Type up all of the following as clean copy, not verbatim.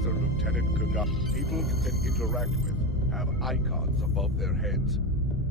Officer Lieutenant Klingon. People you can interact with have icons above their heads.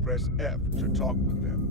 Press F to talk with them.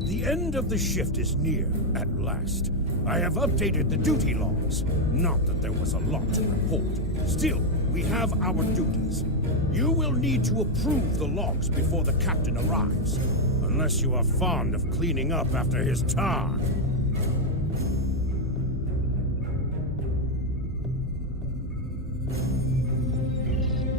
The end of the shift is near, at last. I have updated the duty logs. Not that there was a lot to report. Still, we have our duties. You will need to approve the logs before the captain arrives. Unless you are fond of cleaning up after his tar.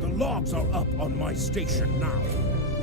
The logs are up on my station now.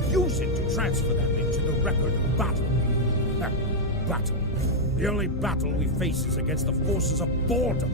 Use it to transfer them into the record of battle. Battle. The only battle we face is against the forces of boredom.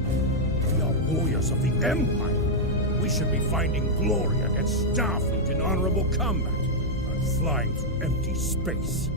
We are warriors of the Empire. We should be finding glory against Starfleet in honorable combat, not flying through empty space.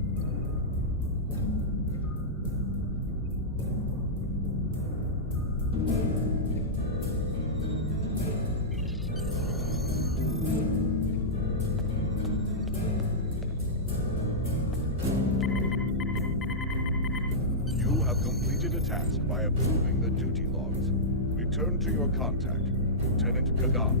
A task by approving the duty logs. Return to your contact, Lieutenant Klingon.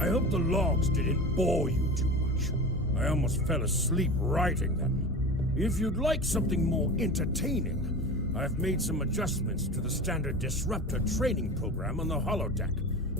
I hope the logs didn't bore you too much. I almost fell asleep writing them. If you'd like something more entertaining, I've made some adjustments to the standard disruptor training program on the holodeck.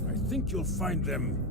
I think you'll find them...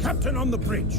Captain on the bridge!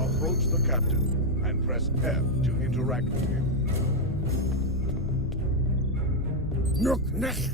Approach the captain and press F to interact with him. Nook Nech!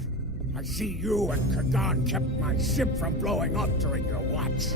I see you and Kagan kept my ship from blowing up during your watch.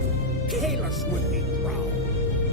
Kalis would be proud.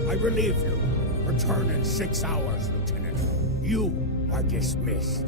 I relieve you. Return in 6 hours, Lieutenant. You are dismissed.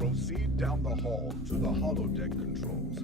Proceed down the hall to the holodeck controls.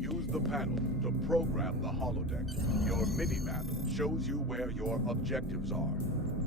Use the panel to program the holodeck. Your mini-map shows you where your objectives are.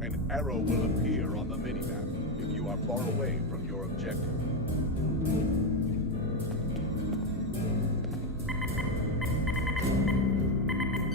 An arrow will appear on the mini-map if you are far away from your objective.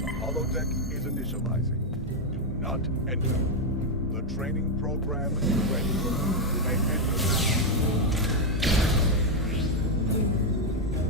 The holodeck is initializing. Do not enter. The training program is ready. You may enter now.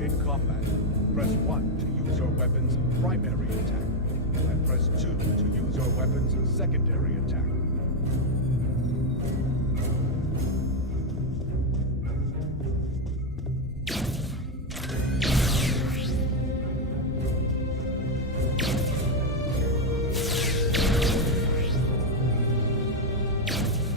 In combat, press 1 to use your weapon's primary attack, and press 2 to use your weapon's secondary attack.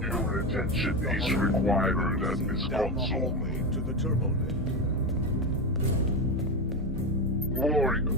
Your attention is required at this console. To the turbo lift. Warrior,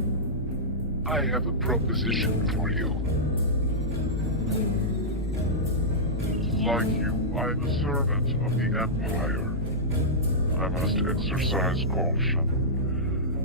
I have a proposition for you. Like you, I'm a servant of the Empire. I must exercise caution,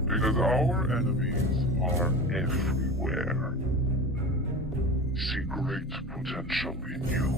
because our enemies are everywhere. See great potential in you.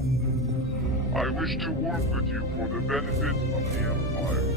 I wish to work with you for the benefit of the Empire.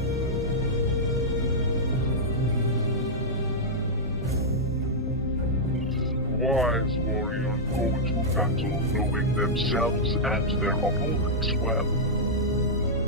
Wise warriors go into battle knowing themselves and their opponents well.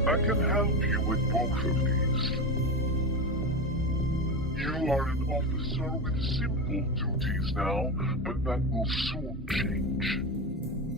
I can help you with both of these. You are an officer with simple duties now, but that will soon change.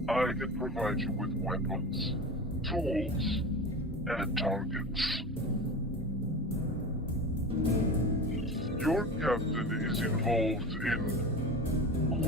I can provide you with weapons, tools, and targets. Your captain is involved in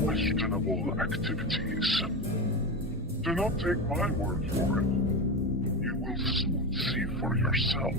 questionable activities. Do not take my word for it. You will soon see for yourself.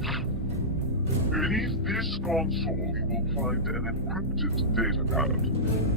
Beneath this console, you will find an encrypted data pad.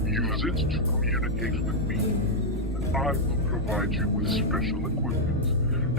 Use it to communicate with me. I will provide you with special equipment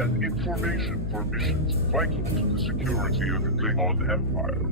and information for missions vital to the security of the Klingon Empire.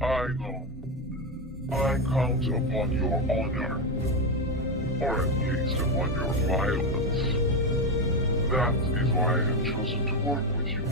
I know. I count upon your honor, or at least upon your violence. That is why I have chosen to work with you.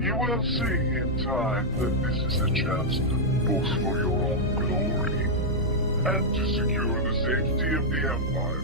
You will see in time that this is a chance both for your own glory and to secure the safety of the Empire.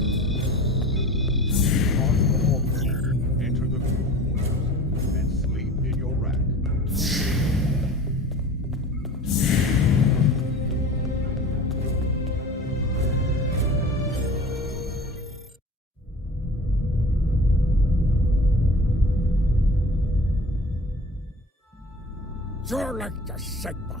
You're like the Sigma.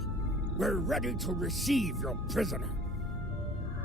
We're ready to receive your prisoner.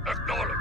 Acknowledged.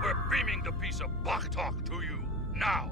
We're beaming the piece of Bach-talk to you, now.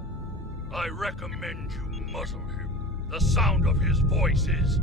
I recommend you muzzle him. The sound of his voice is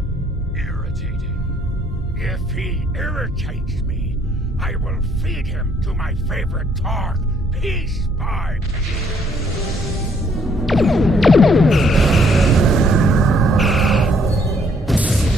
irritating. If he irritates me, I will feed him to my favorite targ, piece by piece.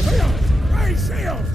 Shield! Ray shield!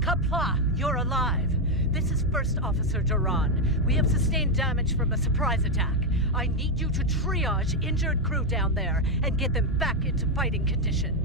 Kapla, you're alive. This is First Officer Duran. We have sustained damage from a surprise attack. I need you to triage injured crew down there and get them back into fighting condition.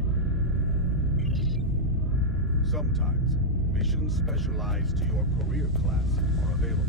Sometimes, missions specialized to your career class are available.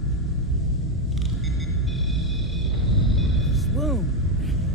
Swoon.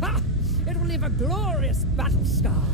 Ha! It will leave a glorious battle scar.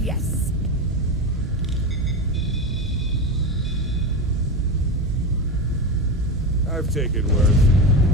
Yes. I've taken worse.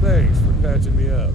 Thanks for patching me up.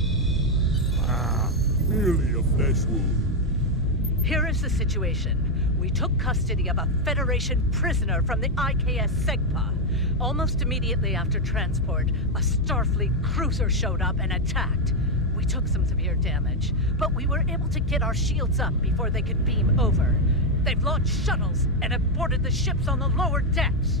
Merely a flesh wound. Here is the situation. We took custody of a Federation prisoner from the IKS Segpa. Almost immediately after transport, a Starfleet cruiser showed up and attacked. We took some severe damage, but we were able to get our shields up before they could beam over. They've launched shuttles and have boarded the ships on the lower decks.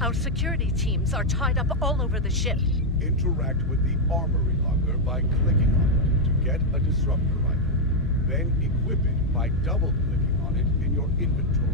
Our security teams are tied up all over the ship. Interact with the armory locker by clicking on it to get a disruptor rifle. Then equip it by double-clicking on it in your inventory.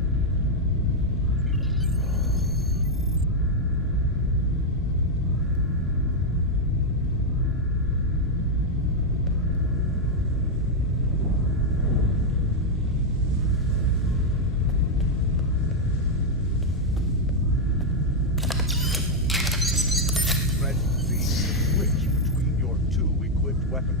Press Z to switch between your two equipped weapons.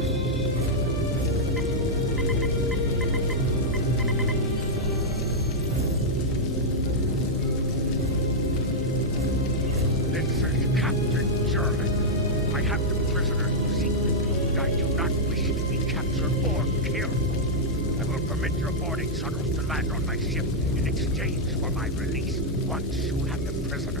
permit your boarding shuttles to land on my ship in exchange for my release once you have the prisoner.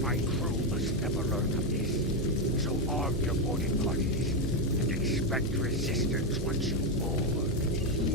My crew must never learn of this, so arm your boarding parties and expect resistance once you board.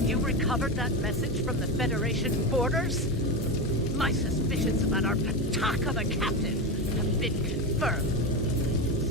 You recovered that message from the Federation borders? My suspicions about our Pataka the Captain have been confirmed.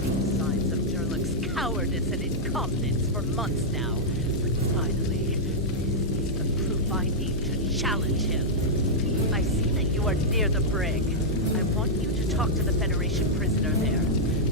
Seen signs of Jurlok's cowardice and incompetence for months now, but finally, this is the proof I need to challenge him. I see that you are near the brig. I want you to talk to the Federation prisoner there.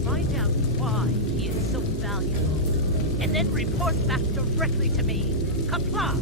Find out why he is so valuable, and then report back directly to me. Comply!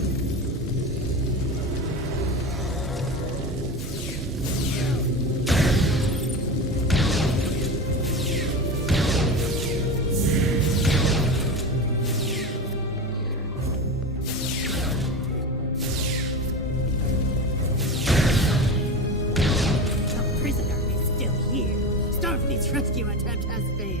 Rescue attempt has failed.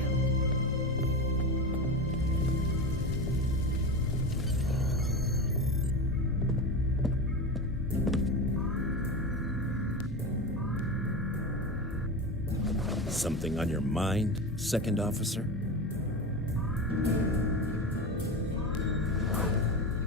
Something on your mind, Second Officer?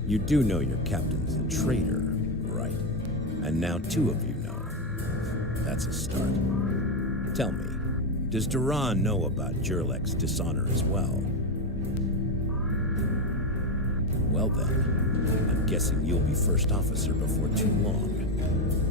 You do know your captain's a traitor, right? And now two of you know. That's a start. Tell me, does Duran know about Jurlok's dishonor as well? Well then, I'm guessing you'll be first officer before too long.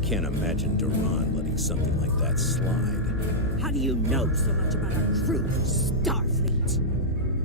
Can't imagine Duran letting something like that slide. How do you know so much about our crew, Starfleet?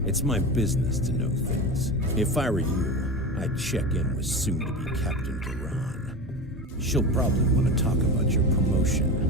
It's my business to know things. If I were you, I'd check in with soon-to-be Captain Duran. She'll probably want to talk about your promotion.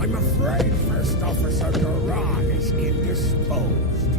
I'm afraid First Officer Duran is indisposed.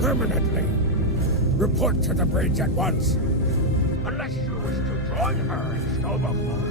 Permanently. Report to the bridge at once. Unless you wish to join her in Stovapur.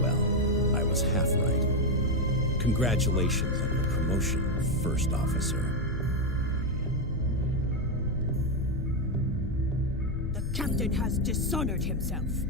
Well, I was half right. Congratulations on your promotion, First Officer. The captain has dishonored himself.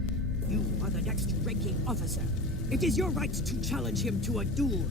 You are the next ranking officer. It is your right to challenge him to a duel,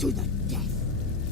to the death.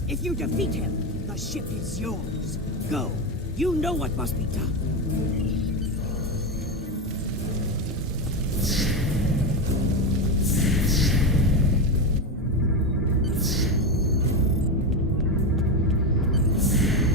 If you defeat him, the ship is yours. Go. You know what must be done.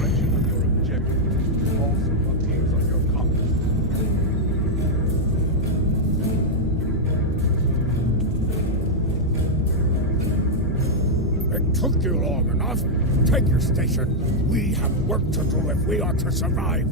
Mention of your objective also appears on your compass. It took you long enough. Take your station. We have work to do if we are to survive.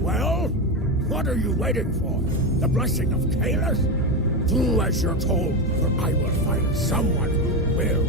Well, what are you waiting for? The blessing of Kalis? Do as you're told, or I will find someone who will.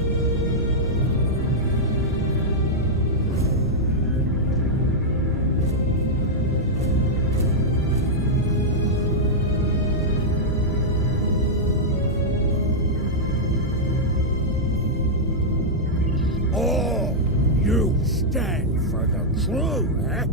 Stand for the crew, eh?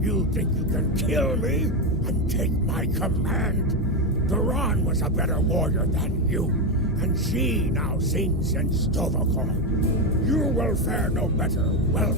You think you can kill me and take my command? Duran was a better warrior than you, and she now sings in Stovokor. You will fare no better, well.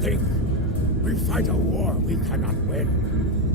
Think, we fight a war we cannot win.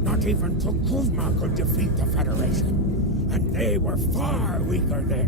Not even Tukuvma could defeat the Federation, and they were far weaker then.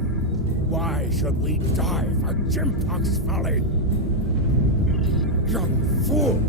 Why should we die for Jimpok's folly? Young fool!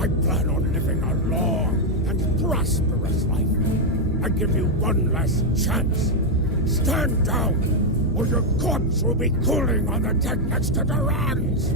I plan on living a long and prosperous life. I give you one last chance. Stand down, or your corpse will be cooling on the deck next to Duran's.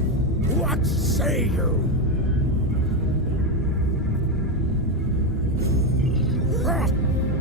What say you?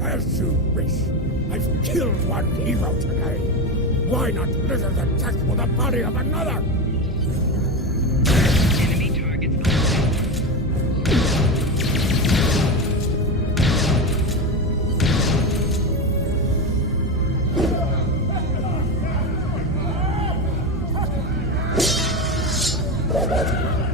As you wish. I've killed one hero today. Why not litter the deck with the body of another?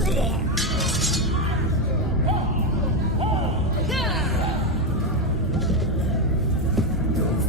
You'll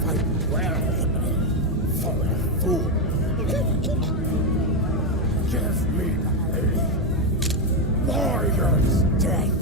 fight well, for a fool. Give me the warrior's death.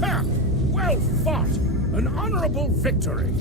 Ha! Well fought! An honorable victory!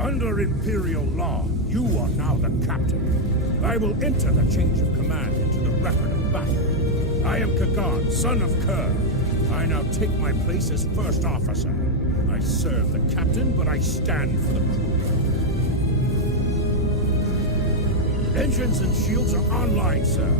Under Imperial law, you are now the captain. I will enter the change of command into the record of battle. I am Kagan, son of Kerr. I now take my place as first officer. I serve the captain, but I stand for the crew. Engines and shields are online, sir.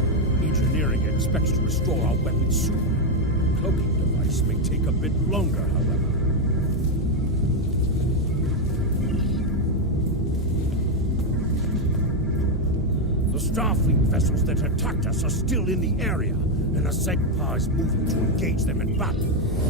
Engineering expects to restore our weapons soon. Cloaking device may take a bit longer, however. The Starfleet vessels that attacked us are still in the area, and the Segpa is moving to engage them in battle.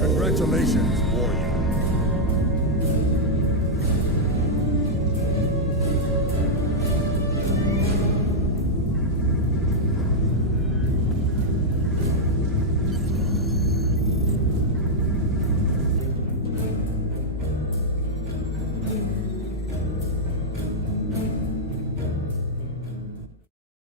Congratulations, warrior.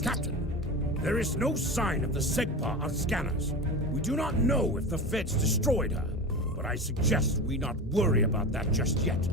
Captain, there is no sign of the Segpa on scanners. We do not know if the Feds destroyed her, but I suggest we not worry about that just yet.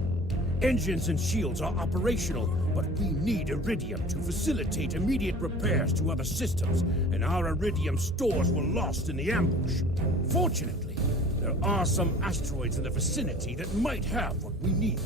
Engines and shields are operational, but we need Iridium to facilitate immediate repairs to other systems, and our Iridium stores were lost in the ambush. Fortunately, there are some asteroids in the vicinity that might have what we need.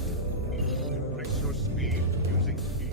Increase your speed using E.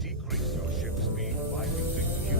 Decrease your ship speed by using Q.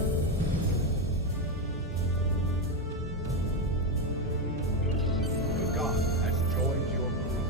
The god has joined your crew.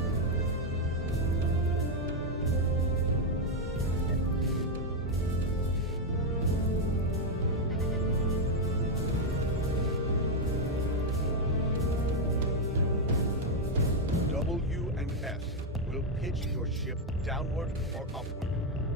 W and S will pitch your ship downward or upward.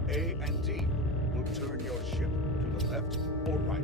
A and D will turn your ship to the left or right.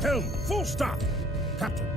Helm, full stop! Captain,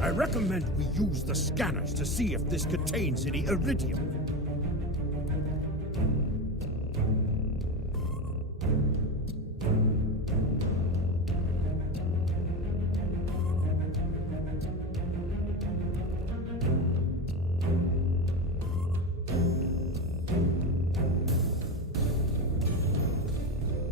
I recommend we use the scanners to see if this contains any Iridium.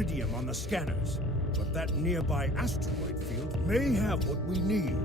iridium on the scanners, but that nearby asteroid field may have what we need.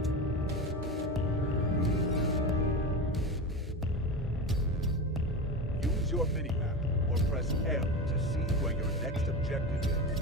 Use your minimap or press L to see where your next objective is.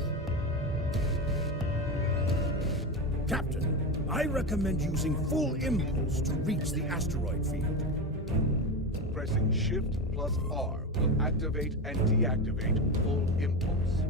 Captain, I recommend using full impulse to reach the asteroid field. Pressing Shift plus R will activate and deactivate full impulse.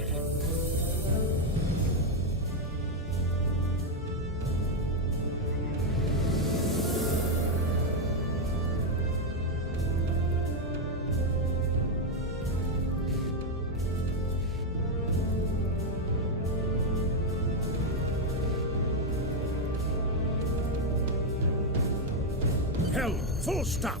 Helm, full stop!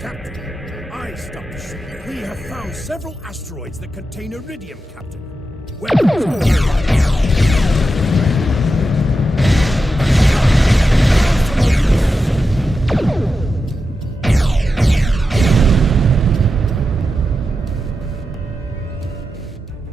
Captain, eyes stop to see. We have found several asteroids that contain iridium, Captain.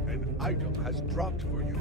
An item has dropped for you.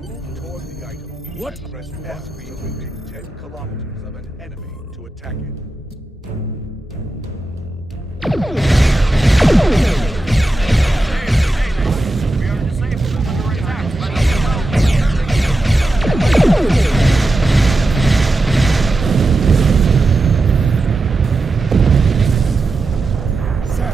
Move toward the item. What? And press S within 10 kilometers of an enemy to attack it.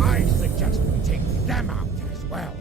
I suggest we take them out as well.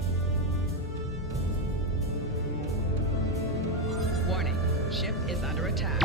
Warning, ship is under attack.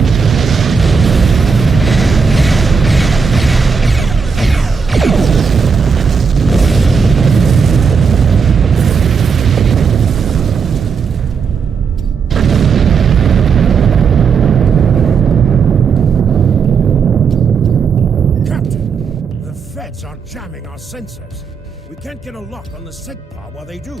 Captain, the feds are jamming our sensors. We can't get a lock on the SEGPA while they do.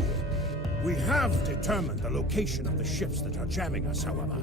We have determined the location of the ships that are jamming us, however.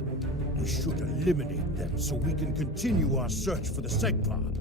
We should eliminate them so we can continue our search for the SEGPA.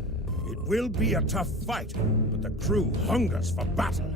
It will be a tough fight, but the crew hungers for battle.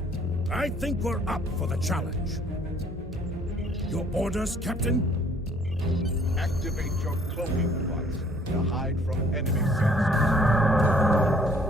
I think we're up for the challenge. Your orders, Captain? Activate your cloaking device to hide from enemy sensors.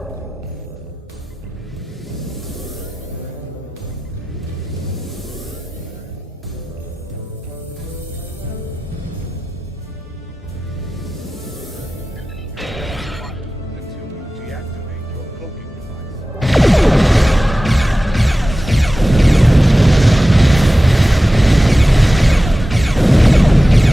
Until you deactivate your cloaking device.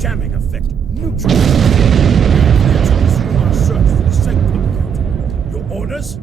Jamming effect neutral. Clear to resume our search for the SEGPA, Captain. Your orders?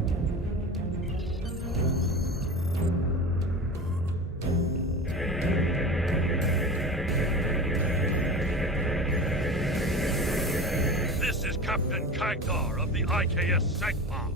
This is Captain Kagdar of the IKS SEGPA.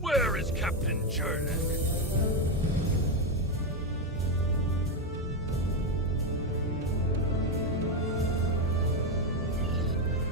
Where is Captain Jernick?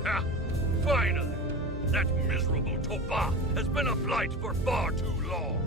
Ah, finally! That miserable Topa has been a blight for far too long.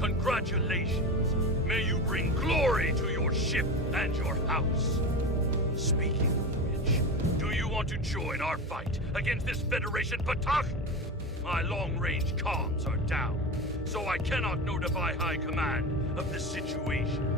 Congratulations. May you bring glory to your ship and your house. Speaking of which, do you want to join our fight against this Federation Patak? My long-range comms are down, so I cannot notify High Command of the situation.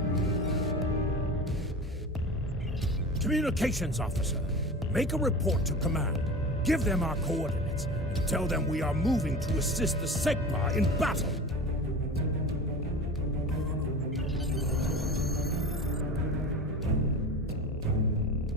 Communications officer, make a report to command. Give them our coordinates, and tell them we are moving to assist the Segpa in battle.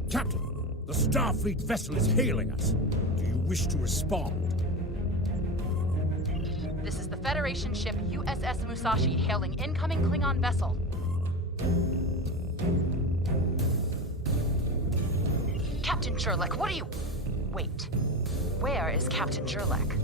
Captain, the Starfleet vessel is hailing us. Do you wish to respond? This is the Federation ship USS Musashi hailing incoming Klingon vessel. Captain Jurlek, what are you... Wait. Where is Captain Jurlek?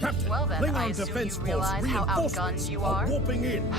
Captain, Well then, I Klingon assume Defense you Force realize how outgunned reinforcements you are are? warping in.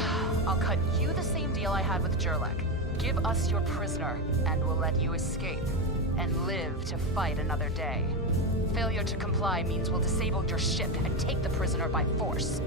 I'll cut you the same deal I had with Jurlek. Give us your prisoner, and we'll let you escape. And live to fight another day. Failure to comply means we'll disable your ship and take the prisoner by force.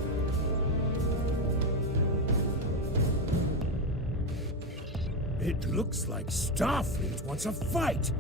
It looks like Starfleet wants a fight.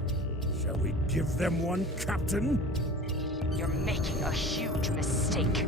Shall we give them one, Captain? You're making a huge mistake.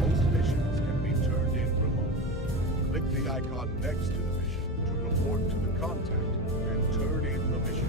Most missions can be turned in remotely. Click the icon next to the mission to report to the contact and turn in the mission.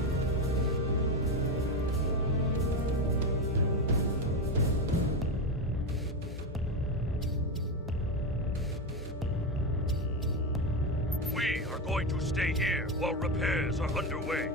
We are going to stay here while repairs are underway.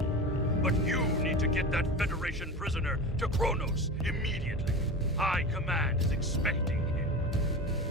But you need to get that Federation prisoner to Kronos immediately. High Command is expecting him.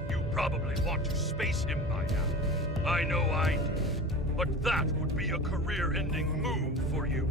You probably want to space him by now. I know I did. But that would be a career-ending move for you.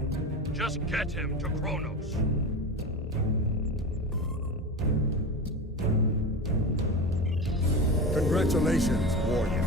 Just get him to Kronos. Congratulations, warrior.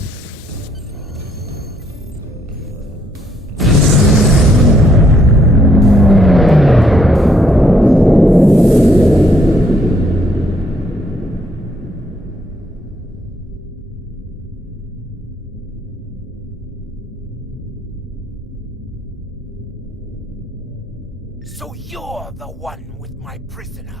So you're the one with my prisoner.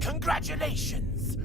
Congratulations!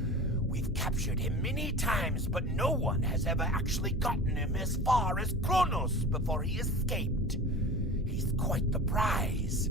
We've captured him many times, but no one has ever actually gotten him as far as Kronos before he escaped. He's quite the prize.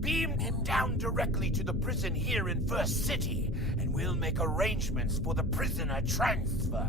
Beam him down directly to the prison here in First City, and we'll make arrangements for the prisoner transfer.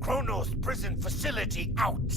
Kronos prison facility out.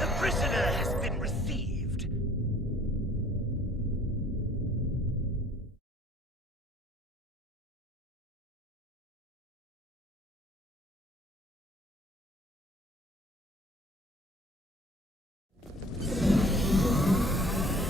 The prisoner has been received.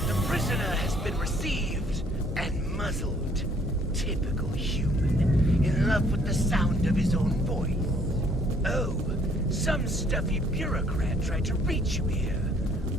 The prisoner has been received and muzzled. Typical human, in love with the sound of his own voice. Oh, some stuffy bureaucrat tried to reach you here.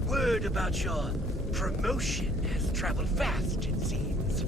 Word about your promotion has traveled fast, it seems.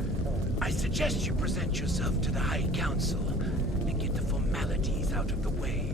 I suggest you present yourself to the High Council and get the formalities out of the way.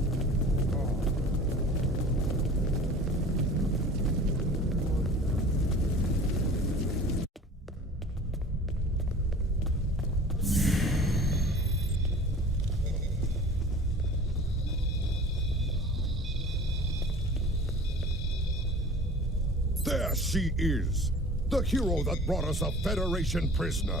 There she is! The hero that brought us a Federation prisoner.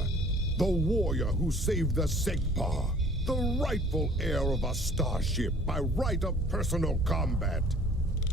The warrior who saved the Segpa. The rightful heir of a starship by right of personal combat.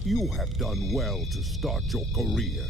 You have done well to start your career.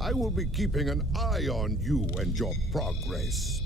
I will be keeping an eye on you and your progress.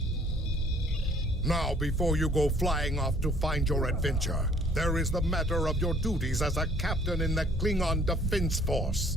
Now, before you go flying off to find your adventure, there is the matter of your duties as a captain in the Klingon Defense Force.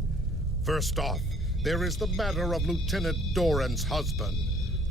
First off, there is the matter of Lieutenant Doran's husband,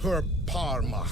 her Parmach.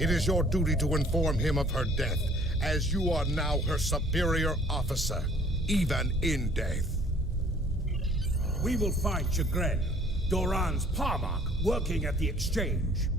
It is your duty to inform him of her death, as you are now her superior officer, even in death. We will find Chagrin, Doran's Parmach, working at the exchange.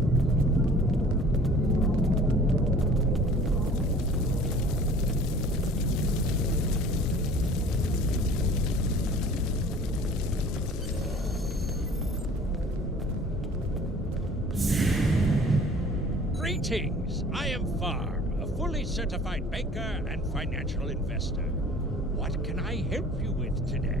Greetings! I am Farm, a fully certified banker and financial investor. What can I help you with today?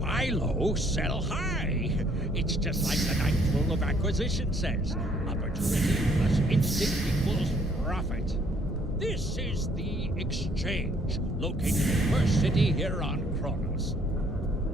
Buy low, sell high. It's just like the Night Rule of Acquisition says. Opportunity plus instinct equals profit. This is the exchange, located in First City here on Kronos.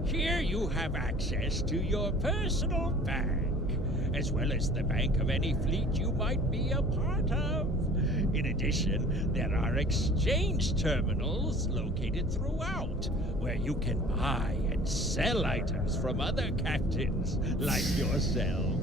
Here you have access to your personal bank, as well as the bank of any fleet you might be a part of. In addition, there are exchange terminals located throughout, where you can buy and sell items from other captains like yourself.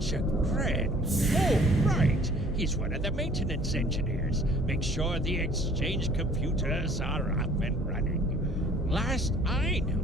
Chagrin. Oh, right. He's one of the maintenance engineers. Make sure the exchange computers are up and running. Last I knew,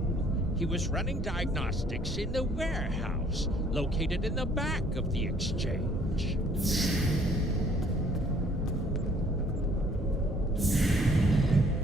he was running diagnostics in the warehouse, located in the back of the exchange.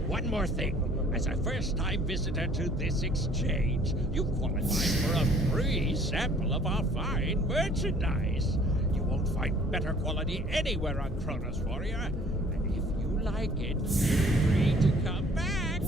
One more thing. As a first-time visitor to this exchange, you qualify for a free sample of our fine merchandise. You won't find better quality anywhere on Kronos, Warrior. And if you like it, feel free to come back.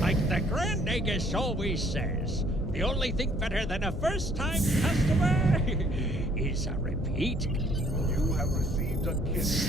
Like the Grand Nagus always says, the only thing better than a first-time customer is a repeat. You have received a kit.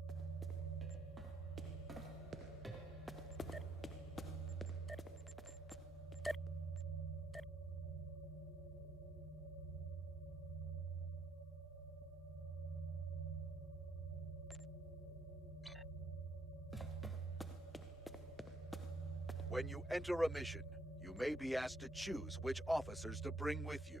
When you enter a mission, you may be asked to choose which officers to bring with you.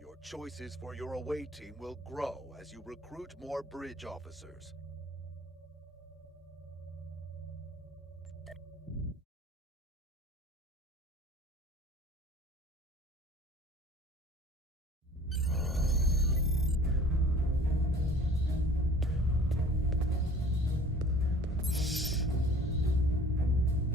Your choices for your away team will grow as you recruit more bridge officers.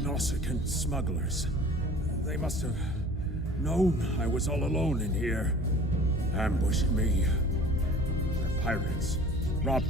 Nausicaan smugglers. They must have known I was all alone in here. Ambushed me. The pirates robbed.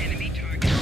Enemy target.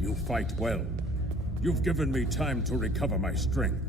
You fight well. You've given me time to recover my strength.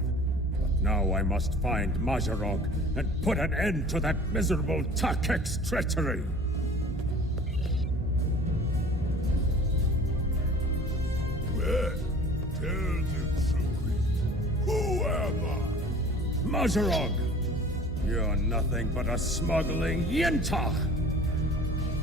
But now I must find Majorog and put an end to that miserable Takek's treachery! Well, tell the truth. Who am I? Majorog! You're nothing but a smuggling Yinta!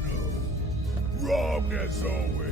No. Wrong as always.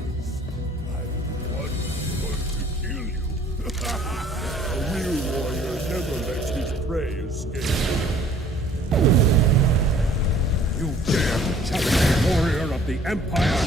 I was going to kill you. A real warrior never lets his prey escape. You dare to challenge the warrior of the Empire?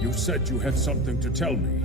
You said you had something to tell me.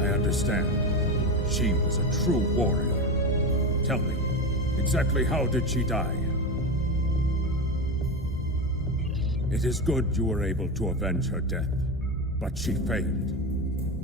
I understand. She was a true warrior. Tell me, exactly how did she die? It is good you were able to avenge her death, but she failed.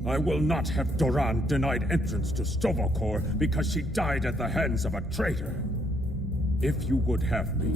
I will not have Doran denied entrance to Stovokor because she died at the hands of a traitor. If you would have me,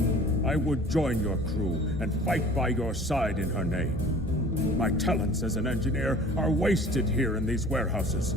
I would join your crew and fight by your side in her name. My talents as an engineer are wasted here in these warehouses.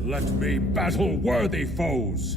Let me battle worthy foes!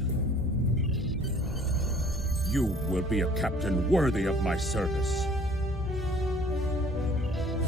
You will be a captain worthy of my service.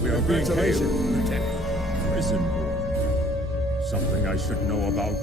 We are being hailed, Lieutenant. Prison war. Something I should know about.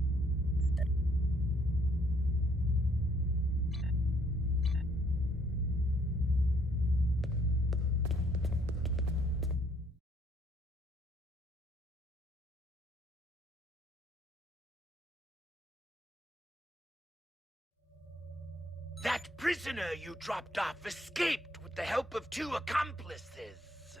That prisoner you dropped off escaped with the help of 2 accomplices.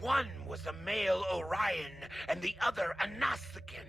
One was a male Orion, and the other a Nausicaan.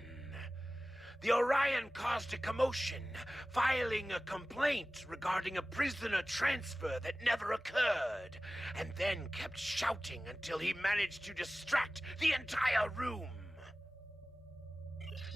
The Orion caused a commotion, filing a complaint regarding a prisoner transfer that never occurred, and then kept shouting until he managed to distract the entire room.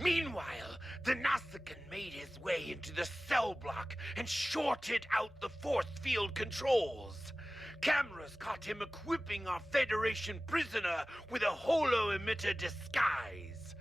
Meanwhile, the Nausicaan made his way into the cell block and shorted out the force field controls. Cameras caught him equipping our Federation prisoner with a holo-emitter disguise.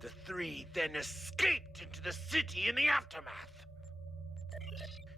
The 3 then escaped into the city in the aftermath.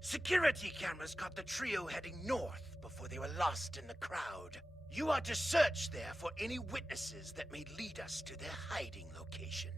Security cameras caught the trio heading north before they were lost in the crowd. You are to search there for any witnesses that may lead us to their hiding location.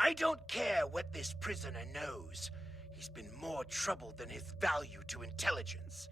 I don't care what this prisoner knows. He's been more trouble than his value to intelligence.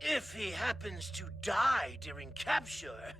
If he happens to die during capture,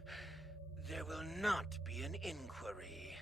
there will not be an inquiry.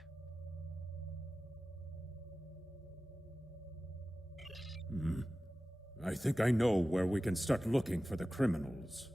I think I know where we can start looking for the criminals.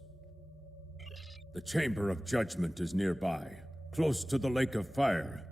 The Chamber of Judgment is nearby, close to the Lake of Fire.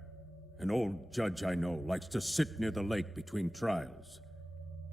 An old judge I know likes to sit near the lake between trials.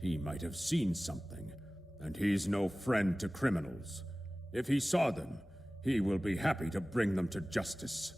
He might have seen something, and he's no friend to criminals. If he saw them, he will be happy to bring them to justice.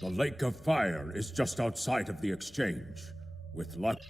The Lake of Fire is just outside of the exchange. With luck...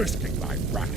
risking my wrath.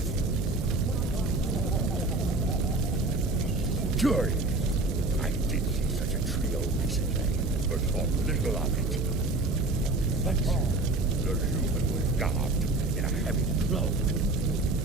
Curious. I did see such a trio recently, but thought little of it. But the human was garbed in a heavy cloak,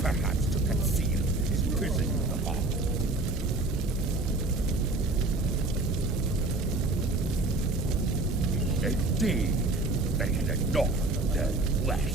perhaps to conceal his prison in the hall. Indeed, they had ignored the dead flesh.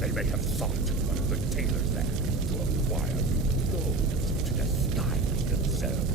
They may have sought one of the tailors there to acquire new clothes to disguise themselves.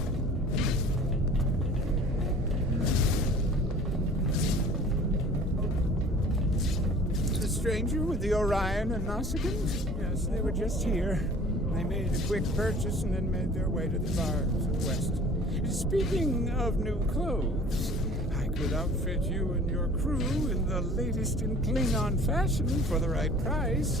stranger with the Orion and Nausicaans? Yes, they were just here. They made a quick purchase and then made their way to the bars to the west. Speaking of new clothes, I could outfit you and your crew in the latest in Klingon fashion for the right price.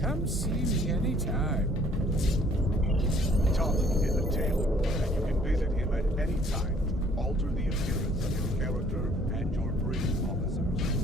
Come see me anytime. Tom is a tailor, and you can visit him at any time to alter the appearance of your character and your bridge officers.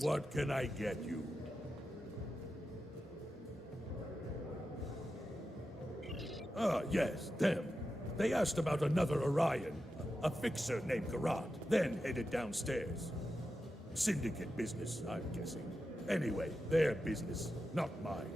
What can I get you? Ah, yes, them. They asked about another Orion, a fixer named Garant, then headed downstairs. Syndicate business, I'm guessing. Anyway, their business, not mine.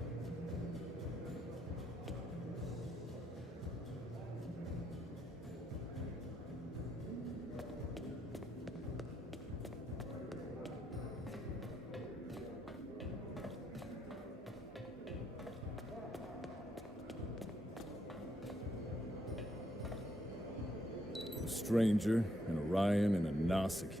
Stranger, an Orion, and a Nausicaan.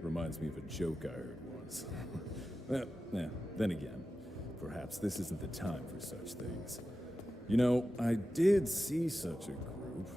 Reminds me of a joke I heard once. Well, yeah, then again, perhaps this isn't the time for such things. You know, I did see such a group.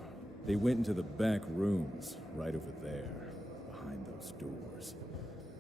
They went into the back rooms, right over there, behind those doors.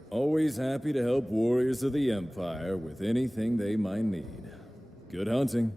Always happy to help warriors of the Empire with anything they might need. Good hunting.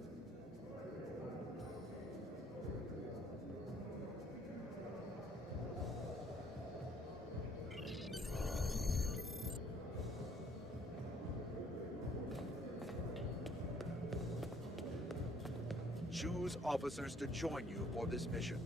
Choose officers to join you for this mission.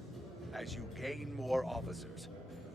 As you gain more officers,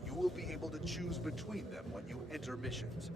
you will be able to choose between them when you enter missions.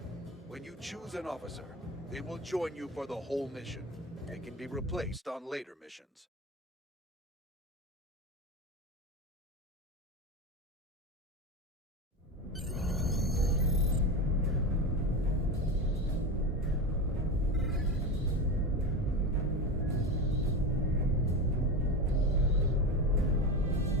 When you choose an officer, they will join you for the whole mission. They can be replaced on later missions.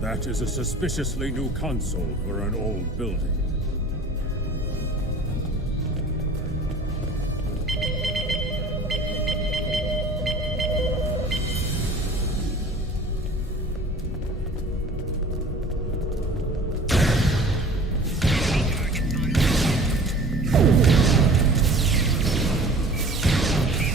That is a suspiciously new console for an old building.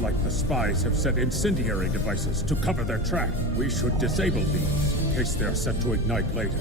Like the spies have set incendiary devices to cover their track. We should disable these in case they're set to ignite later.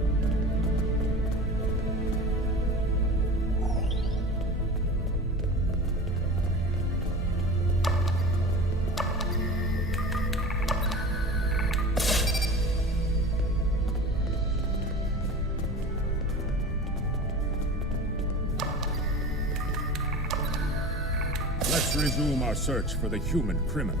Let's resume our search for the human criminal.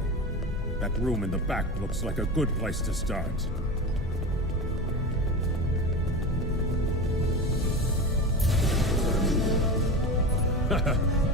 That room in the back looks like a good place to start.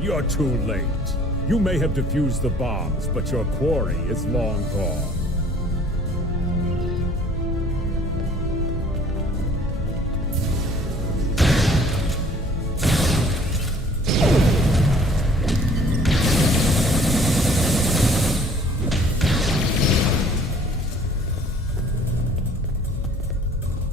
You're too late. You may have defused the bombs, but your quarry is long gone.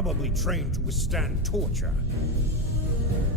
probably trained to withstand torture.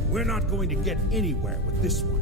We're not going to get anywhere with this one.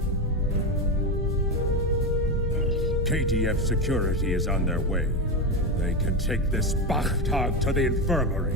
KDF security is on their way. They can take this Bachtag to the infirmary.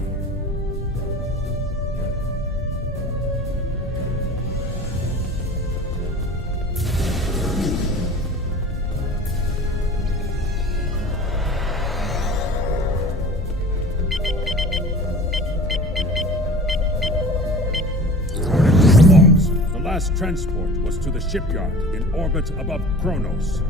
The last transport was to the shipyard in orbit above Kronos.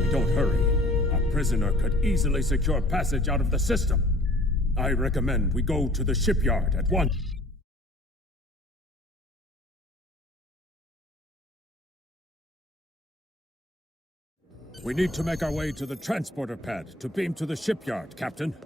We don't hurry. Our prisoner could easily secure passage out of the system. I recommend we go to the shipyard at once. We need to make our way to the transporter pad to beam to the shipyard, Captain.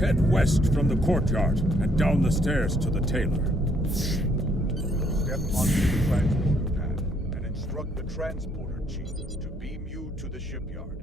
Head west from the courtyard and down the stairs to the tailor. Step onto the transporter pad and instruct the transporter chief to beam you to the shipyard.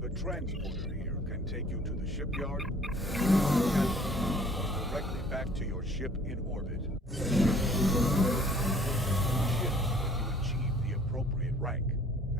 The transporter here can take you to the shipyard or directly back to your ship in orbit. Ships let you achieve the appropriate rank,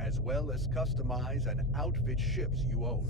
as well as customize and outfit ships you own.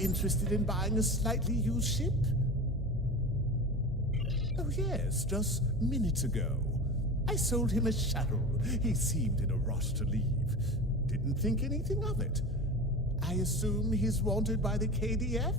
Interested in buying a slightly used ship? Oh yes, just minutes ago. I sold him a shuttle. He seemed in a rush to leave. Didn't think anything of it. I assume he's wanted by the KDF?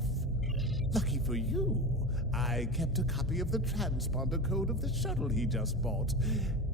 Lucky for you, I kept a copy of the transponder code of the shuttle he just bought.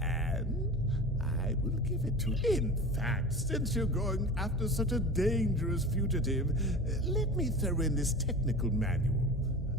And I will give it to you. In fact, since you're going after such a dangerous fugitive, let me throw in this technical manual.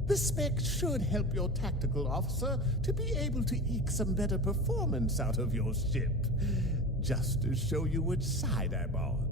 The spec should help your tactical officer to be able to eke some better performance out of your ship. Just to show you which side I'm on.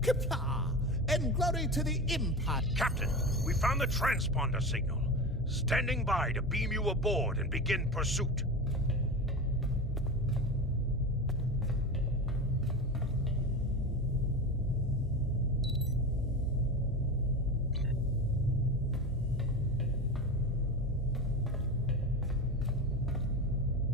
Kapla! And glory to the Empire! Captain, we found the transponder signal. Standing by to beam you aboard and begin pursuit.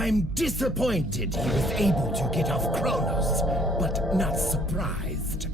I'm disappointed he was able to get off Kronos, but not surprised.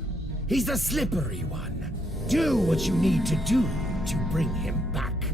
He's a slippery one. Do what you need to do to bring him back.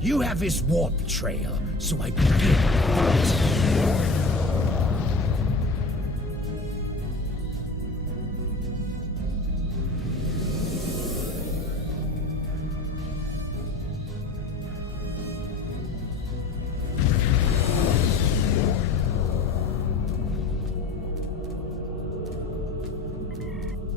You have his warp trail, so I begin with that.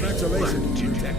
Congratulations, Lieutenant.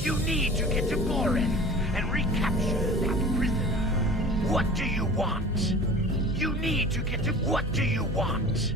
You need to get to Boren and recapture that prisoner. What do you want? You need to get to... What do you want?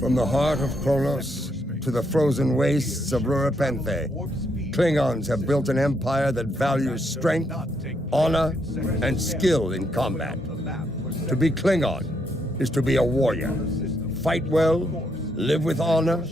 From the heart of Kronos to the frozen wastes of Rurapenthe, Klingons have built an empire that values strength, honor, and skill in combat. To be Klingon is to be a warrior. Fight well, live with honor,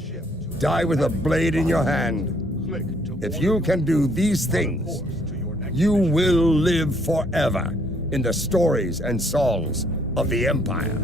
die with a blade in your hand. If you can do these things, you will live forever in the stories and songs of the Empire.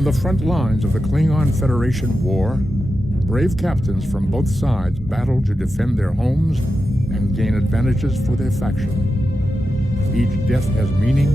On the front lines of the Klingon Federation war, brave captains from both sides battle to defend their homes and gain advantages for their faction. Each death has meaning,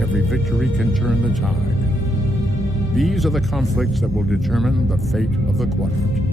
every victory can turn the tide. These are the conflicts that will determine the fate of the Quadrant.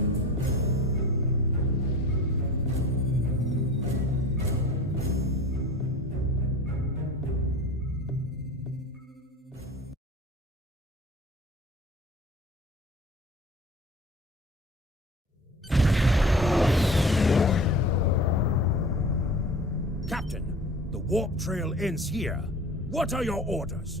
warp trail ends here. What are your orders?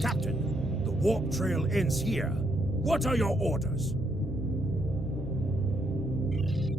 Captain, the warp trail ends here. What are your orders?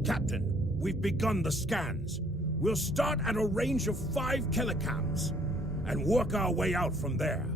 Captain, we've begun the scans. We'll start at a range of 5 kilocams and work our way out from there.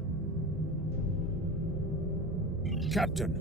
Captain,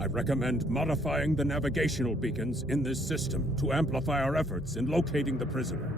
I recommend modifying the navigational beacons in this system to amplify our efforts in locating the prisoner.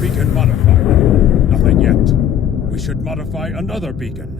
Beacon modified. Nothing yet. We should modify another beacon.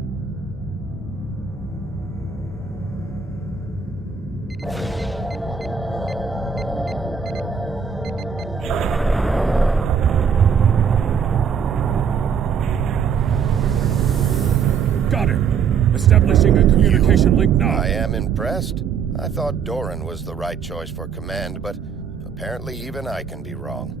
Got him. Establishing a communication link now. I am impressed. I thought Doran was the right choice for command, but apparently even I can be wrong.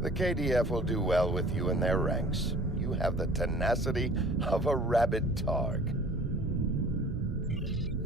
The KDF will do well with you in their ranks. You have the tenacity of a rabid targ.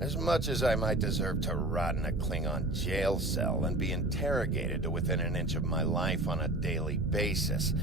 As much as I might deserve to rot in a Klingon jail cell and be interrogated to within an inch of my life on a daily basis,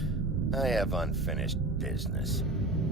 I have unfinished business.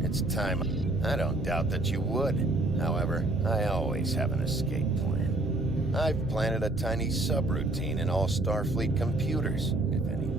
It's time. I don't doubt that you would. However, I always have an escape plan. I've planted a tiny subroutine in all Starfleet computers.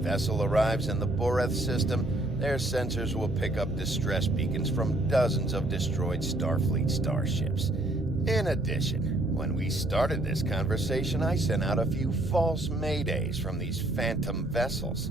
Vessel arrives in the Boreth system, their sensors will pick up distress beacons from dozens of destroyed Starfleet starships. In addition, when we started this conversation, I sent out a few false maydays from these phantom vessels.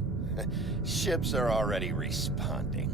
Ships are already responding.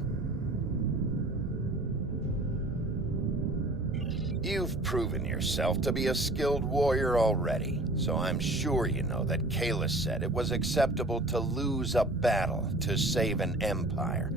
You've proven yourself to be a skilled warrior already, so I'm sure you know that Kalis said it was acceptable to lose a battle to save an empire,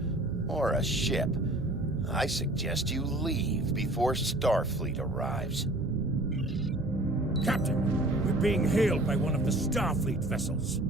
or a ship. I suggest you leave before Starfleet arrives. Captain, we're being hailed by one of the Starfleet vessels.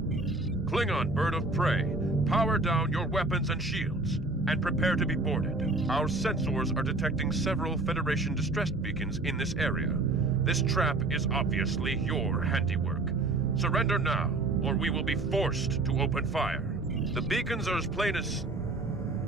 Klingon bird of prey, power down your weapons and shields, and prepare to be boarded. Our sensors are detecting several Federation distress beacons in this area. This trap is obviously your handiwork. Surrender now, or we will be forced to open fire. The beacons are as plain as...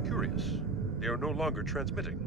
curious. They are no longer transmitting.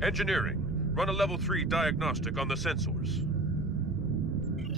Engineering, run a level 3 diagnostic on the sensors.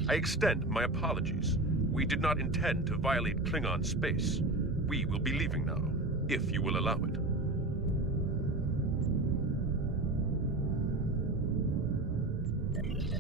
I extend my apologies. We did not intend to violate Klingon space. We will be leaving now, if you will allow it.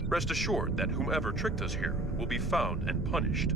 Rest assured that whomever tricked us here will be found and punished.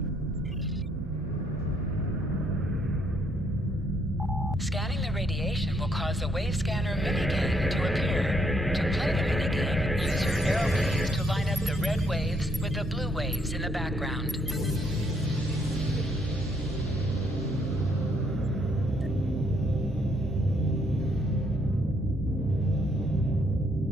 Scanning the radiation will cause the wave scanner minigame to appear. To play the minigame, use your arrow keys to line up the red waves with the blue waves in the background.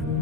command.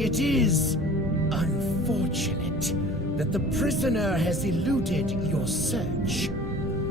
It is unfortunate that the prisoner has eluded your search.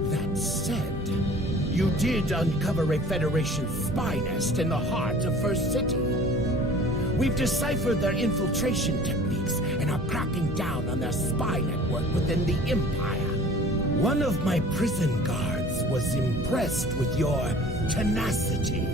That said, you did uncover a Federation spy nest in the heart of First City. We've deciphered their infiltration techniques and are cracking down on their spy network within the Empire. One of my prison guards was impressed with your tenacity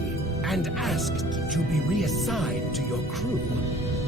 and asked to be reassigned to your crew.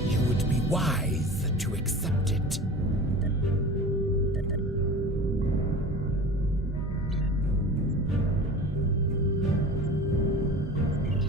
You would be wise to accept it.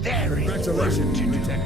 There is Congratulations, Lieutenant.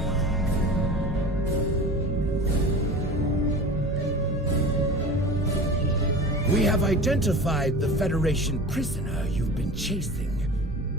We have identified the Federation prisoner you've been chasing.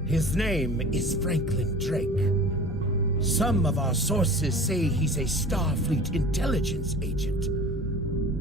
His name is Franklin Drake. Some of our sources say he's a Starfleet intelligence agent,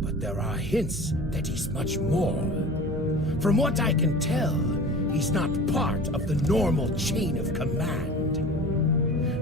but there are hints that he's much more. From what I can tell, he's not part of the normal chain of command.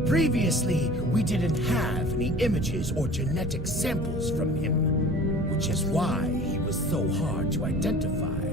Previously, we didn't have any images or genetic samples from him, which is why he was so hard to identify.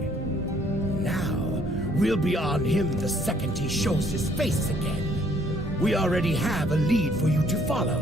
Now, we'll be on him the second he shows his face again. We already have a lead for you to follow.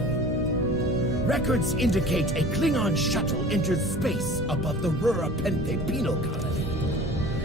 Records indicate a Klingon shuttle entered space above the Rura Penthe penal colony.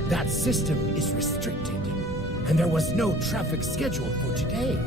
That system is restricted, and there was no traffic scheduled for today.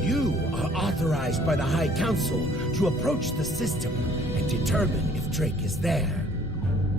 You are authorized by the High Council to approach the system and determine if Drake is there.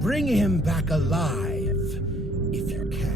Bring him back alive, if you can.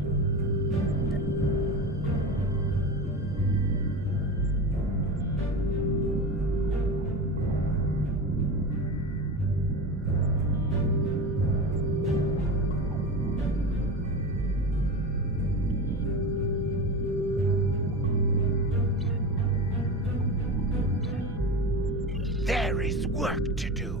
There is work to do.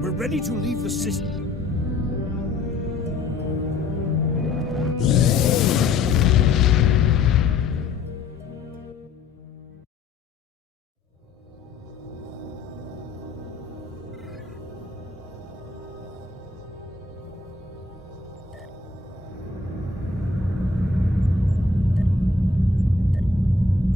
We're ready to leave the system.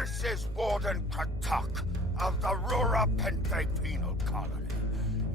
This is Warden Katak of the Rura Penthe Penal Colony.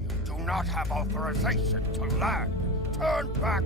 You do not have authorization to land. Turn back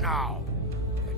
now.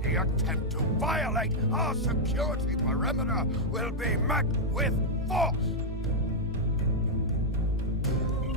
Any attempt to violate our security perimeter will be met with force.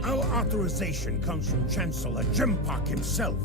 Our authorization comes from Chancellor Jimpak himself.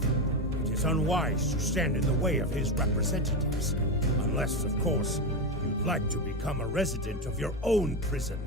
It is unwise to stand in the way of his representatives. Unless, of course, you'd like to become a resident of your own prison.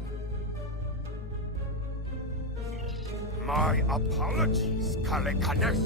My apologies, Kalekanes.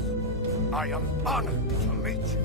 I am honored to meet you.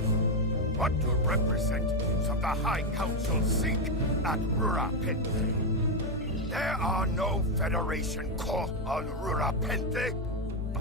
What do representatives of the High Council seek at Rura Penthe? There are no Federation corps on Rura Penthe.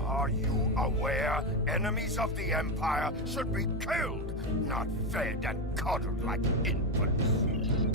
Are you aware enemies of the Empire should be killed, not fed and coddled like infants?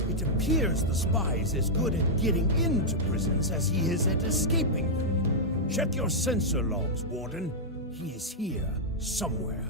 It appears the spy is as good at getting into prisons as he is at escaping them. Check your sensor logs, Warden. He is here, somewhere.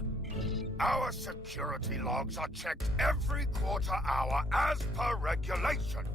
Our security logs are checked every quarter hour as per regulations.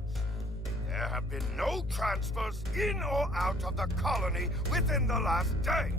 There have been no transfers in or out of the colony within the last day.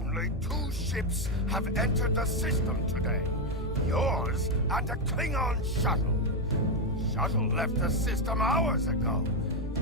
Only 2 ships have entered the system today. Yours and a Klingon shuttle. The shuttle left the system hours ago.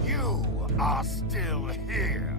You are still here.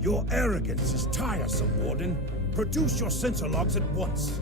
Your arrogance is tiresome, Warden. Produce your sensor logs at once.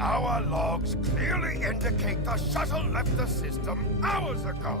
Our logs clearly indicate the shuttle left the system hours ago.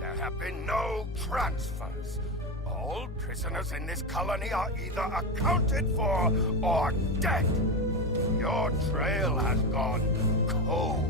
There have been no transfers. All prisoners in this colony are either accounted for or dead. Your trail has gone cold.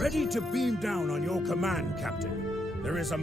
Ready to beam down on your command, Captain. There is a...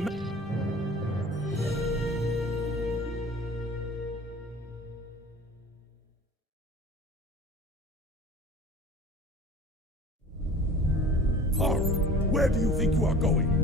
Where do you think you are going?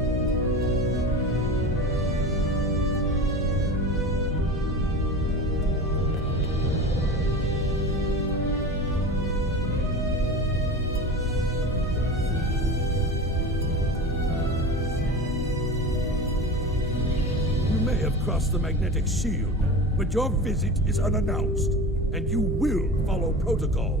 Cross the magnetic shield, but your visit is unannounced, and you will follow protocol.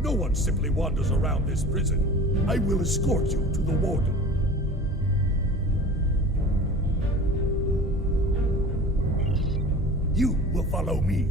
No one simply wanders around this prison. I will escort you to the warden. You will follow me.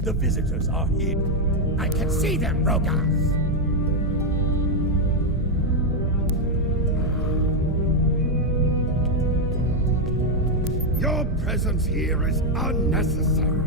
The visitors are here. I can see them, Rogas! Your presence here is unnecessary.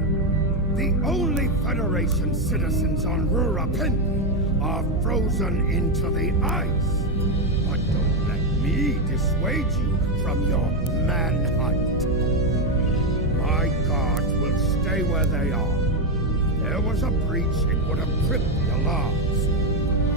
The only Federation citizens on Rura Penthe are frozen into the ice. But don't let me dissuade you from your manhunt. My guards will stay where they are. If there was a breach, it would have tripped the alarms.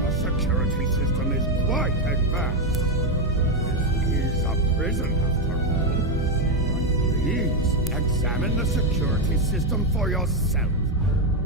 Our security system is quite advanced. This is a prison, after all. But please, examine the security system for yourself.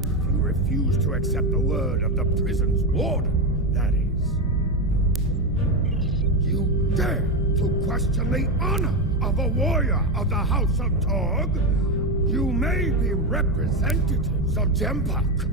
If you refuse to accept the word of the prison's warden, that is. You dare to question the honor of a warrior of the House of Torg? You may be representatives of Jempak,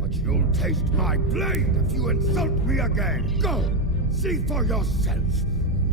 but you'll taste my blade if you insult me again. Go! See for yourself.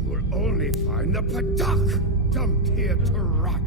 You'll only find the Padak dumped here to rot.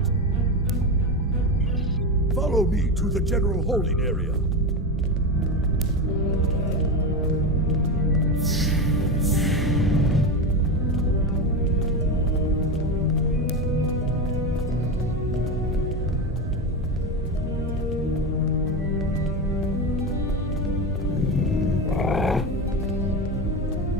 Follow me to the general holding area.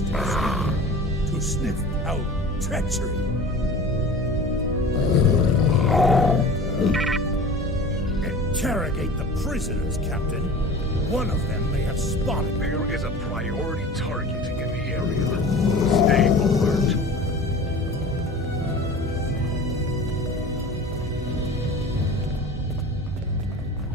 justice to sniff out treachery. Interrogate the prisoners, Captain. One of them may have spotted. There is a priority target in the area. Stay alert.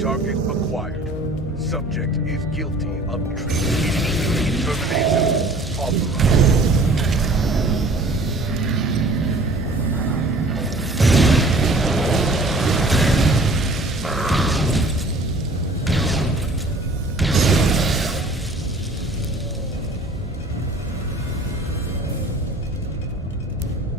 Target acquired. Subject is guilty of treason. Termination authorized.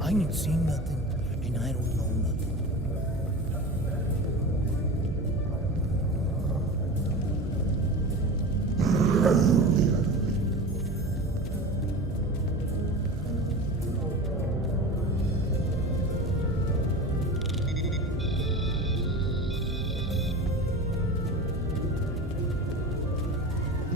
I ain't seen nothing, and I don't know nothing.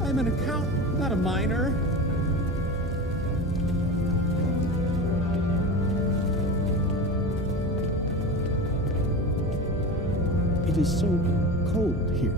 I'm an accountant, not a miner. It is so cold here.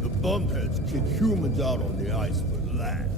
The bumpheads kick humans out on the ice for laughs.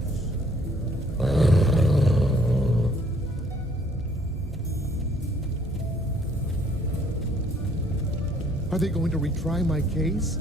Are they going to retry my case?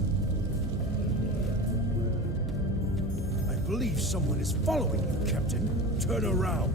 I believe someone is following you, Captain. Turn around.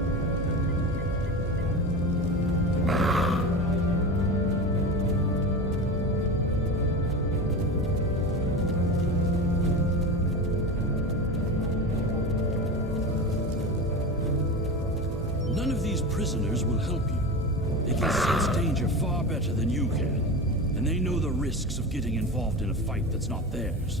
None of these prisoners will help you. They can sense danger far better than you can. And they know the risks of getting involved in a fight that's not theirs.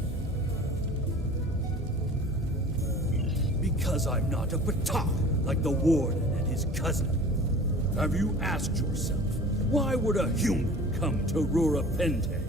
Because I'm not a Batak like the Warden and his cousin. Have you asked yourself, why would a human come to Rura Pente?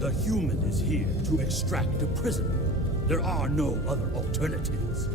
The human is here to extract a prisoner. There are no other alternatives.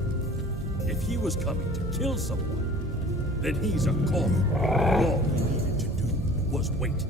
If he was coming to kill someone, then he's a cop. All he needed to do was wait.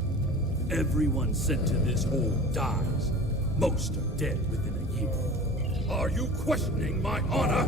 Everyone sent to this hole dies. Most are dead within a year. Are you questioning my honor?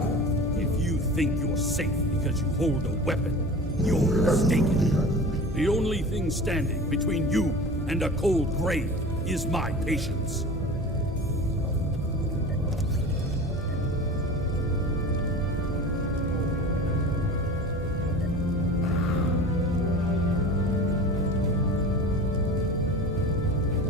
If you think you're safe because you hold a weapon, you're mistaken. The only thing standing between you and a cold grave is my patience.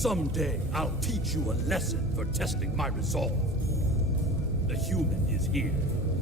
Someday, I'll teach you a lesson for testing my resolve. The human is here,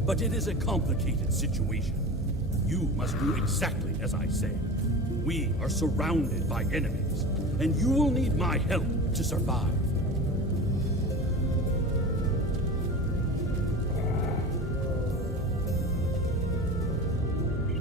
but it is a complicated situation. You must do exactly as I say. We are surrounded by enemies, and you will need my help to survive.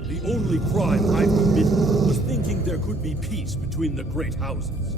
The only crime I've committed was thinking there could be peace between the great houses.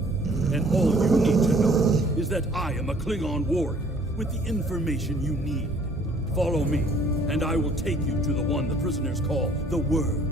And all you need to know is that I am a Klingon warrior with the information you need. Follow me, and I will take you to the one the prisoners call the Word.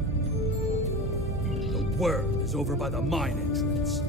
The Word is over by the mine entrance.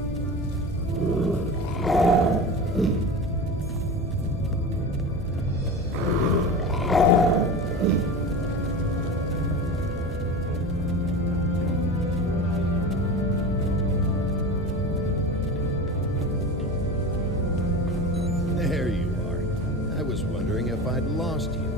There you are. I was wondering if I'd lost you.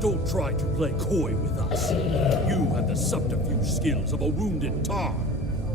Don't try to play coy with us. You have the subterfuge skills of a wounded tar.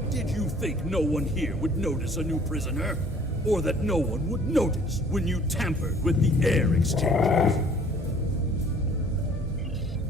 Did you think no one here would notice a new prisoner? Or that no one would notice when you tampered with the air exchanges?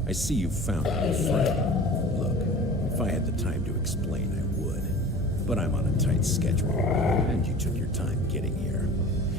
I see you found a new friend. Look, if I had the time to explain, I would. But I'm on a tight schedule, and you took your time getting here.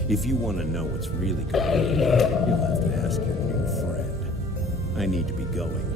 If you want to know what's really going on, you'll have to ask your new friend. I need to be going.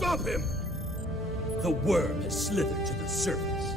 Stop him! The worm has slithered to the surface.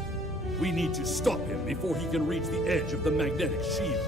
We need to stop him before he can reach the edge of the magnetic shield.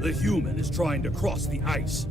The human is trying to cross the ice.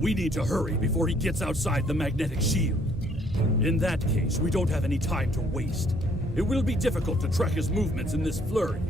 We need to hurry before he gets outside the magnetic shield. In that case, we don't have any time to waste. It will be difficult to track his movements in this flurry.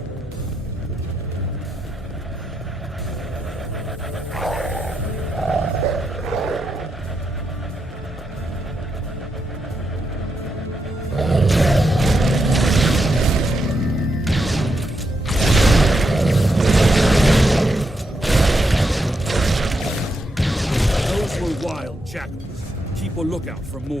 Jackals. Keep a lookout for more.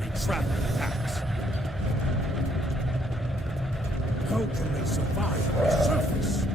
They travel in packs. How can they survive on the surface?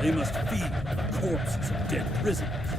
They must feed the corpses of dead prisoners.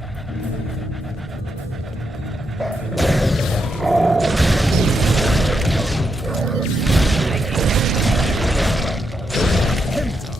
Kenta,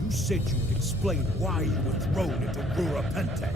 you said you'd explain why you were thrown into Rurapente.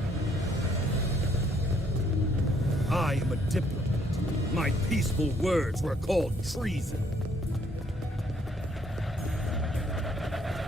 I am a diplomat. My peaceful words were called treason.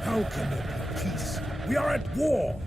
How can there be peace? We are at war!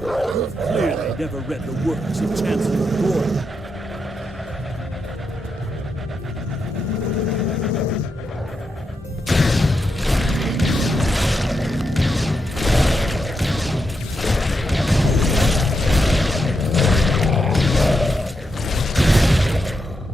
You've clearly never read the works of Chancellor Gordon.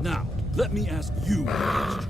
Now, let me ask you a question.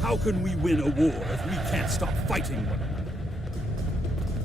How can we win a war if we can't stop fighting one another?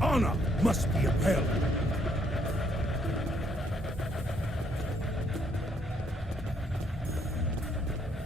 Honor must be upheld.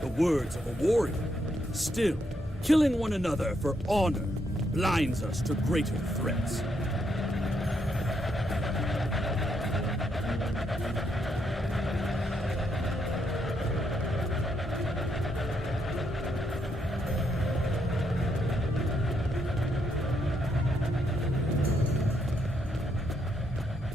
The words of a warrior. Still, killing one another for honor blinds us to greater threats.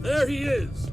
There he is!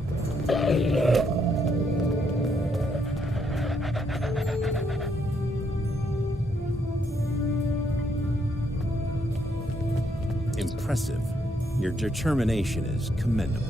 Impressive. Your determination is commendable.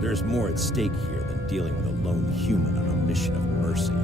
There's more at stake here than dealing with a lone human on a mission of mercy.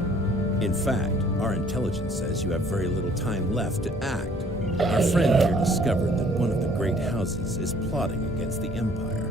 In fact, our intelligence says you have very little time left to act. Our friend here discovered that one of the great houses is plotting against the Empire.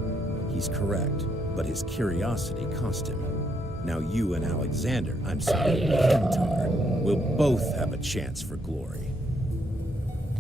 He's correct, but his curiosity cost him. Now you and Alexander, Kemtar, will both have a chance for glory.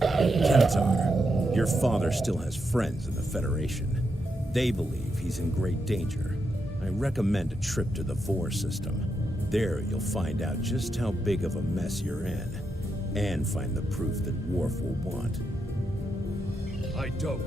Kemtar, your father still has friends in the Federation. They believe he's in great danger. I recommend a trip to the Vor system. There you'll find out just how big of a mess you're in. And find the proof that Worf will want. I don't.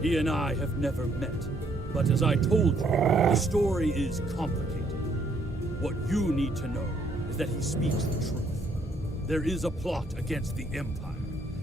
He and I have never met. But as I told you, the story is complicated. What you need to know is that he speaks the truth. There is a plot against the Empire,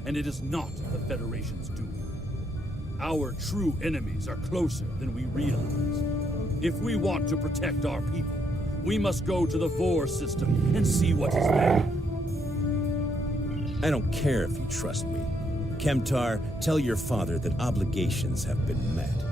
and it is not the Federation's doing. Our true enemies are closer than we realize. If we want to protect our people, we must go to the Vor system and see what is there. I don't care if you trust me. Kemtar, tell your father that obligations have been met.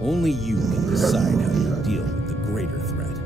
Only you can decide how you deal with the greater threat.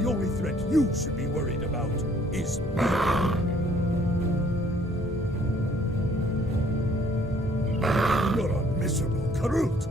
The only threat you should be worried about is me. You're a miserable Karut.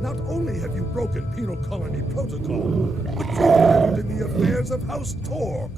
Not only have you broken penal colony protocol, but you've meddled in the affairs of House Torg.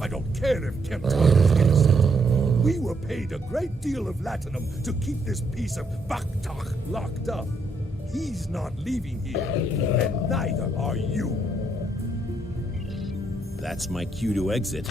I don't care if Kemtar is innocent. We were paid a great deal of latinum to keep this piece of Baktak locked up. He's not leaving here, and neither are you. That's my cue to exit.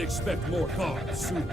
Expect more guards soon.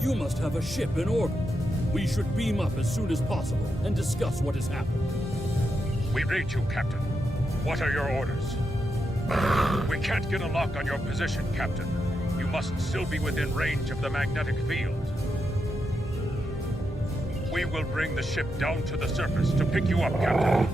You must have a ship in orbit. We should beam up as soon as possible and discuss what has happened. We read you, Captain. What are your orders? We can't get a lock on your position, Captain. You must still be within range of the magnetic field. We will bring the ship down to the surface to pick you up, Captain.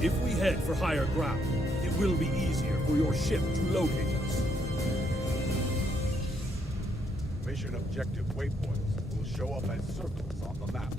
If we head for higher ground, it will be easier for your ship to locate us. Mission objective waypoints will show up as circles on the map.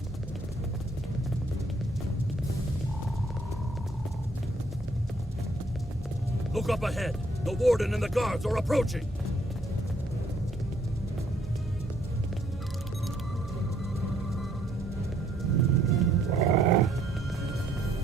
Look up ahead. The Warden and the guards are approaching.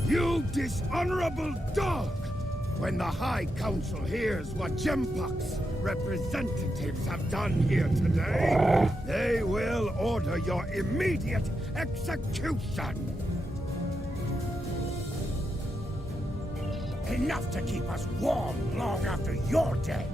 You dishonorable dog! When the High Council hears what Gempok's representatives have done here today, they will order your immediate execution! Enough to keep us warm long after you're dead.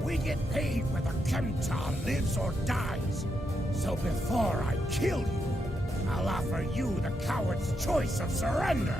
We get paid whether Kemtar lives or dies. So before I kill you, I'll offer you the coward's choice of surrender.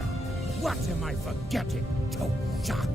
What am I forgetting, Tosha?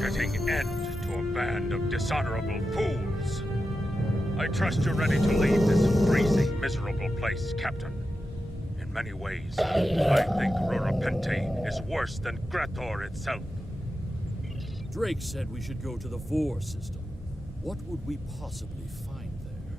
Putting end to a band of dishonorable fools. I trust you're ready to leave this freezing, miserable place, Captain. In many ways, I think Rurapente is worse than Grator itself. Drake said we should go to the Vor system. What would we possibly find there?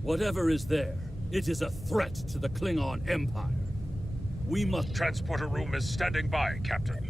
Whatever is there, it is a threat to the Klingon Empire. We must... Transporter room is standing by, Captain.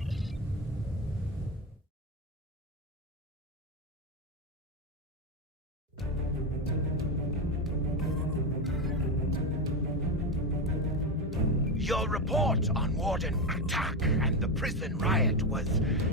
Your report on Warden Attack and the prison riot was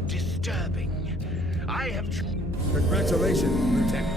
disturbing. I have... Congratulations, Lieutenant.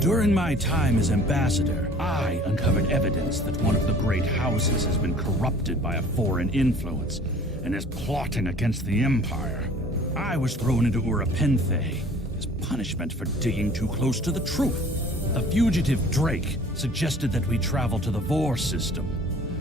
During my time as ambassador, I uncovered evidence that one of the great houses has been corrupted by a foreign influence and is plotting against the Empire. I was thrown into Urapenthe as punishment for digging too close to the truth. The fugitive Drake suggested that we travel to the Vor system.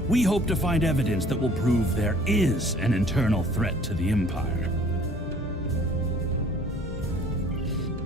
We hope to find evidence that will prove there is an internal threat to the Empire.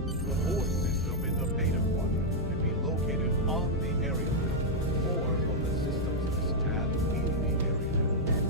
The Vor system in the Beta Quadrant can be located on the area map or from the system's tab in the area map.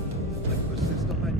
Click the system and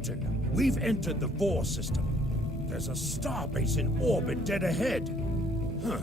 Captain, we've entered the Vor system. There's a starbase in orbit dead ahead. Huh.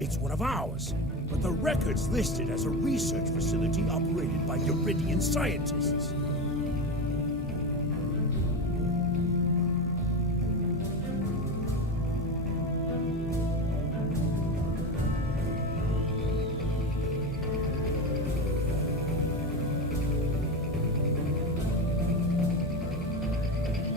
It's one of ours, but the record's listed as a research facility operated by Uridian scientists.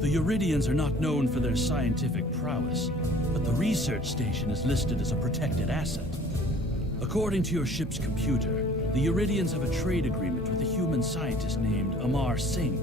The Uridians are not known for their scientific prowess, but the research station is listed as a protected asset. According to your ship's computer, the Uridians have a trade agreement with a human scientist named Amar Singh.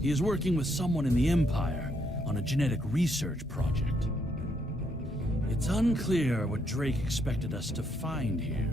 He is working with someone in the Empire on a genetic research project. It's unclear what Drake expected us to find here.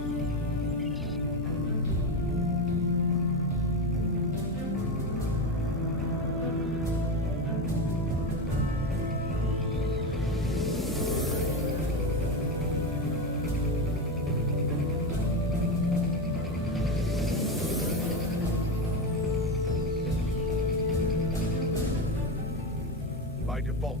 By default,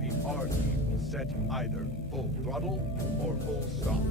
the R key will set either full throttle or full stop.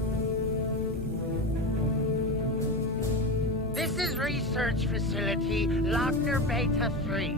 This is Research Facility Logner Beta 3.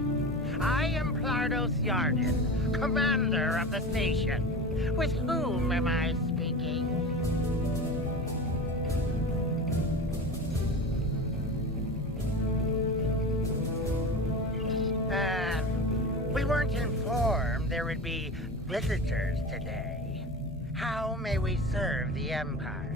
I am Plardos Yarden, commander of the station. With whom am I speaking? We weren't informed there would be visitors today. How may we serve the Empire?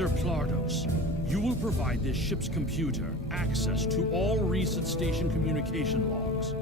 Commander Plardos, you will provide this ship's computer access to all recent station communication logs.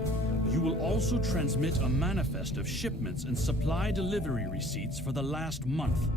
You will also transmit a manifest of shipments and supply delivery receipts for the last month.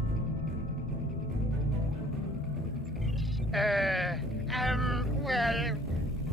Well,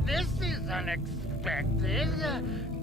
this is unexpected.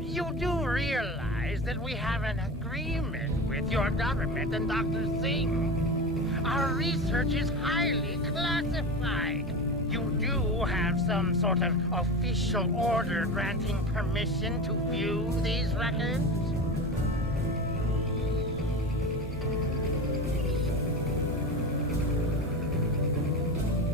You do realize that we have an agreement with your government and Dr. Singh. Our research is highly classified. You do have some sort of official order granting permission to view these records?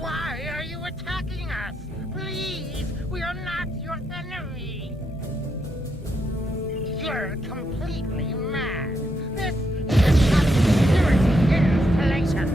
Why are you attacking us? Please, we are not your enemy. You're completely mad. This is a top security installation.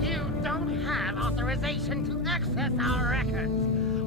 You don't have authorization to access our records.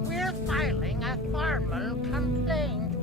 We're filing a formal complaint.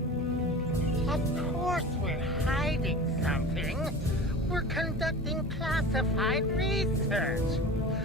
Of course we're hiding something. We're conducting classified research.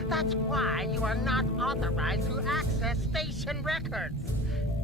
That's why you are not authorized to access station records.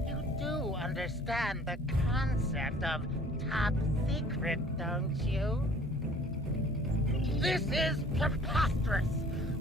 You do understand the concept of top secret, don't you? This is preposterous.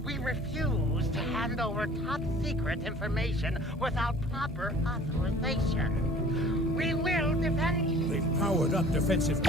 We refuse to hand over top secret information without proper authorization. We will defend... They've powered up defensive...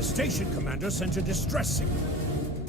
Station commander sent a distress signal.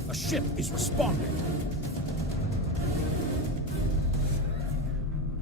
A ship is responding.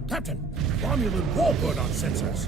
Captain, Romulan warbird on sensors.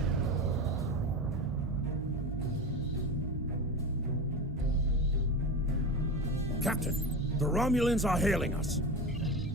Captain, the Romulans are hailing us.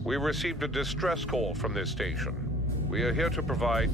We received a distress call from this station. We are here to provide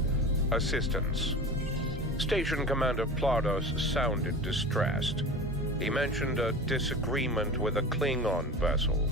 assistance. Station Commander Plardos sounded distressed. He mentioned a disagreement with a Klingon vessel.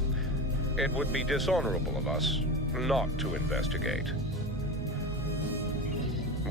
It would be dishonorable of us not to investigate.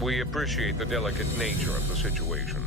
We appreciate the delicate nature of the situation.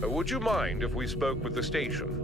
Would you mind if we spoke with the station?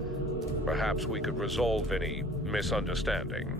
Perhaps we could resolve any misunderstanding.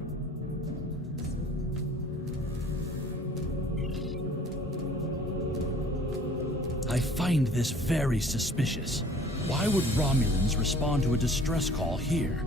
I find this very suspicious. Why would Romulans respond to a distress call here?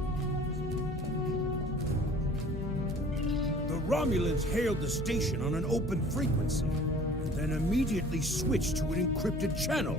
The Romulans hailed the station on an open frequency, and then immediately switched to an encrypted channel.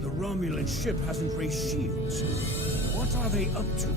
The Romulan ship hasn't raised shields. What are they up to?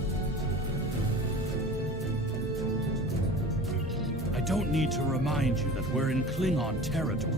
I don't need to remind you that we're in Klingon territory.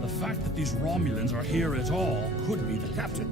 The fact that these Romulans are here at all could be the captain.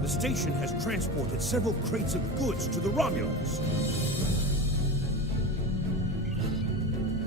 The station has transported several crates of goods to the Romulans.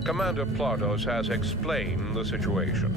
Commander Plardos has explained the situation.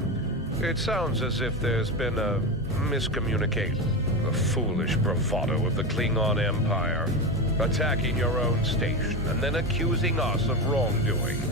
It sounds as if there's been a miscommunication. The foolish bravado of the Klingon Empire. Attacking your own station and then accusing us of wrongdoing.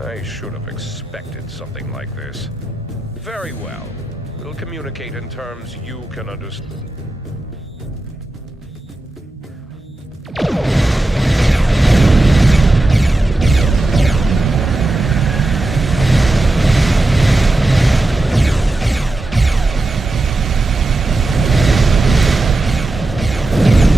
I should have expected something like this. Very well. We'll communicate in terms you can understand.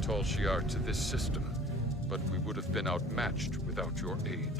Tal Shiar to this system, but we would have been outmatched without your aid.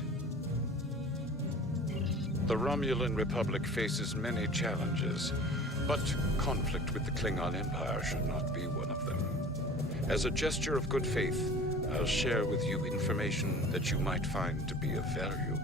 The Romulan Republic faces many challenges, but conflict with the Klingon Empire should not be one of them. As a gesture of good faith, I'll share with you information that you might find to be of value.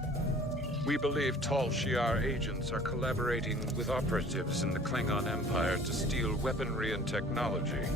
We believe Tal Shiar agents are collaborating with operatives in the Klingon Empire to steal weaponry and technology.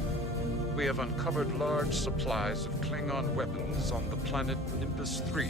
We have uncovered large supplies of Klingon weapons on the planet Nimbus 3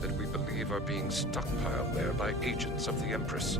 that we believe are being stockpiled there by agents of the Empress.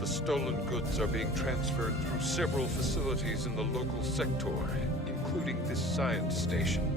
The stolen goods are being transferred through several facilities in the local sector, including this science station.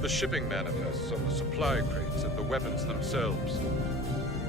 The shipping manifests on the supply crates and the weapons themselves.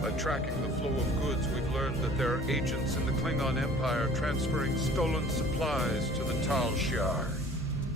By tracking the flow of goods, we've learned that there are agents in the Klingon Empire transferring stolen supplies to the Tal Shiar.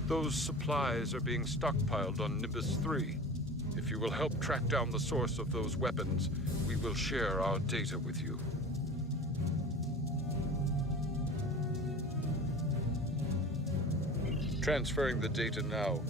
Those supplies are being stockpiled on Nimbus 3. If you will help track down the source of those weapons, we will share our data with you. Transferring the data now.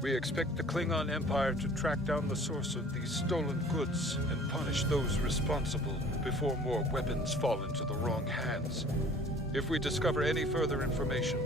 We expect the Klingon Empire to track down the source of these stolen goods and punish those responsible before more weapons fall into the wrong hands. If we discover any further information,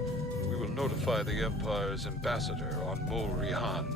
we will notify the Empire's ambassador on Mol Rihan.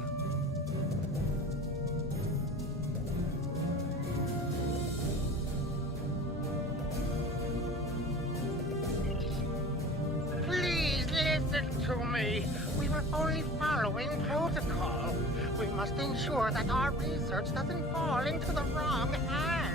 Please listen to me. We were only following protocol. We must ensure that our research doesn't fall into the wrong hands.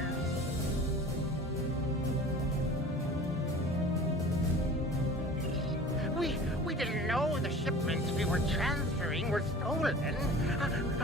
We didn't know the shipments we were transferring were stolen.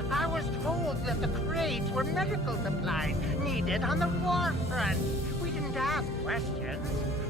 I was told that the crates were medical supplies needed on the war front. We didn't ask questions.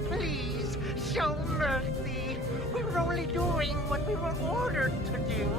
Please, show mercy. We were only doing what we were ordered to do.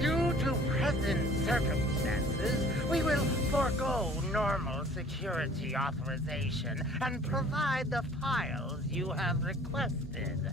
Due to present circumstances, we will forego normal security authorization and provide the files you have requested.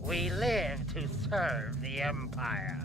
We live to serve the Empire.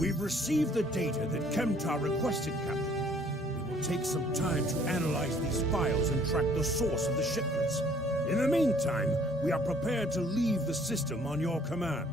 We've received the data that Kemtar requested, Captain. We will take some time to analyze these files and track the source of the shipments. In the meantime, we are prepared to leave the system on your command.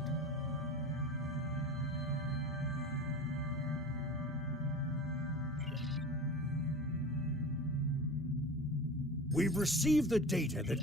We've received the data that...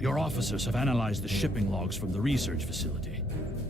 Your officers have analyzed the shipping logs from the research facility.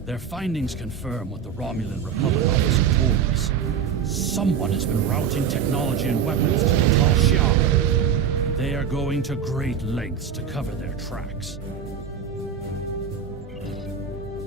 Their findings confirm what the Romulan Republic officer told us. Someone has been routing technology and weapons to the Tal Shiar. They are going to great lengths to cover their tracks.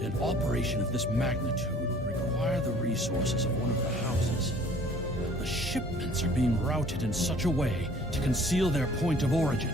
An operation of this magnitude would require the resources of one of the houses. But the shipments are being routed in such a way to conceal their point of origin.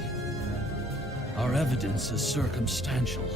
Our evidence is circumstantial.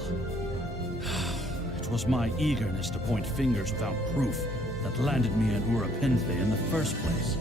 It was my eagerness to point fingers without proof that landed me in Urapenthe in the first place.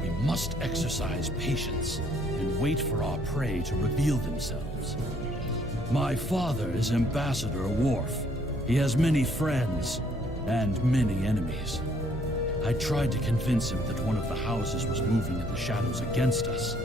We must exercise patience and wait for our prey to reveal themselves. My father is Ambassador Worf. He has many friends and many enemies. I tried to convince him that one of the houses was moving in the shadows against us.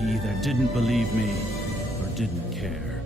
He either didn't believe me or didn't care.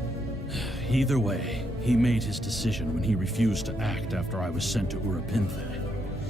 Either way, he made his decision when he refused to act after I was sent to Urapenthe.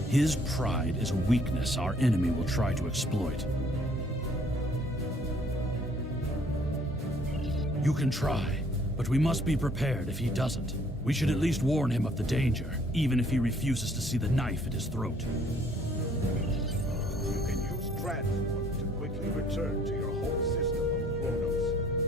His pride is a weakness our enemy will try to exploit. You can try, but we must be prepared if he doesn't. We should at least warn him of the danger, even if he refuses to see the knife at his throat. You can use transport to quickly return to your home system of Kronos.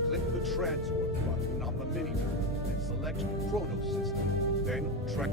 Click the transport button on the minimap and select select Chronos system, then track.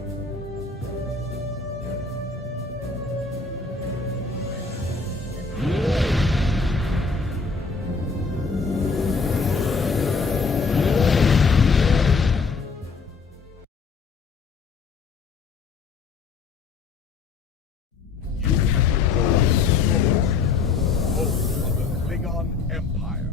Empire.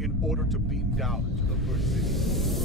In order to beam down to the first city,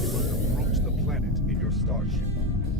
you must approach the planet in your starship.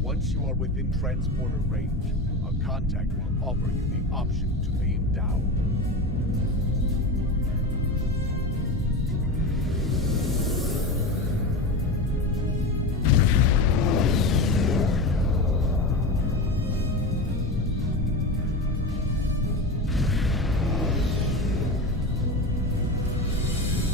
Once you are within transporter range, a contact will offer you the option to beam down.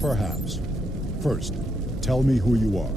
Perhaps. First, tell me who you are.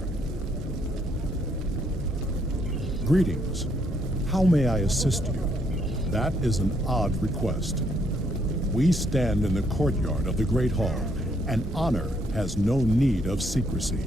Greetings. How may I assist you? That is an odd request. We stand in the courtyard of the Great Hall, and honor has no need of secrecy.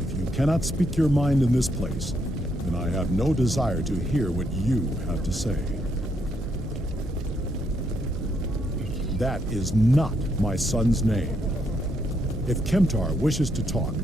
If you cannot speak your mind in this place, then I have no desire to hear what you have to say. That is not my son's name. If Kemtar wishes to talk,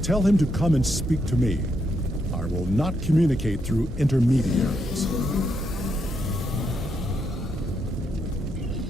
tell him to come and speak to me. I will not communicate through intermediaries.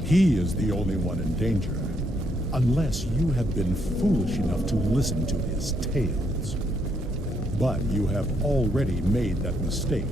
He is the only one in danger, unless you have been foolish enough to listen to his tales. But you have already made that mistake.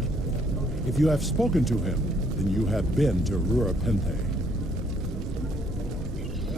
If you have spoken to him, then you have been to Rurapenthe.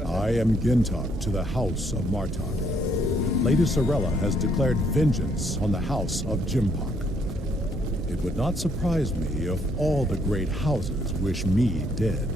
I am Gintok to the House of Martok. Lady Sorella has declared vengeance on the House of Jimpok. It would not surprise me if all the great houses wish me dead.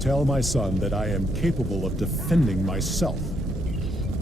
Tell my son that I am capable of defending myself.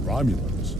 Romulans.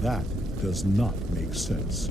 That does not make sense.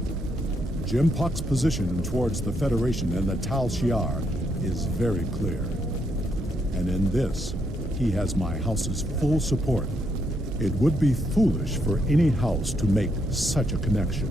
Jimpok's position towards the Federation and the Tal Shiar is very clear. And in this, he has my house's full support. It would be foolish for any house to make such a connection.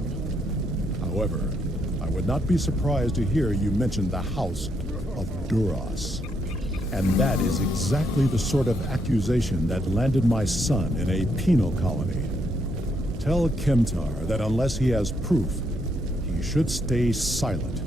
However, I would not be surprised to hear you mention the House of Duras. And that is exactly the sort of accusation that landed my son in a penal colony. Tell Kemtar that unless he has proof, he should stay silent.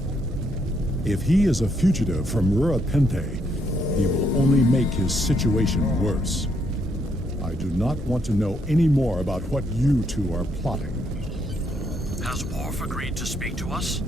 If he is a fugitive from Rurapenthe, he will only make his situation worse. I do not want to know any more about what you two are plotting. Has Worf agreed to speak to us?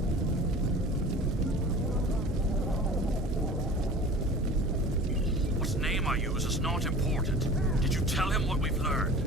What name I use is not important. Did you tell him what we've learned?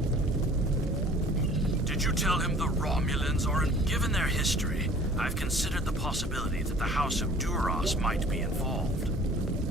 Did you tell him the Romulans are given their history? I've considered the possibility that the House of Duras might be involved.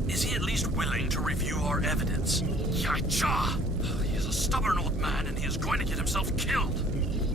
Is he at least willing to review our evidence? Yacha! He is a stubborn old man and he is going to get himself killed.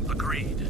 Agreed.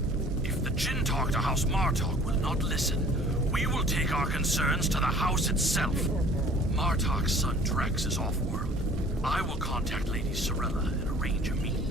If the Jintok to House Martok will not listen, we will take our concerns to the house itself. Martok's son Drex is off-world. I will contact Lady Sorella and arrange a meeting.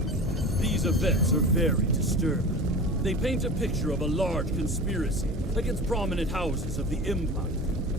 These events are very disturbing. They paint a picture of a large conspiracy against prominent houses of the Empire.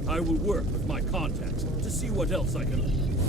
I will work with my contacts to see what else I can...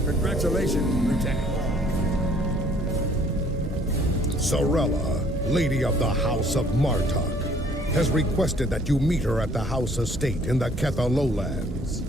Congratulations, Lieutenant. Sorella, Lady of the House of Martok, has requested that you meet her at the House Estate in the Ketha Lowlands.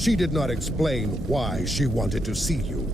She did not explain why she wanted to see you,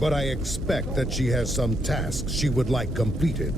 but I expect that she has some tasks she would like completed.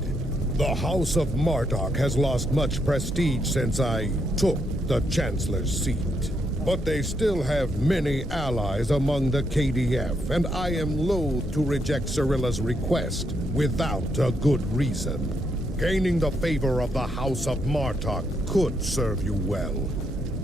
The House of Martok has lost much prestige since I took the Chancellor's seat. But they still have many allies among the KDF, and I am loath to reject Cirilla's request without a good reason. Gaining the favor of the House of Martok could serve you well.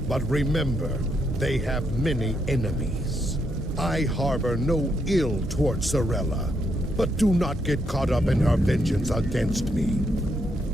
But remember, they have many enemies. I harbor no ill towards Cirilla, but do not get caught up in her vengeance against me.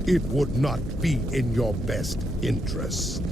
It would not be in your best interest.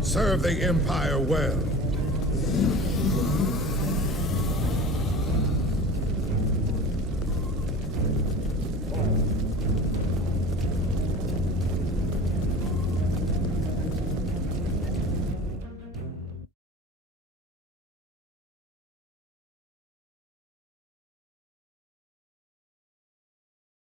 Serve the Empire well.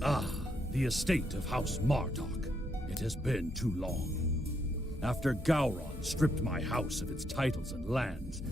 Ah, the estate of House Martok. It has been too long. After Gowron stripped my house of its titles and lands,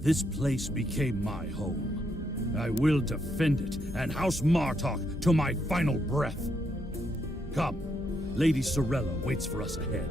this place became my home. I will defend it and House Martok to my final breath. Come, Lady Cirilla waits for us ahead.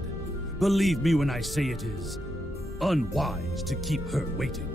Believe me when I say it is unwise to keep her waiting.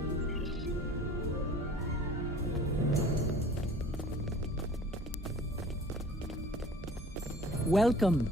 Welcome.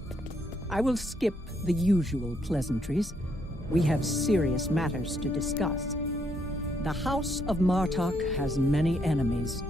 I will skip the usual pleasantries. We have serious matters to discuss. The House of Martok has many enemies.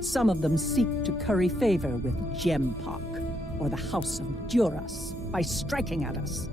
Some of them seek to curry favor with Gempok, or the House of Duras, by striking at us.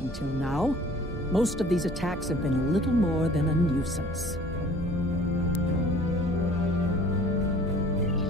Until now, most of these attacks have been little more than a nuisance.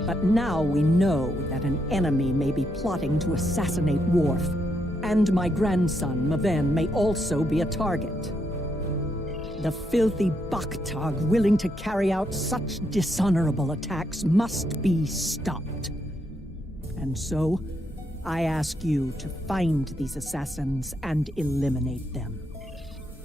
But now we know that an enemy may be plotting to assassinate Worf, and my grandson, Maven, may also be a target. The filthy Baktag willing to carry out such dishonorable attacks must be stopped. And so, I ask you to find these assassins and eliminate them.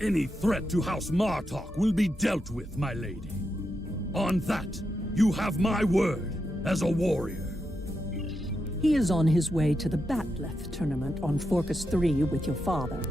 Any threat to House Martok will be dealt with, my lady. On that, you have my word as a warrior. He is on his way to the Batleth tournament on Forcus 3 with your father.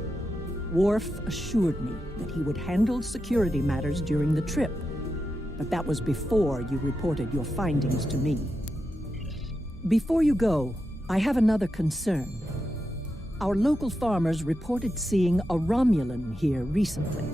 Worf assured me that he would handle security matters during the trip, but that was before you reported your findings to me. Before you go, I have another concern. Our local farmers reported seeing a Romulan here recently.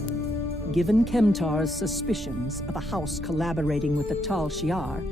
Given Kemtar's suspicions of a house collaborating with the Tal Shiar,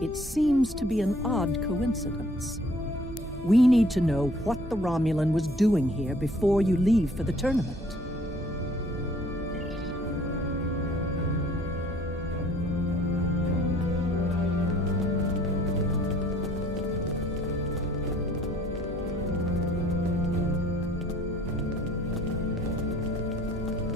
it seems to be an odd coincidence. We need to know what the Romulan was doing here before you leave for the tournament.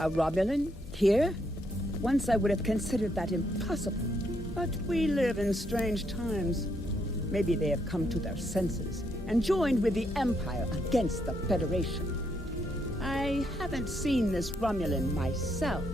A Romulan? Here? Once I would have considered that impossible. But we live in strange times. Maybe they have come to their senses and joined with the Empire against the Federation. I haven't seen this Romulan myself,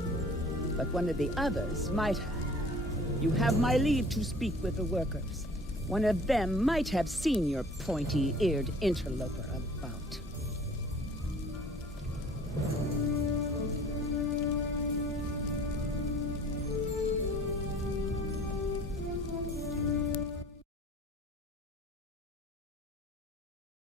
but one of the others might have. You have my leave to speak with the workers. One of them might have seen your pointy-eared interloper about.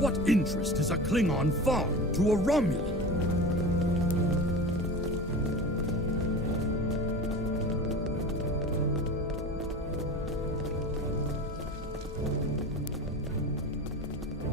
What interest is a Klingon farm to a Romulan?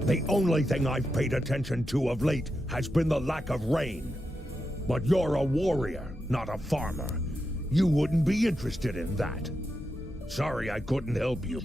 The only thing I've paid attention to of late has been the lack of rain. But you're a warrior, not a farmer. You wouldn't be interested in that. Sorry I couldn't help you.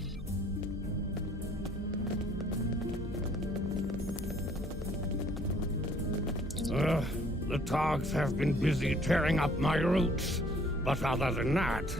The Togs have been busy tearing up my roots, but other than that,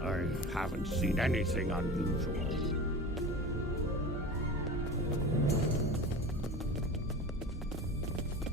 I haven't seen anything unusual.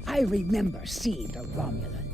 I remember seeing the Romulan.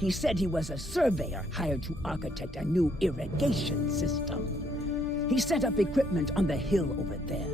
He said he was a surveyor hired to architect a new irrigation system. He set up equipment on the hill over there,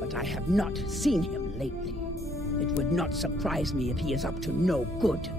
but I have not seen him lately. It would not surprise me if he is up to no good.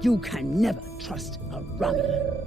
You can never trust a Romulan.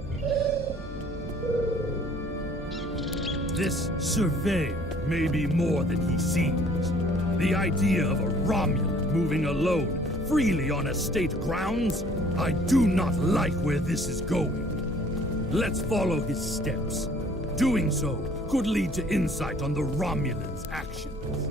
This surveyor may be more than he seems. The idea of a Romulan moving alone freely on estate grounds? I do not like where this is going. Let's follow his steps. Doing so could lead to insight on the Romulan's actions.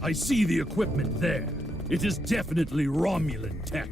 I see the equipment there. It is definitely Romulan tech.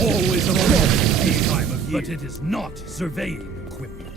Always a problem time of year. But it is not surveying equipment.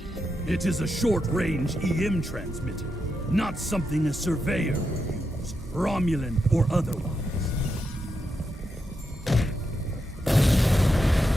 It is a short-range EM transmitter, not something a surveyor would use, Romulan or otherwise.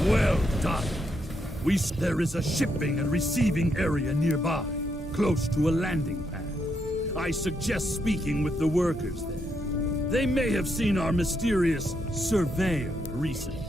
Well done. There is a shipping and receiving area nearby, close to a landing pad. I suggest speaking with the workers there. They may have seen our mysterious surveyor recently.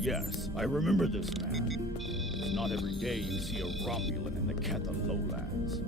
Yes, I remember this man. It's not every day you see a Romulan in the Ketha lowlands.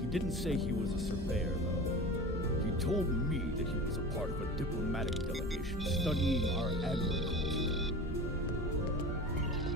He didn't say he was a surveyor, though. He told me that he was a part of a diplomatic delegation studying our agriculture.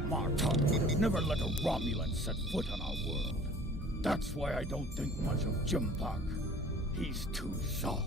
Martok would have never let a Romulan set foot on our world. That's why I don't think much of Jimpak. He's too soft.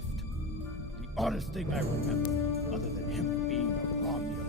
The oddest thing I remember, other than him being a Romulan,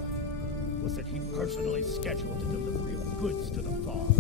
was that he personally scheduled the delivery of goods to the farm.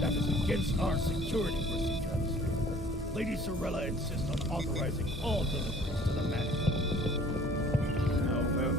That is against our security procedures. Lady Sorella insists on authorizing all deliveries to the man. However,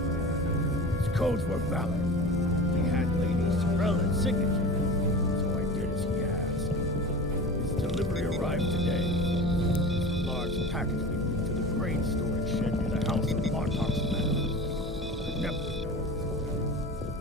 his codes were valid. He had Lady Sorella's signature, so I did as he asked. His delivery arrived today. It's a large package we moved to the grain storage shed near the house of Martok's manor. Never.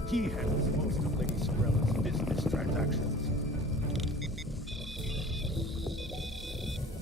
He handles most of Lady Sorella's business transactions.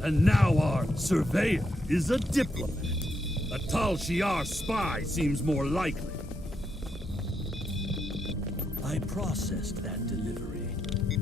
And now our surveyor is a diplomat. A Tal Shiar spy seems more likely. I processed that delivery.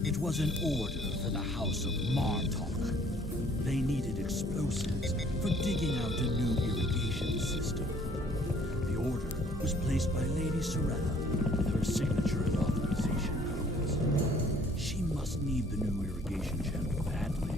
It was an order for the House of Martok. They needed explosives for digging out a new irrigation system. The order was placed by Lady Sorella with her signature and authorization codes. She must need the new irrigation channel badly.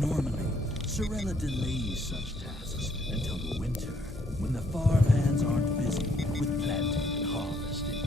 Normally, Sorella delays such tasks until the winter, when the farm hands aren't busy with planting and harvesting.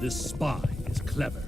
This spy is clever,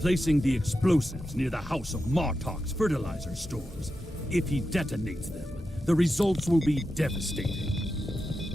placing the explosives near the House of Martok's fertilizer stores. If he detonates them, the results will be devastating.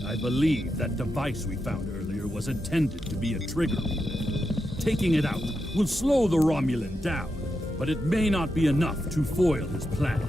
I believe that device we found earlier was intended to be a trigger reader. Taking it out will slow the Romulan down, but it may not be enough to foil his plan.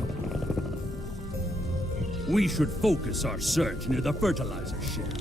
We should focus our search near the fertilizer shed.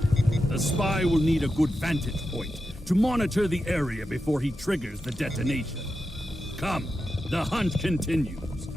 The spy will need a good vantage point to monitor the area before he triggers the detonation. Come, the hunt continues.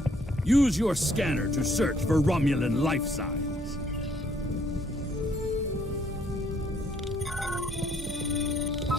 Use your scanner to search for Romulan life signs.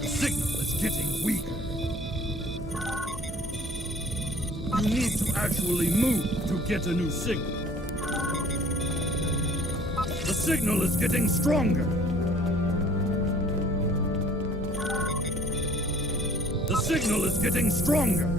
The signal is getting weaker. You need to actually move to get a new signal. The signal is getting stronger. The signal is getting stronger.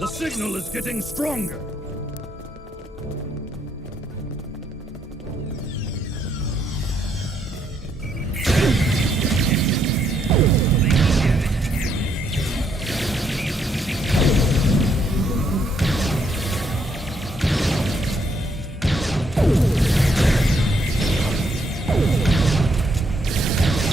The signal is getting stronger.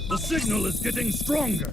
The signal is getting stronger.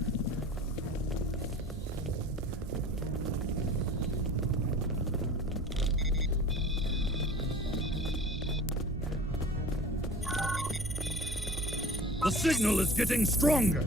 The signal is getting stronger.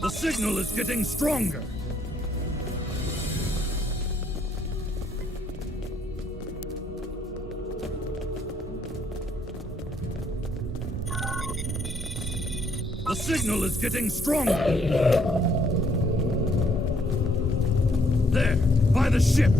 The signal is getting stronger. The signal is getting stronger. There, by the ship.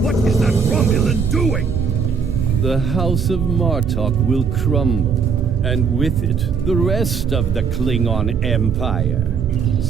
What is that Romulan doing? The House of Martok will crumble, and with it, the rest of the Klingon Empire.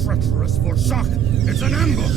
Treacherous Vorsak! It's an ambush!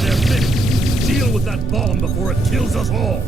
They're finished. Deal with that bomb before it kills us all.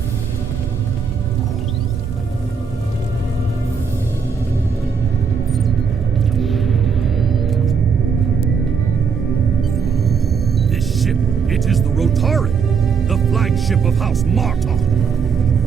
The flagship of House Martok.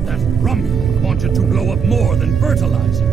That Romulan wanted to blow up more than fertilizer.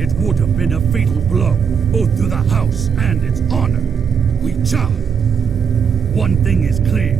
It would have been a fatal blow, both to the House and its honor. We charge. One thing is clear.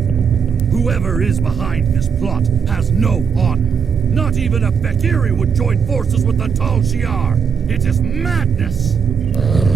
Whoever is behind this plot has no honor. Not even a Fakiri would join forces with the Tal Shiar. It is madness.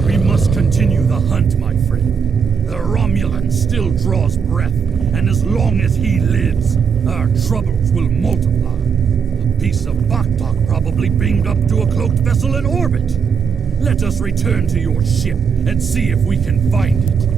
We must continue the hunt, my friend. The Romulan still draws breath, and as long as he lives, our troubles will multiply. A piece of Baktok probably beamed up to a cloaked vessel in orbit. Let us return to your ship and see if we can find it.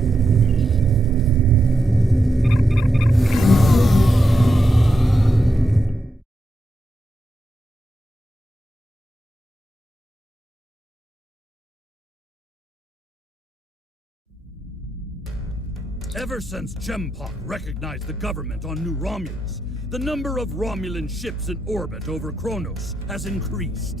Ever since Jempok recognized the government on New Romulus, the number of Romulan ships in orbit over Kronos has increased.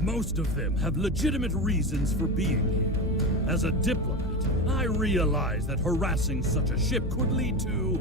Most of them have legitimate reasons for being here. As a diplomat, I realize that harassing such a ship could lead to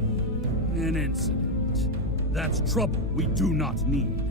an incident. That's trouble we do not need.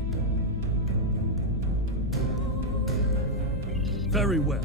Very well.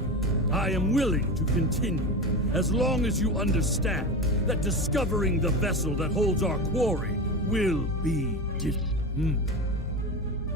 I am willing to continue, as long as you understand that discovering the vessel that holds our quarry will be difficult.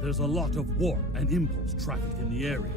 There's a lot of warp and impulse traffic in the area.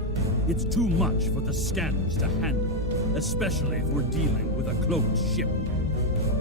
It's too much for the scanners to handle, especially if we're dealing with a cloaked ship.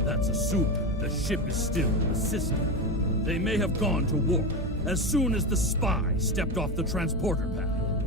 That's assuming the ship is still in the system. They may have gone to warp as soon as the spy stepped off the transporter pad.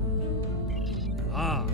Ah,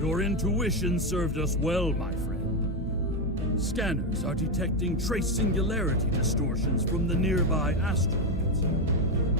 your intuition served us well, my friend. Scanners are detecting trace singularity distortions from the nearby asteroids.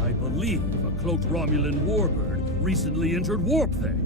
I believe a cloaked Romulan warbird recently entered warp there.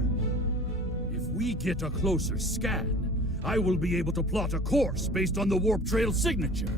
If we get a closer scan, I will be able to plot a course based on the warp trail signature.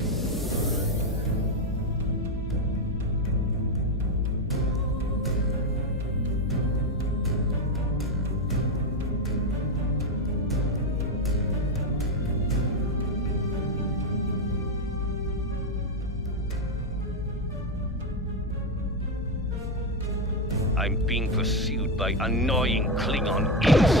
I'm being pursued by annoying Klingon insects.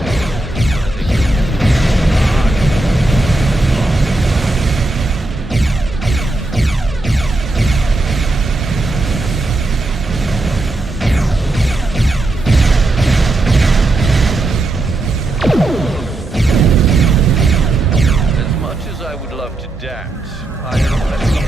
As much as I would love to dance, I don't let the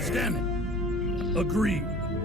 Scanning. Agreed.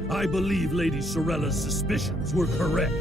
I believe Lady Sorella's suspicions were correct.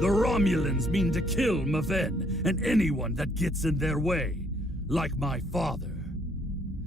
The Romulans mean to kill Maven and anyone that gets in their way, like my father.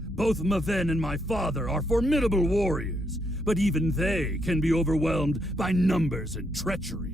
Both Maven and my father are formidable warriors, but even they can be overwhelmed by numbers and treachery.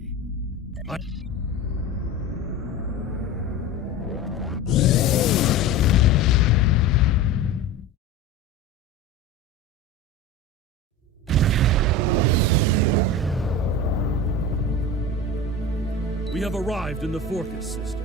We have arrived in the Forcus system.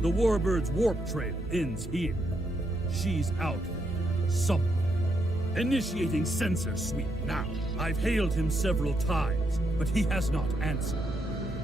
The Warbird's warp trail ends here. She's out there, somewhere. Initiating sensor sweep now. I've hailed him several times, but he has not answered.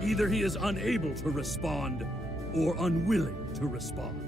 Either he is unable to respond, or unwilling to respond.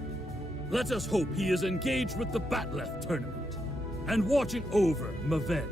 Let us hope he is engaged with the Batleth tournament, and watching over Maven.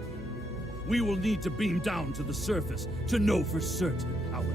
We will need to beam down to the surface to know for certain, however.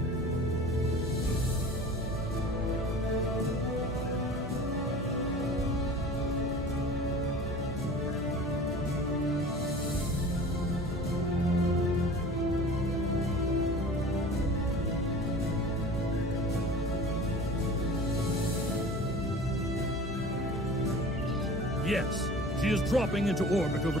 Yes, she is dropping into orbit over...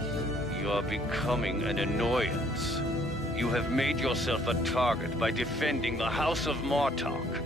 You're becoming an annoyance. You have made yourself a target by defending the House of Martok.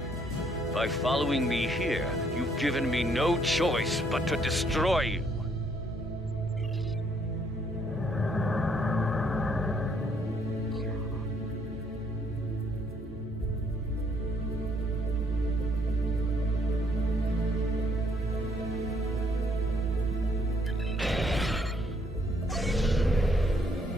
By following me here, you've given me no choice but to destroy you.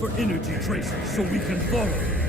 for energy traces so we can follow.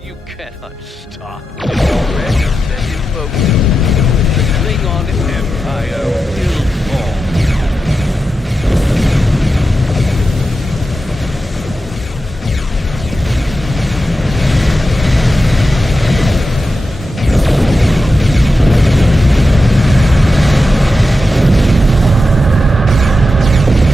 You cannot stop the already set in motion. The Klingon Empire will fall.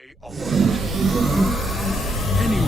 Any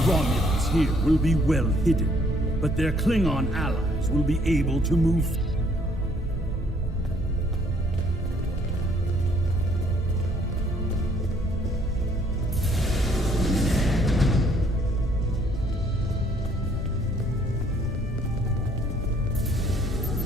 Romulans here will be well hidden, but their Klingon allies will be able to move.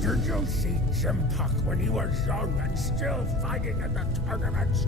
Did you see Jim Puck when he was young and still fighting in the tournaments?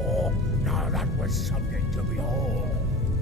Oh, now that was something to behold.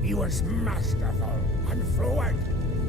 He was masterful and fluent,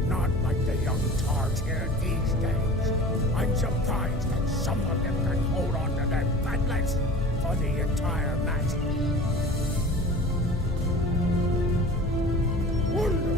not like the young tarts here these days. I'm surprised that some of them can hold on to their batlets for the entire match. Wonderful!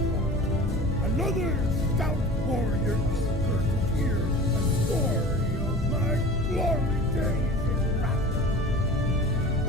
Another stout warrior eager to hear a story of my glory days in battle.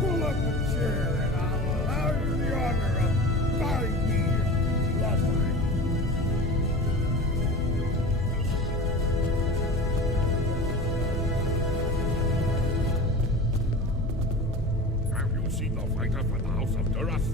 Pull up a chair and I'll allow you the honor of bowing me your bloodline. Have you seen the fighter for the House of Duras?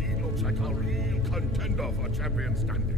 He looks like a real contender for champion standing.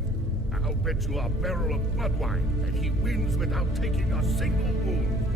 I'll bet you a barrel of blood wine that he wins without taking a single wound.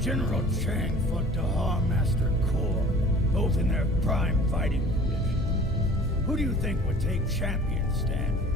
General Chang fought Dahar Master Kor, both in their prime fighting condition. Who do you think would take champion standing?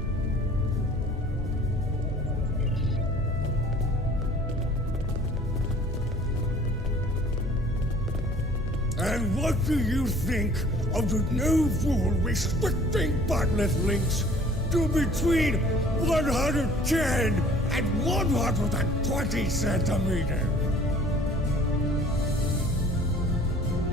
And what do you think of the new rule restricting botlet links to between 110 and 120 centimeters?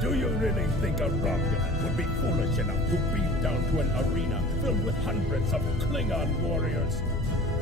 Do you really think a Romulan would be foolish enough to beam down to an arena filled with hundreds of Klingon warriors?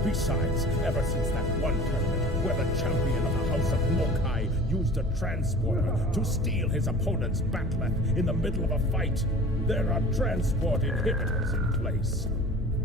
Besides, ever since that one tournament where the champion of the House of Mokai used a transporter to steal his opponent's batleth in the middle of a fight, there are transport inhibitors in place.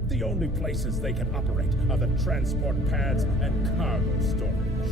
The only places they can operate are the transport pads and cargo storage.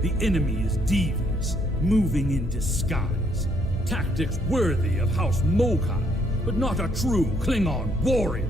The enemy is devious, moving in disguise. Tactics worthy of House Mokai, but not a true Klingon warrior.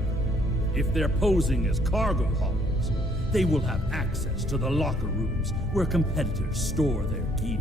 If they're posing as cargo haulers, they will have access to the locker rooms where competitors store their gear.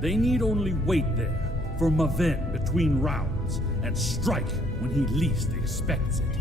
They need only wait there for Maven between rounds and strike when he least expects it.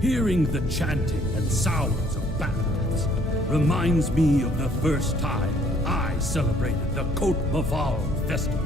Hearing the chanting and sounds of batlets reminds me of the first time I celebrated the Côte Maval festival.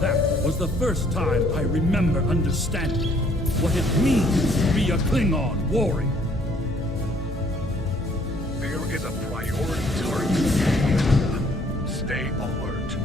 That was the first time I remember understanding what it means to be a Klingon warrior. There is a priority target. Stay alert.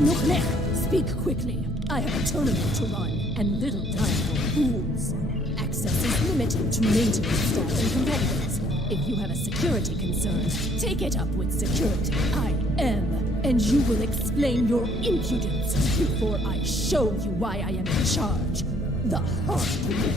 Nuclear, speak quickly. I have a tournament to run, and little time for fools. Access is limited to maintenance staff and competitors. If you have a security concern, take it up with security. I am, and you will explain your impudence before I show you why I am in charge. The hard way.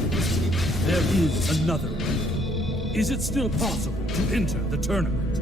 There is another way. Is it still possible to enter the tournament?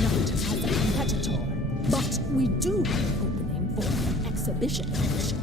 Not as a competitor, but we do have an opening for an exhibition match.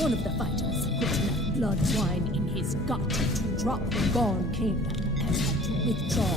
One of the fighters put enough blood wine in his gut to drop the Gone King and had to withdraw.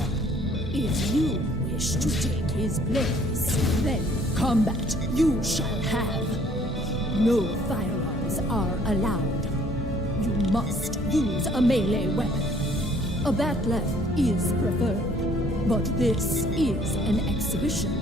If you wish to take his place, then combat you shall have. No firearms are allowed. You must use a melee weapon. A batleth is preferred, but this is an exhibition,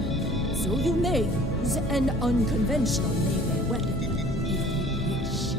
so you may use an unconventional melee weapon if you wish.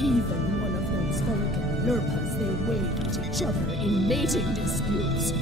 Even one of those Vulcan lurpas they wave at each other in mating disputes.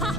Ha!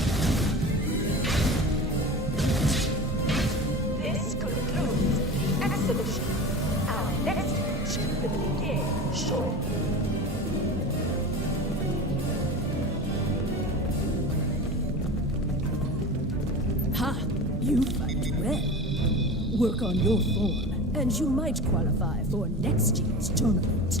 Work on your form, and you might qualify for next year's tournament.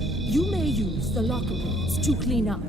You may use the locker rooms to clean up.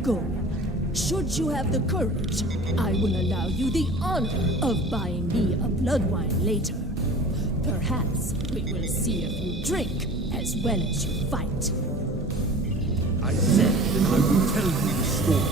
Go. Should you have the courage, I will allow you the honor of buying me a blood wine later. Perhaps we will see if you drink as well as you fight. I said that I will tell you the story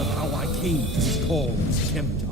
of how I came to be called Chemtok.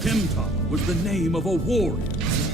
Chemtok was the name of a warrior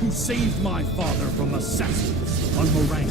who saved my father from assassins on Maranga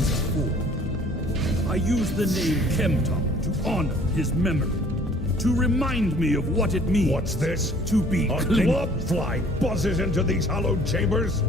4. I used the name Chemtok to honor his memory, to remind me of what it means. What's this? To be A Klingon. globfly buzzes into these hallowed chambers?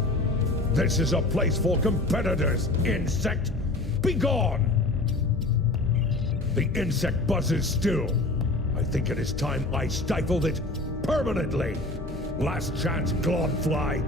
This is a place for competitors, insect! Be gone! The insect buzzes still. I think it is time I stifled it permanently. Last chance, globfly.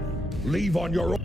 Leave on your own.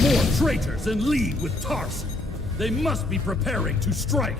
More traitors in league with Tarson. They must be preparing to strike.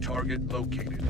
Target located.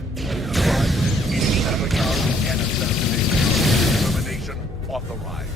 Sabotage and assassination. Termination authorized.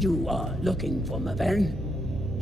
You are looking for Maven?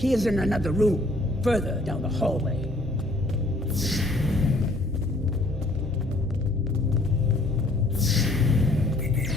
He is in another room, further down the hallway.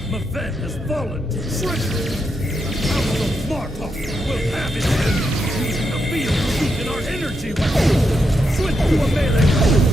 Maven has fallen to treachery. The House of Martok will have its end, using the field to weaken our energy weapons. Switch to a melee weapon.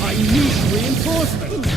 I need reinforcements!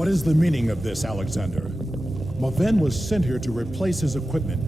What is the meaning of this, Alexander? Maven was sent here to replace his equipment,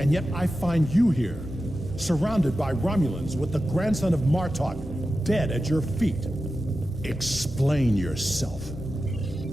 and yet I find you here, surrounded by Romulans with the grandson of Martok dead at your feet. Explain yourself.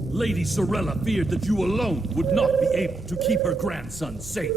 Lady Sorella feared that you alone would not be able to keep her grandson safe.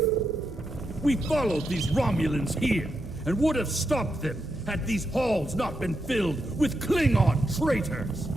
We followed these Romulans here, and would have stopped them had these halls not been filled with Klingon traitors.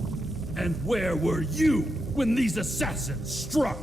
And where were you when these assassins struck?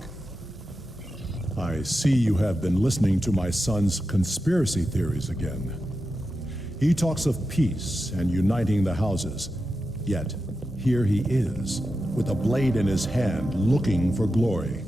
I see you have been listening to my son's conspiracy theories again. He talks of peace and uniting the houses, yet here he is, with a blade in his hand, looking for glory.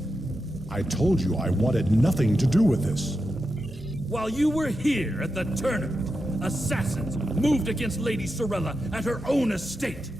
I told you I wanted nothing to do with this. While you were here at the tournament, assassins moved against Lady Sorella at her own estate.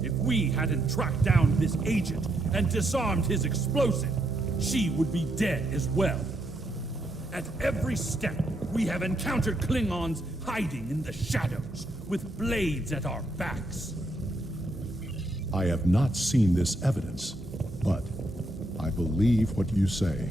If we hadn't tracked down this agent and disarmed his explosive, she would be dead as well. At every step, we have encountered Klingons hiding in the shadows, with blades at our backs. I have not seen this evidence, but I believe what you say.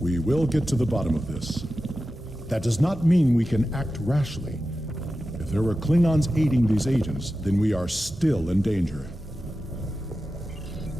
We will get to the bottom of this. That does not mean we can act rashly. If there were Klingons aiding these agents, then we are still in danger.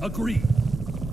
Agreed.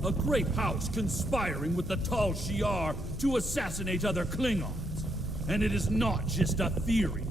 A great house conspiring with the Tal Shiar to assassinate other Klingons. And it is not just a theory.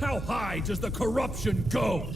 How high does the corruption go?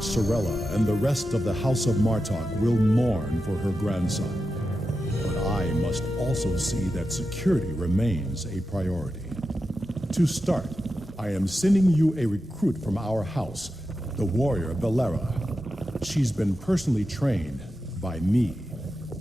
Sorella and the rest of the House of Martok will mourn for her grandson. But I must also see that security remains a priority. To start, I am sending you a recruit from our house, the warrior Valera. She's been personally trained by me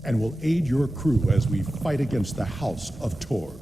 and will aid your crew as we fight against the House of Torg.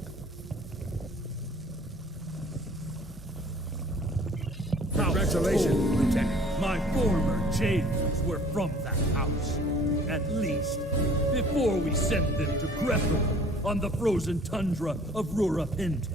Congratulations, Lieutenant. My former jailers were from that house. At least, before we sent them to Grethel on the frozen tundra of Rurapente.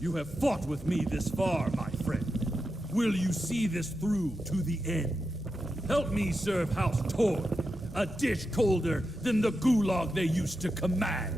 You have fought with me this far, my friend. Will you see this through to the end? Help me serve House Torg, a dish colder than the gulag they used to command.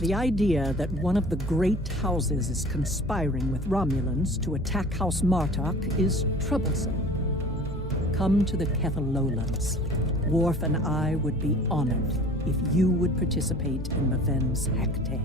The idea that one of the great houses is conspiring with Romulans to attack House Martok is troublesome. Come to the Kethel Lowlands. Worf and I would be honored if you would participate in Maven's Hecate.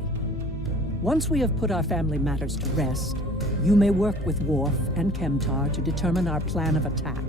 Once we have put our family matters to rest, you may work with Worf and Kemtar to determine our plan of attack.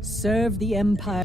Serve the Empire.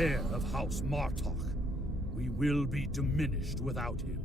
Heir of House Martok. We will be diminished without him.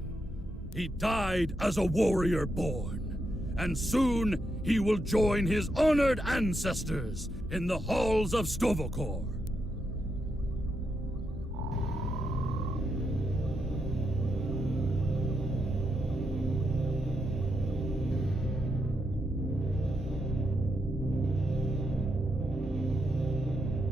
He died as a warrior born, and soon he will join his honored ancestors in the halls of Stovokor.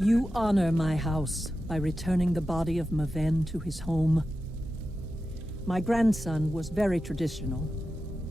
You honor my house by returning the body of Maven to his home. My grandson was very traditional.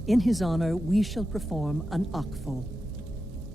In his honor, we shall perform an akfol.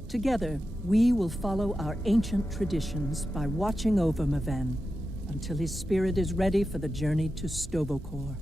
Together, we will follow our ancient traditions by watching over Maven until his spirit is ready for the journey to Stovokor.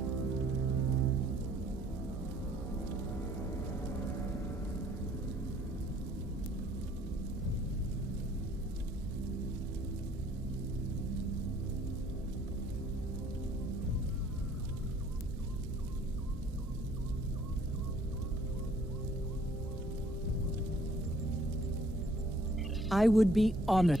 I would be honored.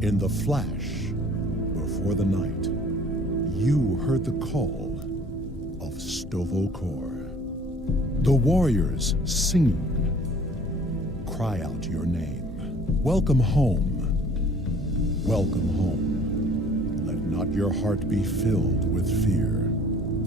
In the flash, before the night, you heard the call of Stovokor. The warriors singing. Cry out your name. Welcome home. Welcome home. Let not your heart be filled with fear.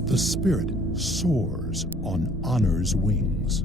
The spirit soars on honor's wings.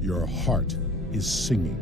Your heart is singing.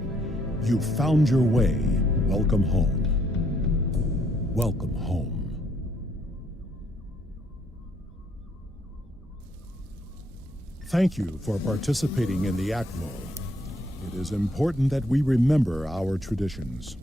You found your way. Welcome home. Welcome home. Thank you for participating in the ACMO. It is important that we remember our traditions.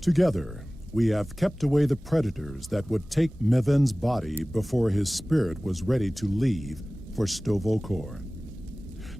Together, we have kept away the predators that would take Meven's body before his spirit was ready to leave for Stovokor.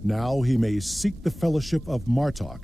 Now he may seek the fellowship of Martok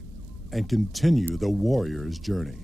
and continue the warrior's journey.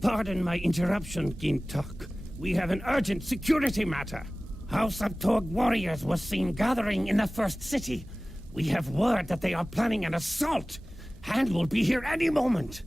Pardon my interruption, Gintok. We have an urgent security matter. House of Torg warriors was seen gathering in the first city. We have word that they are planning an assault. Hand will be here any moment.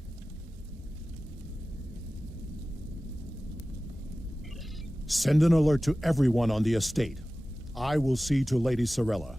Send an alert to everyone on the estate. I will see to Lady Sorella.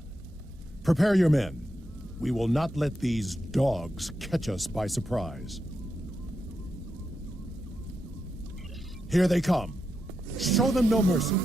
Prepare your men. We will not let these dogs catch us by surprise. Here they come. Show them no mercy.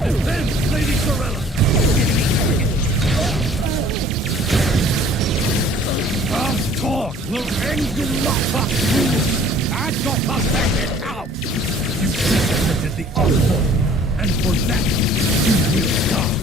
Defend Lady Sorella! House Torg will end you not and your pathetic house! You disrespected the Outlaw, and for that, you will die.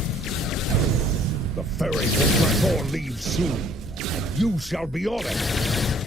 The ferry for Drathor leaves soon, and you shall be on it,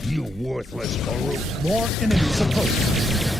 you worthless Karuk. More enemies approach.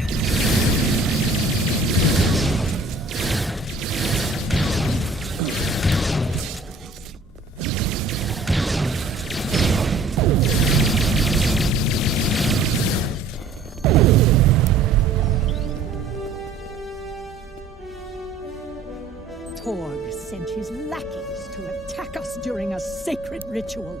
Torg sent his lackeys to attack us during a sacred ritual.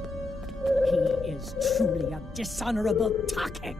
He is truly a dishonorable Takeg,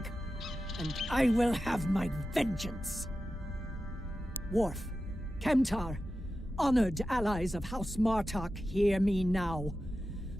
and I will have my vengeance. Worf, Kemtar, honored allies of House Martok, hear me now.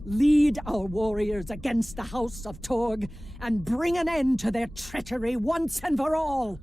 Lead our warriors against the House of Torg and bring an end to their treachery once and for all.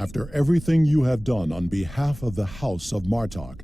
After everything you have done on behalf of the House of Martok,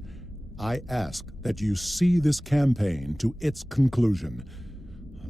I ask that you see this campaign to its conclusion.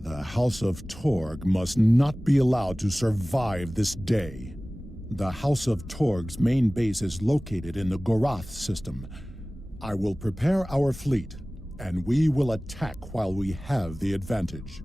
The House of Torg must not be allowed to survive this day. The House of Torg's main base is located in the Gorath system. I will prepare our fleet, and we will attack while we have the advantage.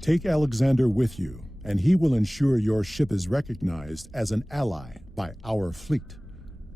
Take Alexander with you, and he will ensure your ship is recognized as an ally by our fleet.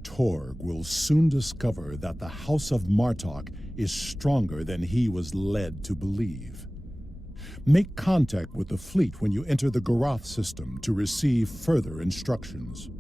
Torg will soon discover that the House of Martok is stronger than he was led to believe. Make contact with the fleet when you enter the Gorath system to receive further instructions.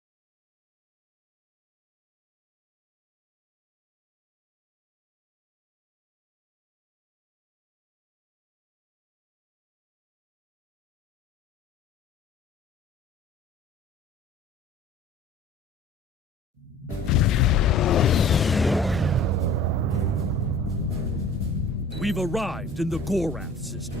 We've arrived in the Gorath system.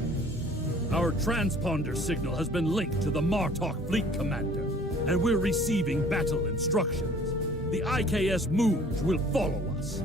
Our transponder signal has been linked to the Martok fleet commander, and we're receiving battle instructions. The IKS moves will follow us.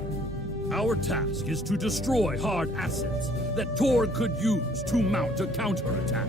Our task is to destroy hard assets that Torg could use to mount a counterattack.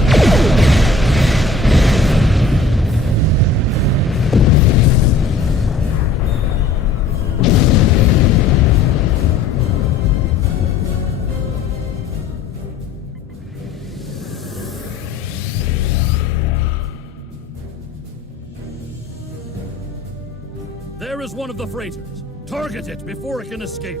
There is one of the freighters. Target it before it can escape.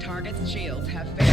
Target's shields have failed.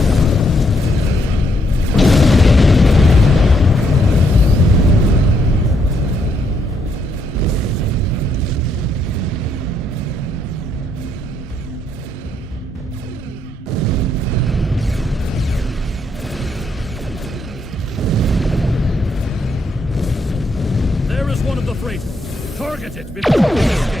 freighter. Target it before we escape.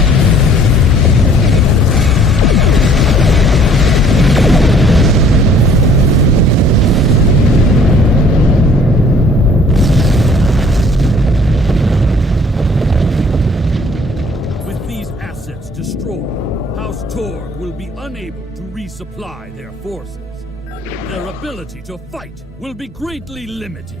Supply their forces. Their ability to fight will be greatly limited.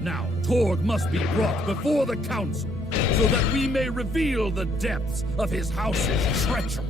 Now, Torg must be brought before the Council so that we may reveal the depths of his house's treachery.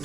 At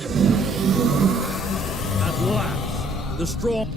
last, the strong...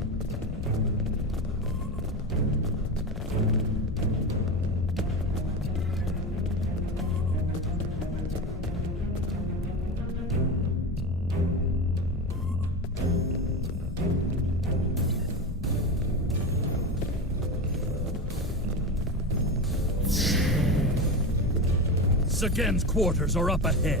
Sagan's quarters are up ahead.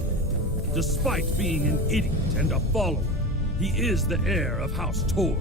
Despite being an idiot and a follower, he is the heir of House Torg.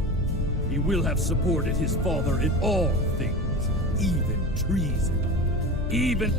He will have supported his father in all things, even treason. Even...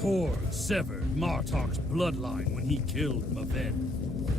Torg severed Martok's bloodline when he killed Maven.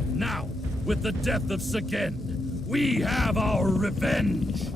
Now, with the death of Sagen, we have our revenge!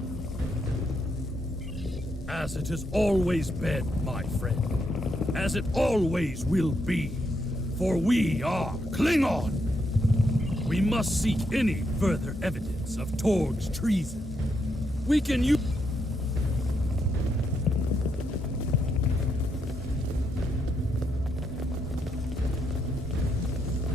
As it has always been, my friend. As it always will be. For we are Klingon! We must seek any further evidence of Torg's treason. We can use...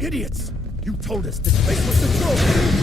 Idiots! You told us this place was secure!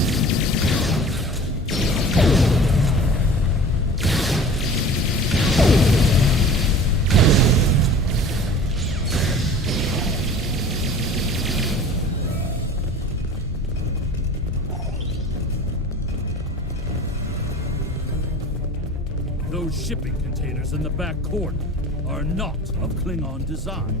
Those shipping containers in the back corner are not of Klingon design.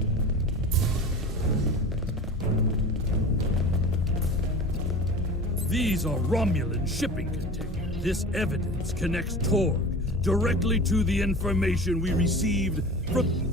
These are Romulan shipping containers. This evidence connects Torg directly to the information we received from...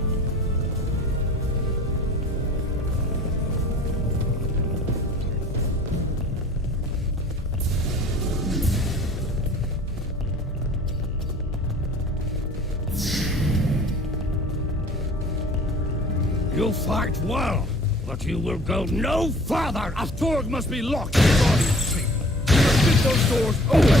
You fight well, but you will go no further. Torg must be locked in his audience chamber. We must get those doors open.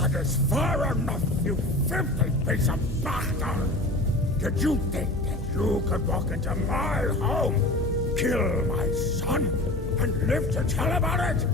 That is far enough, you filthy piece of bastard! Did you think that you could walk into my home, kill my son, and live to tell about it?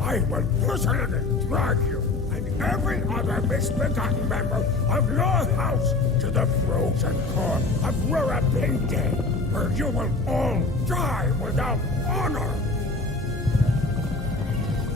I will personally drag you and every other misbegotten member of your house to the frozen core of Rurapente, where you will all die without honor!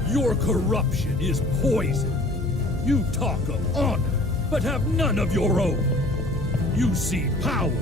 Your corruption is poison. You talk of honor, but have none of your own. You see power,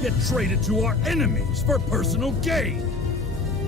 yet trade it to our enemies for personal gain.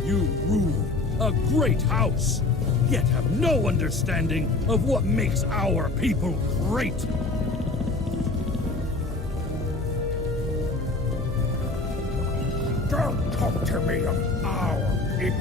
You rule a great house, yet have no understanding of what makes our people great. Don't talk to me of our people,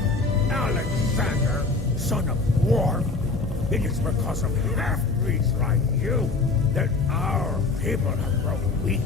Alexander, son of Worf. It is because of half-breeds like you that our people have grown weak.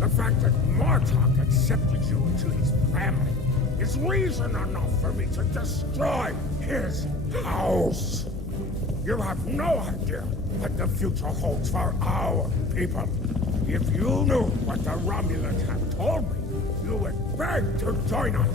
The fact that Martok accepted you into his family is reason enough for me to destroy his house. You have no idea what the future holds for our people. If you knew what the Romulans have told me, you would beg to join us.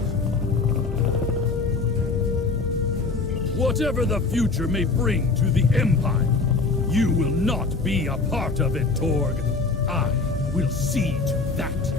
Whatever the future may bring to the Empire, you will not be a part of it, Torg. I will see to that.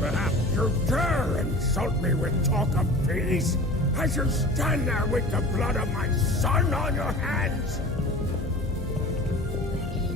Perhaps you dare insult me with talk of peace as you stand there with the blood of my son on your hands.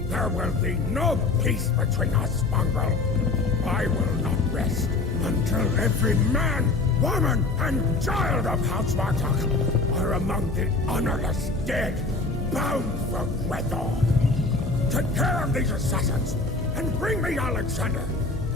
There will be no peace between us, mongrel. I will not rest until every man, woman, and child of House Martok are among the honorless dead, bound for Greathor. Take care of these assassins, and bring me Alexander.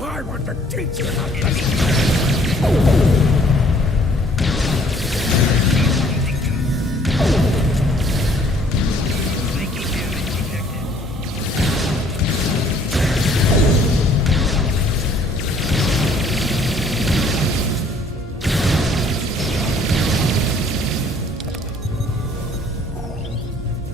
I want to teach him a lesson.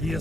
He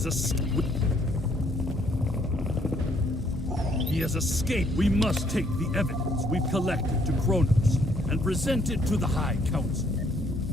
has escaped. We must take the evidence we've collected to Kronos and present it to the High Council.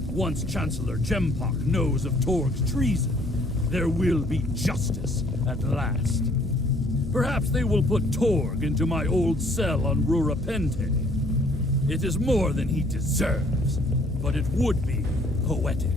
Once Chancellor Jempok knows of Torg's treason, there will be justice at last. Perhaps they will put Torg into my old cell on Rurapente. It is more than he deserves, but it would be poetic.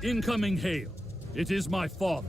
Incoming hail. It is my father.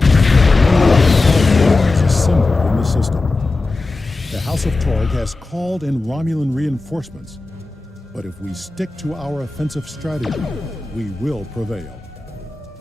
Is assembled in the system. The House of Torg has called in Romulan reinforcements, but if we stick to our offensive strategy, we will prevail.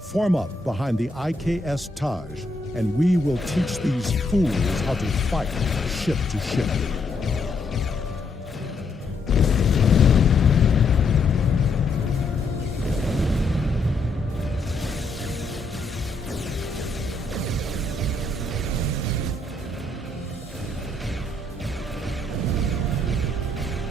Form up behind the IKS Taj, and we will teach these fools how to fight ship to ship.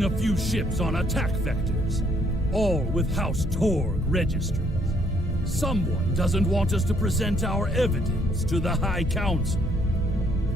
patrolling a few ships on attack vectors, all with House Torg registries. Someone doesn't want us to present our evidence to the High Council.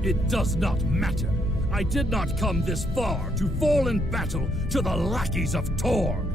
It does not matter. I did not come this far to fall in battle to the lackeys of Torg.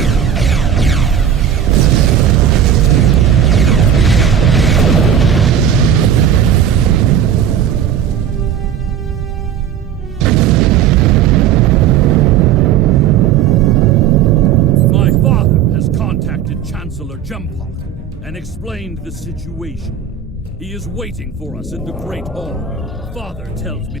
And explained the situation. He is waiting for us in the Great Hall. Father tells me...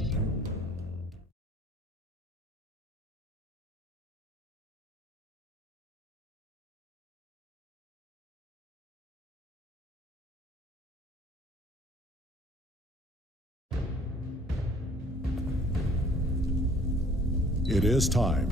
It is time.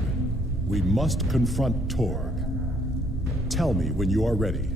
We must confront Torg. Tell me when you are ready.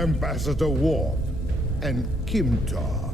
Ambassador Worf and Kimtar.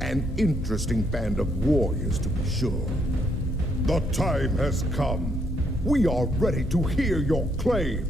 An interesting band of warriors, to be sure. The time has come. We are ready to hear your claim.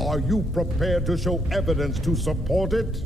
Are you prepared to show evidence to support it?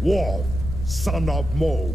Worf, son of Moog,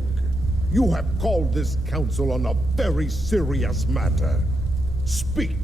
you have called this council on a very serious matter. Speak.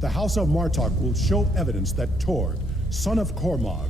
The House of Martok will show evidence that Torg, son of Cormog,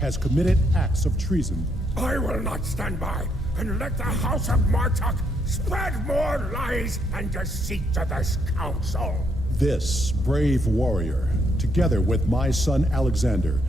has committed acts of treason. I will not stand by and let the House of Martok spread more lies and deceit to this council. This brave warrior, together with my son Alexander,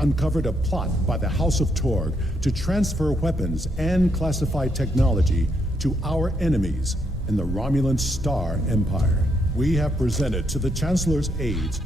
uncovered a plot by the House of Torg to transfer weapons and classified technology to our enemies in the Romulan Star Empire. We have presented to the Chancellor's aides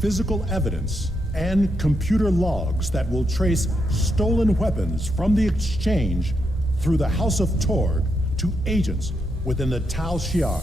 physical evidence and computer logs that will trace stolen weapons from the exchange through the House of Torg to agents within the Tal Shiar.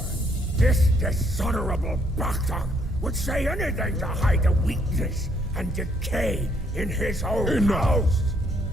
This dishonorable bastard would say anything to hide the weakness and decay in his own house.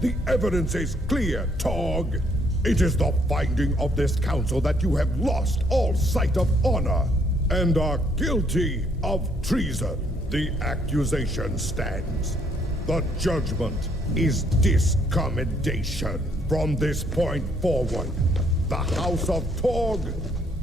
The evidence is clear, Torg. It is the finding of this council that you have lost all sight of honor and are guilty of treason. The accusation stands. The judgment is discommendation. From this point forward, the House of Torg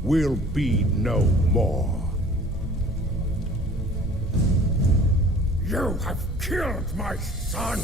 will be no more. You have killed my son!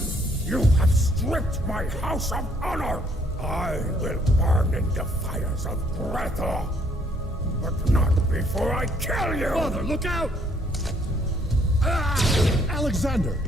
You have stripped my house of honor! I will burn in the fires of Breathor! But not before I kill you! Father, look out! Alexander!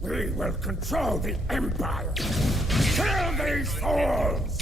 We will control the Empire! Kill these fools!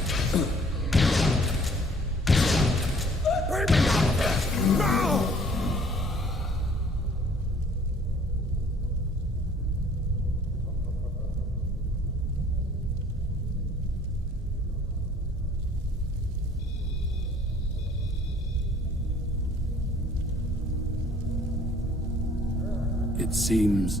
It seems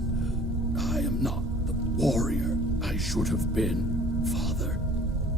I am not the warrior I should have been, Father.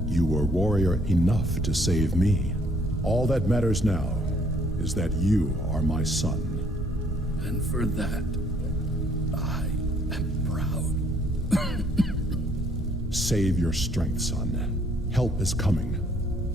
You were warrior enough to save me. All that matters now is that you are my son. And for that, I am proud. Save your strength, son. Help is coming.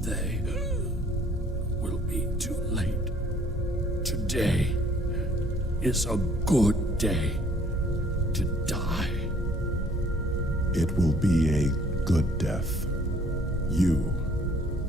They will be too late. Today is a good day to die. It will be a good death. You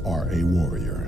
are a warrior.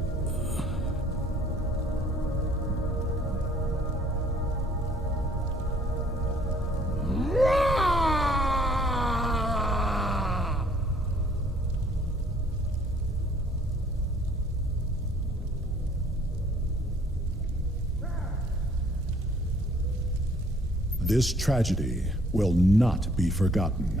This tragedy will not be forgotten.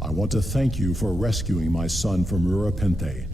I want to thank you for rescuing my son from Rurapente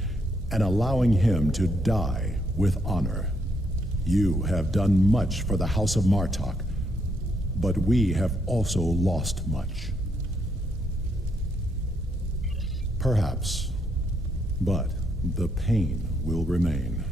and allowing him to die with honor. You have done much for the House of Martok, but we have also lost much. Perhaps, but the pain will remain.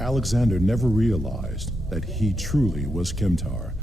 Alexander never realized that he truly was Kimtar,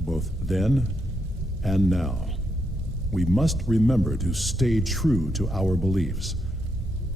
both then and now. We must remember to stay true to our beliefs.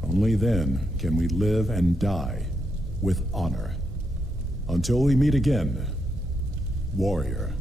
Only then can we live and die with honor. Until we meet again, warrior.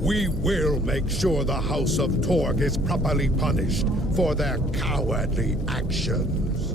We will make sure the House of Torg is properly punished for their cowardly actions.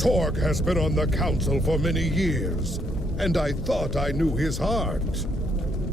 Torg has been on the council for many years, and I thought I knew his heart.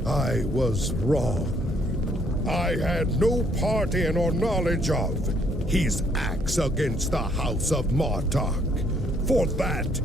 I was wrong. I had no part in or knowledge of his acts against the House of Martok. For that,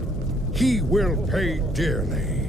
he will pay dearly.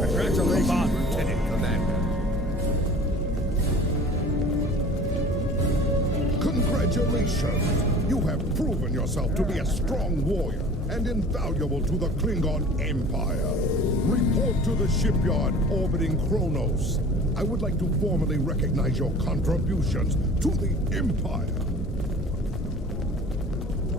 Congratulations, Lieutenant Commander. Congratulations! You have proven yourself to be a strong warrior and invaluable to the Klingon Empire. Report to the shipyard orbiting Kronos. I would like to formally recognize your contributions to the Empire.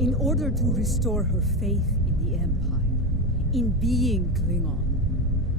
In order to restore her faith in the Empire, in being Klingon,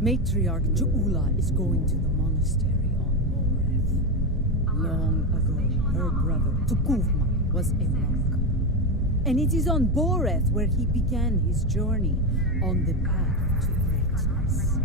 Matriarch Ju'ula is going to the monastery on Boreth. Long ago, her brother Tukuvma was a monk. And it is on Boreth where he began his journey on the path to greatness.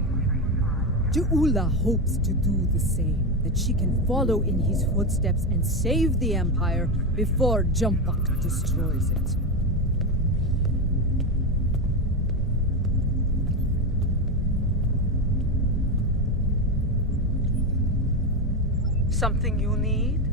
Ju'ula hopes to do the same, that she can follow in his footsteps and save the Empire before Jumpak destroys it. Something you need?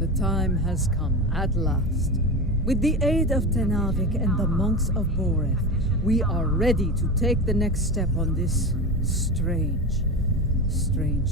The time has come, at last. With the aid of Tenavik and the monks of Boreth, we are ready to take the next step on this strange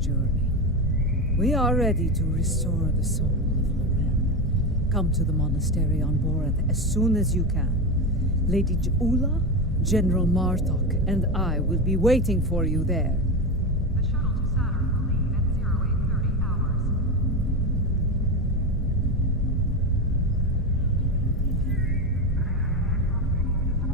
journey. We are ready to restore the soul of Loren. Come to the monastery on Boreth as soon as you can. Lady Ju'ula, General Martok, and I will be waiting for you there.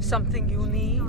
Something you need?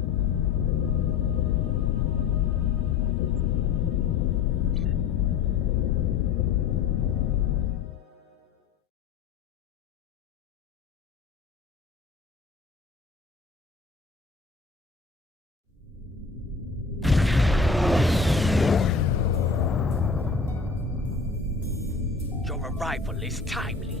Your arrival is timely.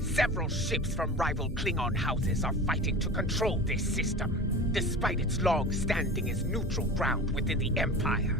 Several ships from rival Klingon houses are fighting to control this system, despite its long standing as neutral ground within the Empire.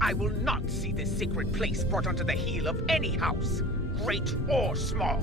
I will not see this sacred place brought under the heel of any house, great or small.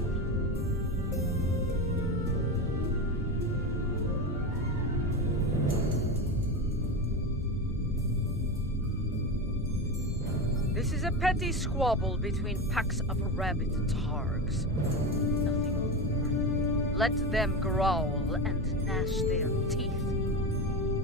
This is a petty squabble between packs of rabid targs. Nothing more. Let them growl and gnash their teeth.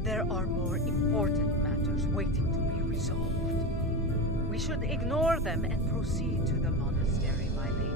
There are more important matters waiting to be resolved. We should ignore them and proceed to the monastery, my lady.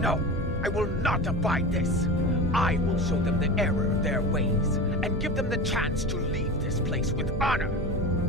No, I will not abide this. I will show them the error of their ways and give them the chance to leave this place with honor.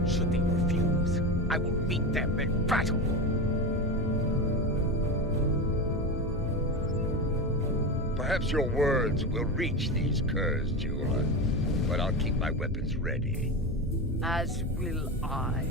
Should they refuse, I will meet them in battle. Perhaps your words will reach these curs, Ju'ula, but I'll keep my weapons ready. As will I.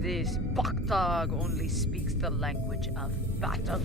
This Baktag only speaks the language of battle.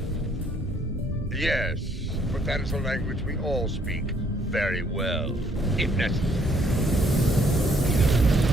Yes, but that is a language we all speak very well, if necessary.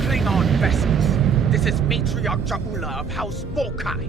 Klingon vessels, this is Matriarch Ju'ula of House Mokai.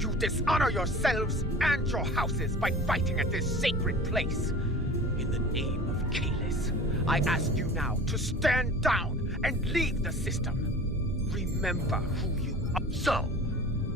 You dishonor yourselves and your houses by fighting at this sacred place. In the name of Kalis, I ask you now to stand down and leave the system. Remember who you are. So,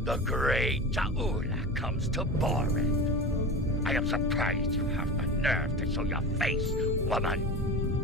the great Ju'ula comes to Boreth. I am surprised you have the nerve to show your face, woman.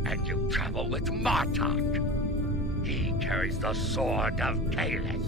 And you travel with Martok. He carries the sword of Kalis.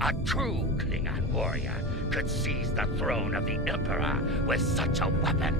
A true Klingon warrior could seize the throne of the Emperor with such a weapon.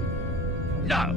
No,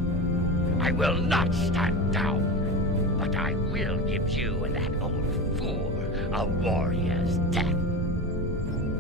I will not stand down, but I will give you and that old fool a warrior's death.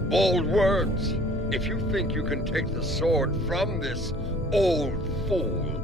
Bold words. If you think you can take the sword from this old fool,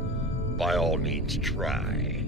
by all means try.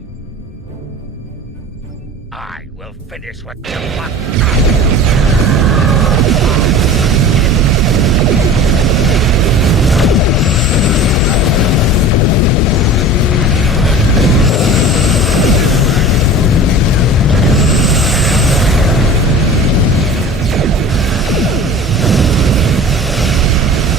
I will finish what you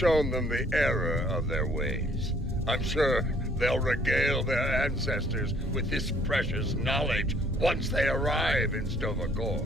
shown them the error of their ways. I'm sure they'll regale their ancestors with this precious knowledge once they arrive in Stovacor.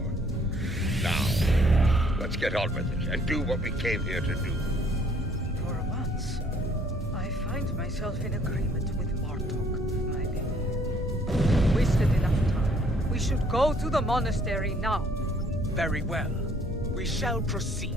Now, let's get on with it and do what we came here to do. For once, I find myself in agreement with Martok, my lady. Wasted enough time. We should go to the monastery now. Very well. We shall proceed.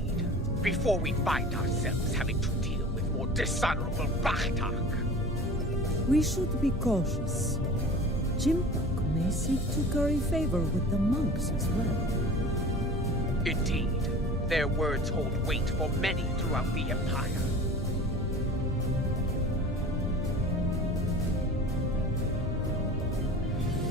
Before we find ourselves having to deal with more dishonorable Rachtak. We should be cautious. Jimtok may seek to curry favor with the monks as well. Indeed. Their words hold weight for many throughout the Empire.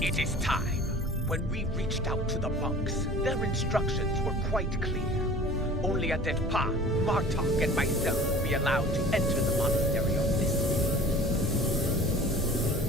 It is time. When we reached out to the monks, their instructions were quite clear. Only a Detpa, Martok, and myself will be allowed to enter the monastery on this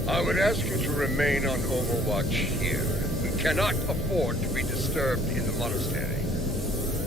day. I would ask you to remain on overwatch here. We cannot afford to be disturbed in the monastery.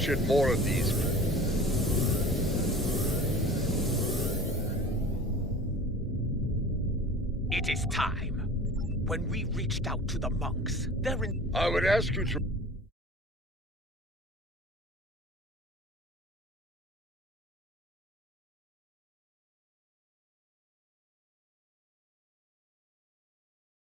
Should more of these... It is time. When we reached out to the monks, I would ask you to...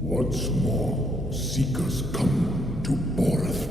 Once more, seekers come to Boreth.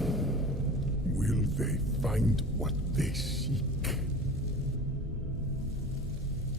Will they find what they seek?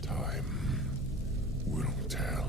Time will tell.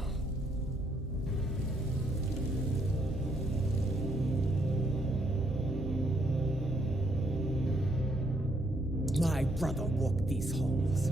My brother walked these halls.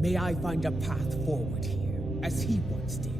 May I find a path forward here, as he once did.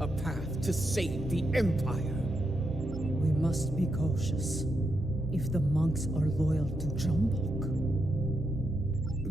A path to save the Empire. We must be cautious. If the monks are loyal to Jumbok.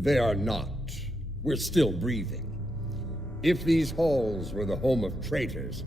They are not. We're still breathing. If these halls were the home of traitors,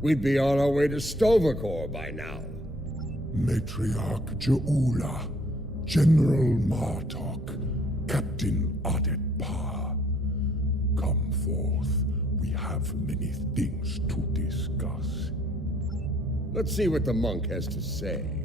we'd be on our way to Stovacor by now. Matriarch Jaula, General Martok, Captain Adetpa. Come forth. We have many things to discuss. Let's see what the monk has to say.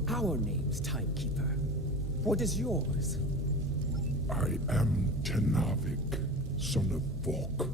know our names, Timekeeper. What is yours? I am Tenavik, son of Vok.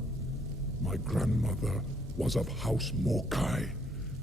My grandmother was of House Mokai,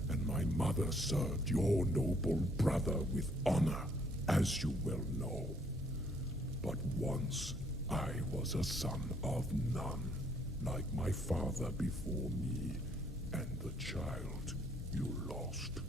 and my mother served your noble brother with honor, as you well know. But once, I was a son of none, like my father before me, and the child you lost.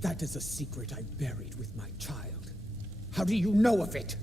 That is a secret I buried with my child. How do you know of it?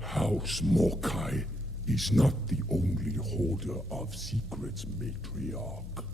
House Mokai is not the only holder of secrets, matriarch.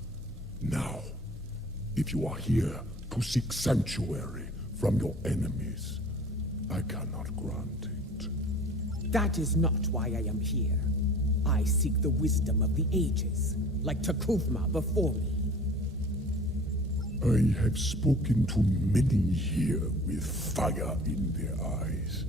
Now, if you are here to seek sanctuary from your enemies, I cannot grant it. That is not why I am here. I seek the wisdom of the ages, like Takuvma before me. I have spoken to many here with fire in their eyes.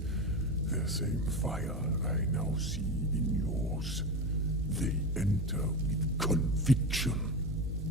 The same fire I now see in yours. They enter with conviction.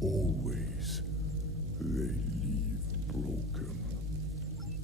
Always. They leave broken.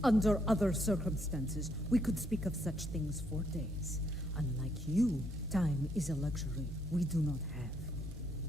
Under other circumstances, we could speak of such things for days. Unlike you, time is a luxury we do not have.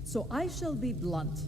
So I shall be blunt.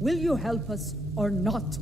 Will you help us or not?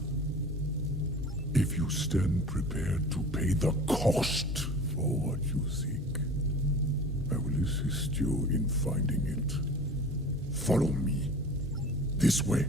If you stand prepared to pay the cost for what you seek, I will assist you in finding it. Follow me. This way.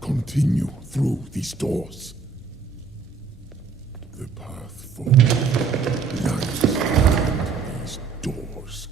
Continue through these doors. The path forward lies through these doors.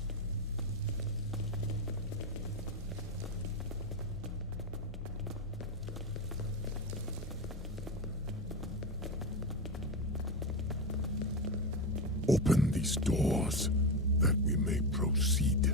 Open these doors that we may proceed.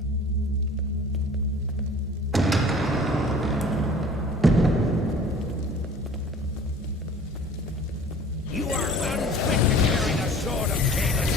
You are unfit to carry the sword of Kalis.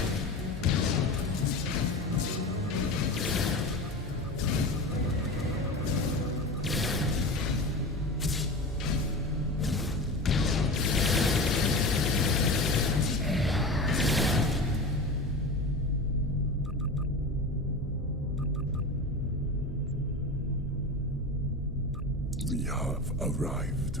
We have arrived.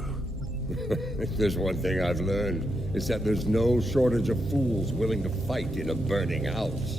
If there's one thing I've learned, it's that there's no shortage of fools willing to fight in a burning house.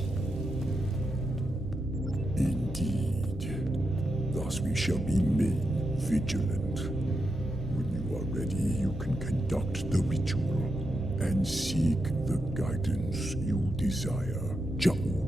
Indeed. Thus we shall remain vigilant. When you are ready, you can conduct the ritual and seek the guidance you desire, Jaula.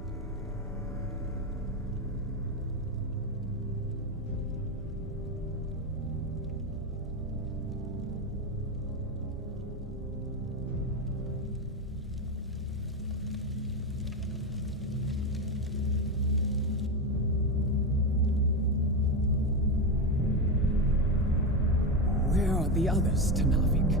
Where are the others, Tenavik?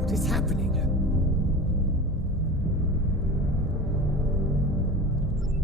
What is happening?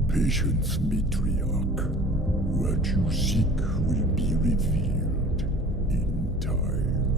Patience, matriarch. What you seek will be revealed in time.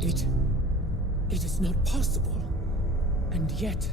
It is not possible. And yet,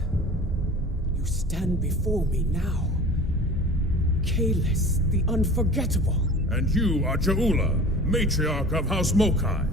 you stand before me now. Kalis, the unforgettable. And you are Jaula, matriarch of House Mokai.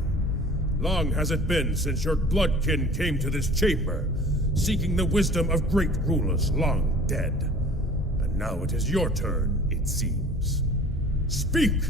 Long has it been since your bloodkin came to this chamber, seeking the wisdom of great rulers long dead. And now it is your turn in it seems. Speak!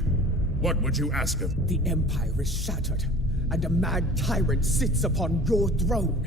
What would you ask of? The Empire is shattered, and a mad tyrant sits upon your throne.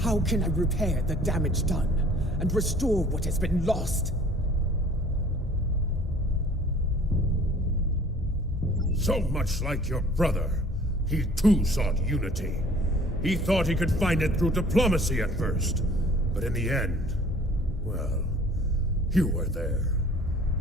How can I repair the damage done, and restore what has been lost? So much like your brother, he too sought unity. He thought he could find it through diplomacy at first, but in the end, well, you were there.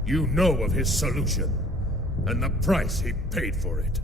You know of his solution, and the price he paid for it.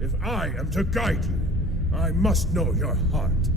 If I am to guide you, I must know your heart.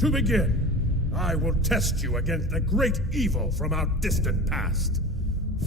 To begin, I will test you against the great evil from our distant past.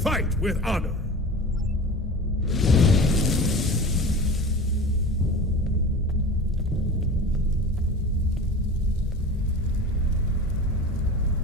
Fight with honor.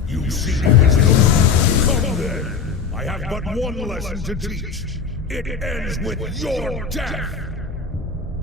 You see this? Come then. I have but one lesson to teach. It ends with your death.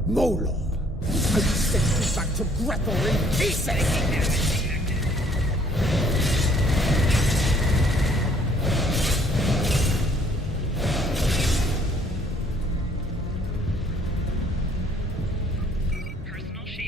Molo, I will send you back to Gretel in pieces!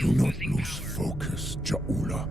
Do not lose focus, Ja'ula.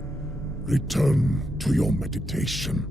Return to your meditation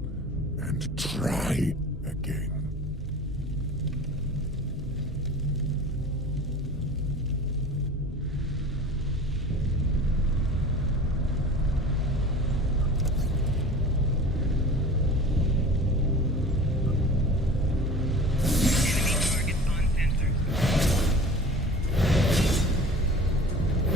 and try again.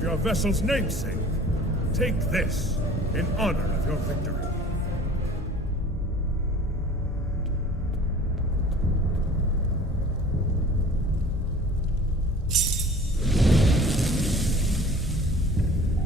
Your vessel's namesake. Take this in honor of your victory.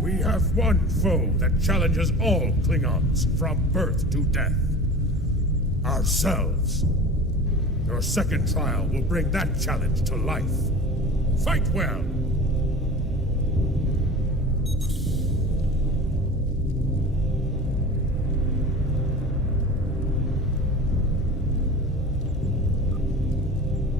We have one foe that challenges all Klingons from birth to death. Ourselves. Your second trial will bring that challenge to life. Fight well!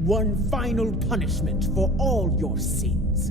One final punishment for all your sins.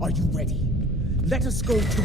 Are you ready? Let us go to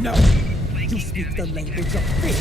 No! You speak the language of fear,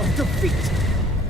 of defeat.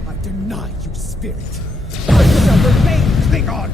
I deny you, spirit. I shall remain Klingon!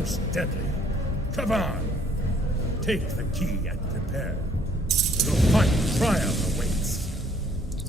most deadly. Come on! Take the key and prepare. Your final trial awaits.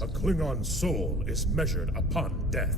A Klingon soul is measured upon death.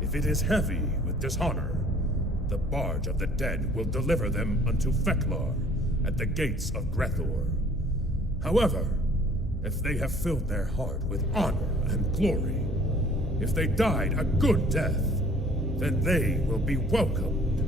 If it is heavy with dishonor, the barge of the dead will deliver them unto Feklar at the gates of Grethor. However, if they have filled their heart with honor and glory, if they died a good death, then they will be welcomed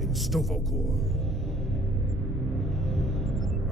in Stovokor.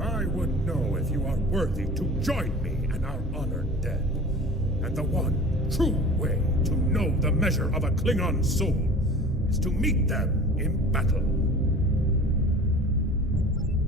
I would know if you are worthy to join me and our honored dead. And the one true way to know the measure of a Klingon soul is to meet them in battle.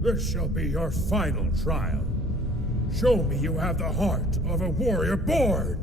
This shall be your final trial. Show me you have the heart of a warrior born!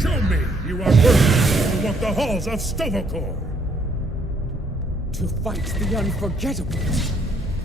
Show me you are worthy to walk the halls of Stovokor! To fight the unforgettable,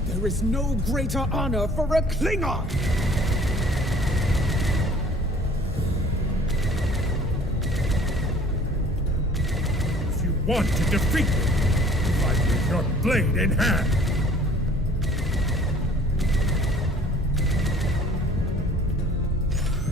there is no greater honor for a Klingon! If you want to defeat me, fight with your blade in hand!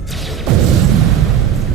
If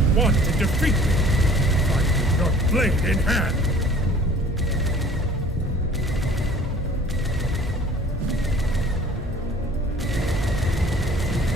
you want to defeat me, fight with your blade in hand!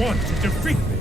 Want to defeat me?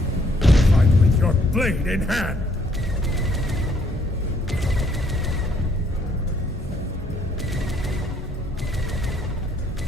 Fight with your blade in hand!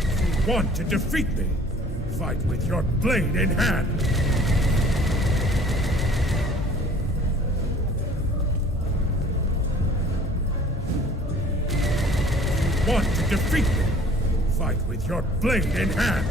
If you want to defeat me? Fight with your blade in hand! If you want to defeat me? Fight with your blade in hand!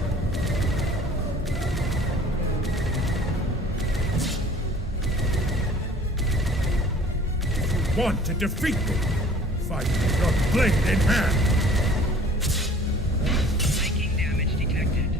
Want to defeat me? Fight with your blade in hand! Making damage detected.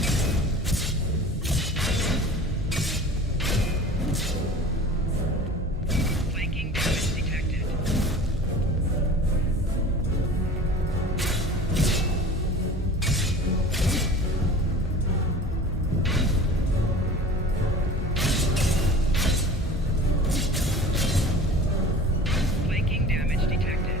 Flanking damage detected.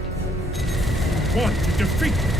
Want to defeat me?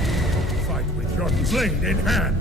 Fight with your blade in hand!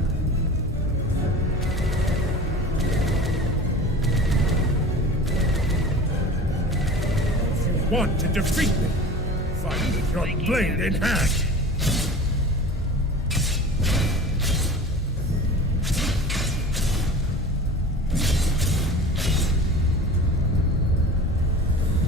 If you want to defeat me, fight with your blade in hand!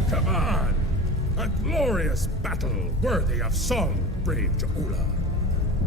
Come on! A glorious battle worthy of song, brave Ja'ula.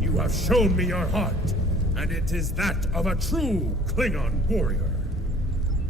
You have shown me your heart, and it is that of a true Klingon warrior.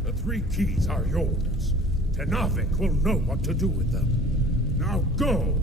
The 3 keys are yours. Tenavik will know what to do with them. Now go!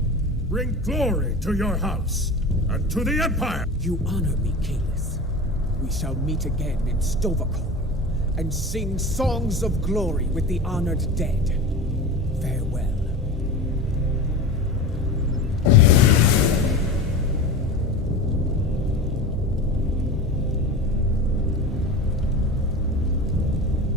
Bring glory to your house, and to the Empire! You honor me, Kalis. We shall meet again in Stovokor, and sing songs of glory with the honored dead. Farewell.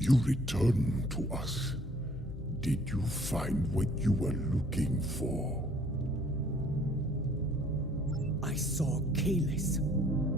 You returned to us. Did you find what you were looking for? I saw Kalis.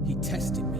He tested me,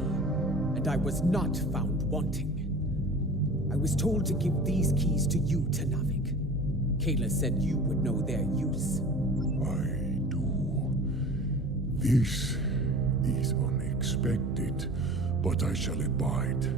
and I was not found wanting. I was told to give these keys to you, Tenavik. Kalis said you would know their use. I do. This is unexpected, but I shall abide.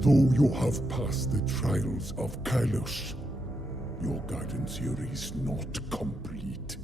Though you have passed the trials of Kailos, your guidance here is not complete.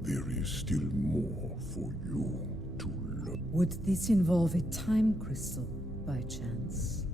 There is still more for you to learn. Would this involve a time crystal, by chance?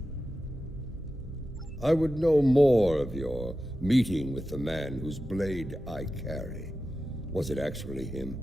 I would know more of your meeting with the man whose blade I carry. Was it actually him?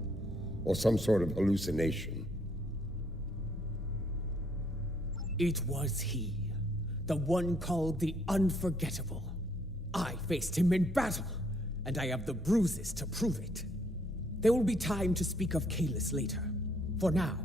Or some sort of hallucination? It was he. The one called the Unforgettable. I faced him in battle, and I have the bruises to prove it. There will be time to speak of Kalis later. For now,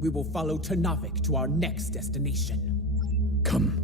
we will follow Ternavik to our next destination. Come.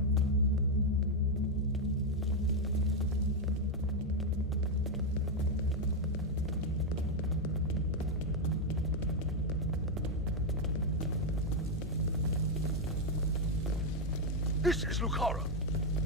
This is Lucara.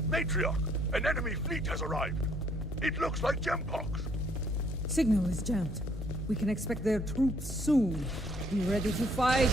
Matriarch, an enemy fleet has arrived. It looks like Gempox. Signal is jammed. We can expect their troops soon. Be ready to fight.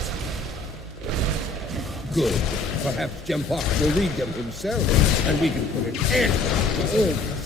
Good. Perhaps Gempox will lead them himself, and we can put an end to all this.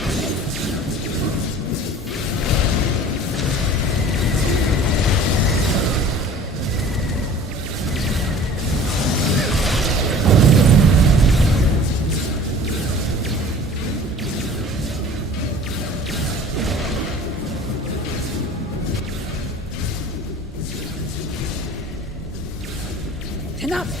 Ternavik!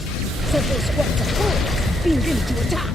Several squads of foes being ready to attack!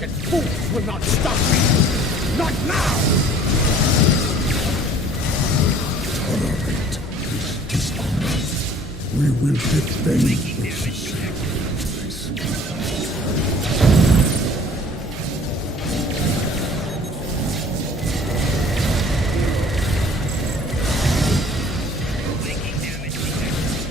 The fools will not stop me! Not now! Tolerate this dishonor. We will defend this.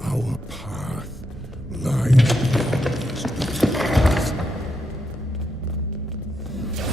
Our path lies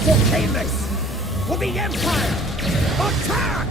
For Kalis! For the Empire! Attack!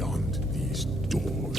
beyond these doors.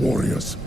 Warriors.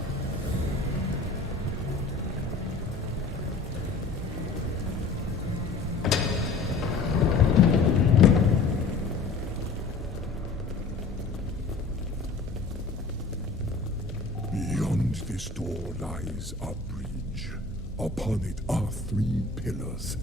Beyond this door lies a bridge. Upon it are 3 pillars.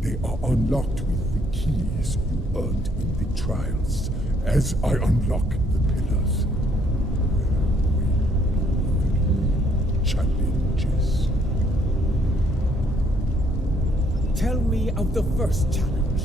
They are unlocked with the keys you earned in the trials. As I unlock the pillars, challenges. Tell me of the first challenge.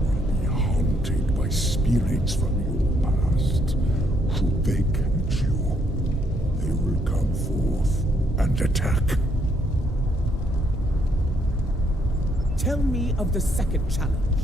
Will be haunted by spirits from your past. Should they catch you, they will come forth and attack. Tell me of the second challenge.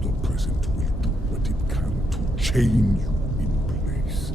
The present will do what it can to chain you in place,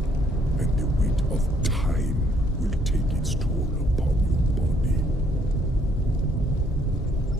and the weight of time will take its toll upon your body.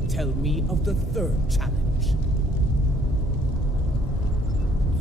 Tell me of the third challenge.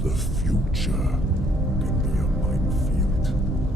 The future can be a minefield.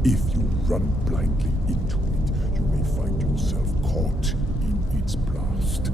If you run blindly into it, you may find yourself caught in its blast.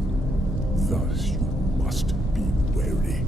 Thus, you must be wary.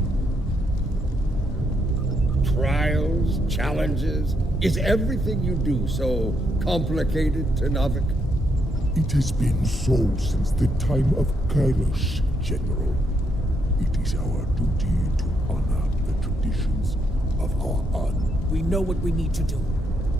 Trials, challenges, is everything you do so complicated, Navik? It has been so since the time of Kailash, General. It is our duty to honor the traditions of our own. We know what we need to do.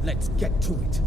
Let's get to it.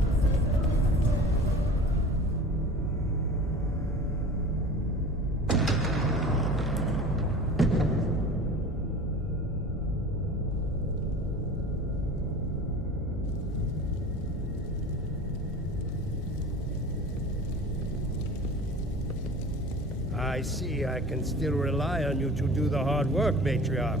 I see I can still rely on you to do the hard work, Matriarch.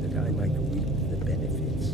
That I might reap the benefits.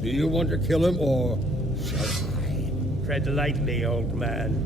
Do you want to kill him, or shall I? Tread lightly, old man.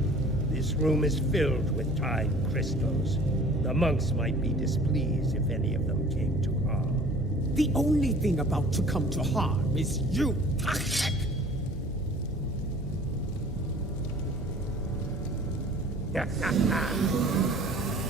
This room is filled with time crystals. The monks might be displeased if any of them came to harm. The only thing about to come to harm is you.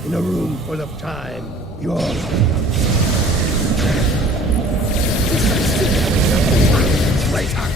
In a room full of time, you're... Traitor!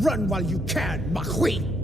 Run while you can, Mahui!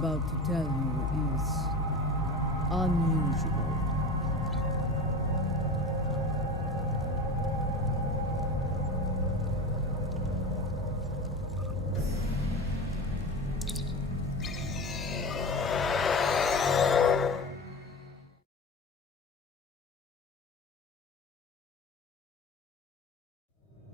about to tell you is unusual.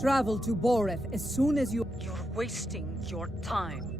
Travel to Boreth as soon as you... You're wasting your time.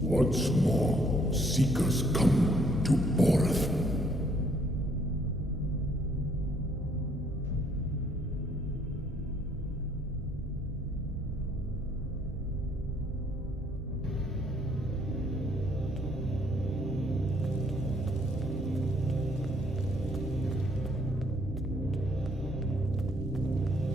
Once more, seekers come to Boreth.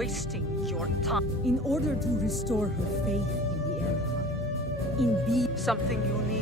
wasting your time. In order to restore her faith in the Empire, in being something you need?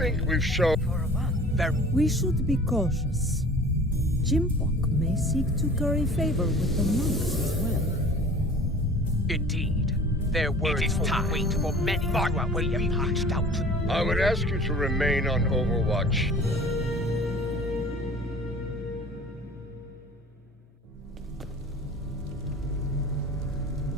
think we've shown... We should be cautious. Jimpok may seek to curry favor with the monks as well. Indeed. Their words will wait for many throughout when we reached out to... I would ask you to remain on Overwatch.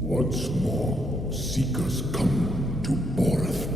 Once more, seekers come to Boreth.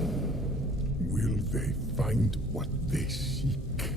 Will they find what they seek?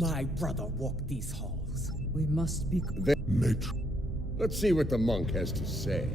My brother walked these halls. We must be... Let's see what the monk has to say.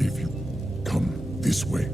If you come this way.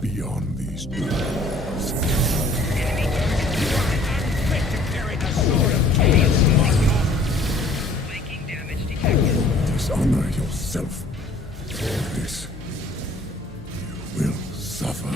Beyond these doors. Dishonor yourself. For this, you will suffer.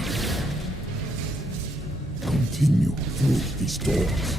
Continue through these doors.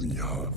We have.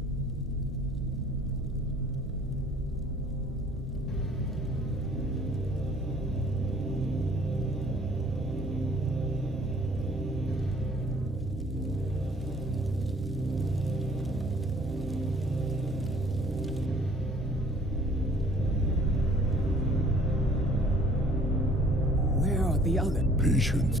Where are the other? Patience.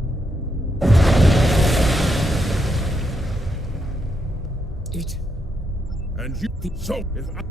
It. And you. So, if I...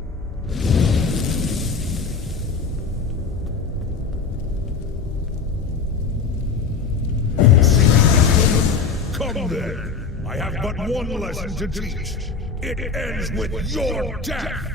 Come then. I have but one lesson to teach. It ends with your death.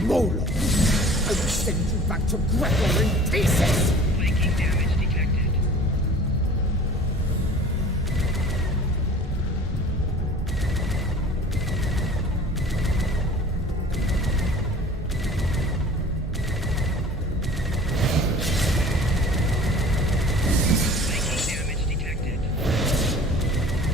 Molo, I will send you back to Gretel in pieces. Flanking damage detected.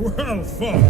Well fought! You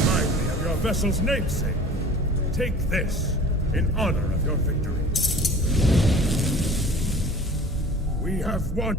remind me of your vessel's namesake. Take this in honor of your victory. We have won.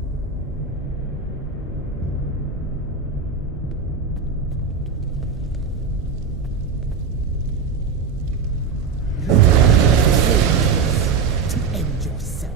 To end yourself.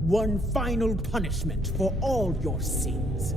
One final punishment for all your sins.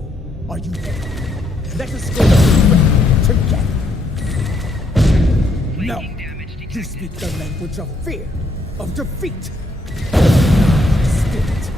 Are you ready? Let us go together. No, you speak the language of fear, of defeat. Spirit,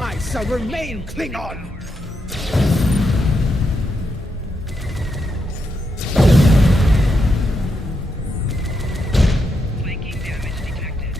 I shall remain Klingon. Flanking damage detected.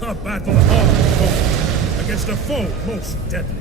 A battle hard fought against a foe most deadly.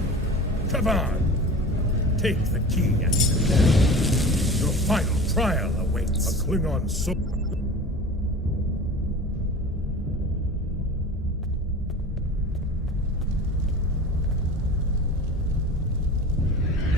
Come on, take the key and prepare. Your final trial awaits. A Klingon soul.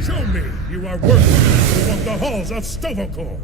Show me you are worthy to walk the halls of Stovokor.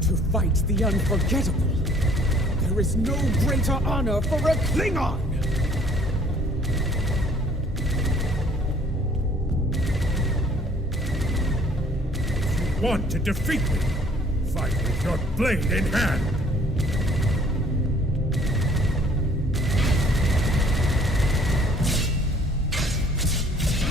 To fight the unforgettable. There is no greater honor for a Klingon! want to defeat me. Fight with your blade in hand.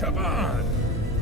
Come on!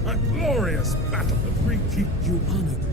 A glorious battle of keep you honored.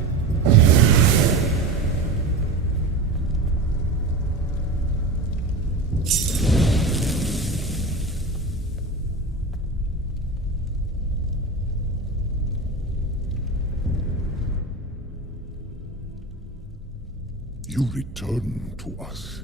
You return to us.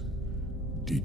Did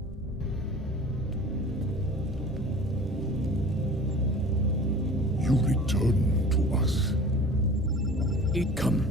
you return to us? Come.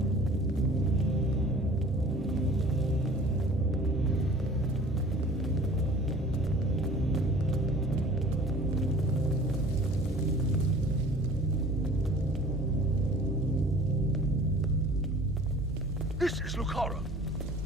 This is Lucara.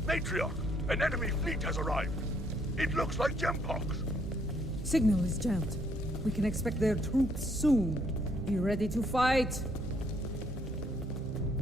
Matriarch, an enemy fleet has arrived. It looks like Gempox. Signal is jammed. We can expect their troops soon. Be ready to fight.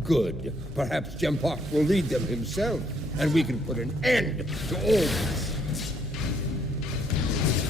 Good. Perhaps Gempox will lead them himself, and we can put an end to all this.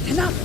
Enough!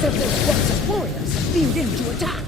Several squads of warriors leaned in to attack.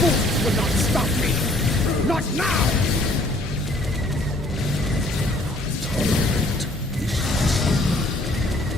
Force will not stop me! Not now!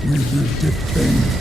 We will defend.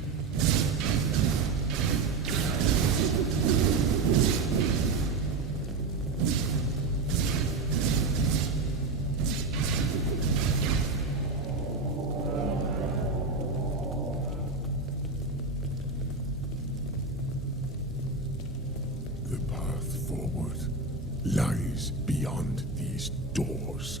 lies beyond these doors.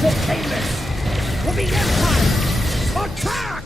For Kalis! For the Empire! Attack!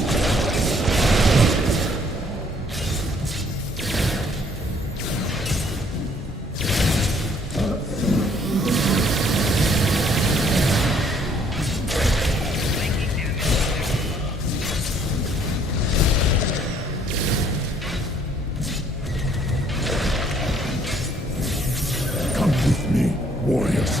warriors.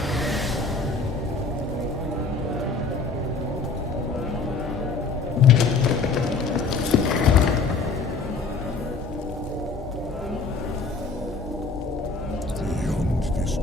Beyond this,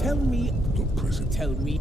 Tell me. the present Tell me.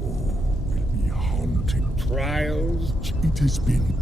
will be haunting. Trials. It has been.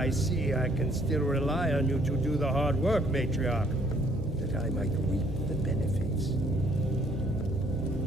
I see I can still rely on you to do the hard work, Matriarch, that I might reap the benefits.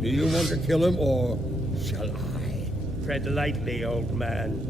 Do you want to kill him, or shall I? Tread lightly, old man.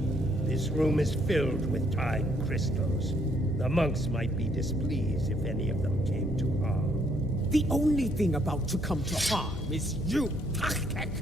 This room is filled with time crystals. The monks might be displeased if any of them came to harm. The only thing about to come to harm is you, Tachkek!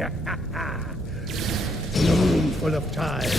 In a room full of time.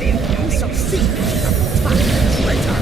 You shall see the time, traitor!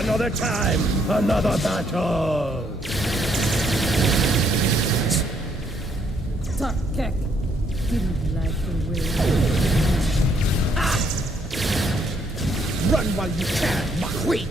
Another time, another battle! Tachkek didn't like the way. Run while you can, Makhui!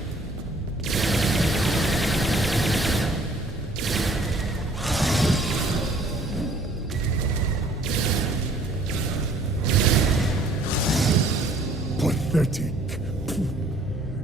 Pathetic.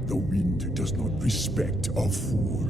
The wind does not respect a fool,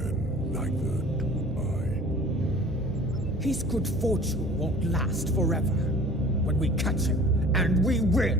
and neither do I. His good fortune won't last forever. When we catch him, and we will,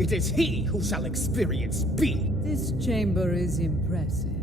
it is he who shall experience speed. This chamber is impressive.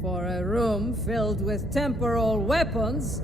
For a room filled with temporal weapons.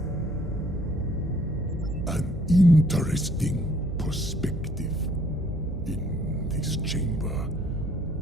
An interesting perspective. In this chamber,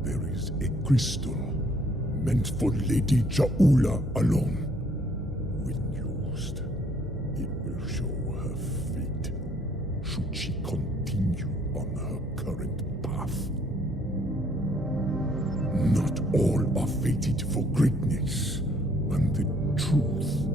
there is a crystal meant for Lady Jaula alone. When used, it will show her fate, should she continue on her current path. Not all are fated for greatness, and the truth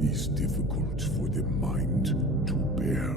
is difficult for the mind to bear.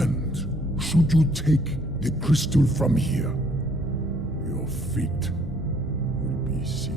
And should you take the crystal from here, your fate will be sealed.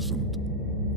present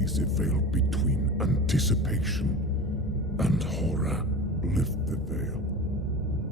is a veil between anticipation and horror. Lift the veil,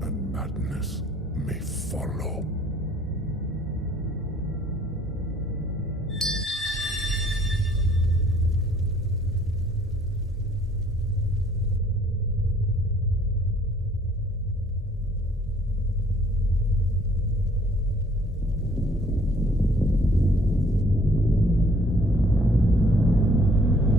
and madness may follow.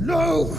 No!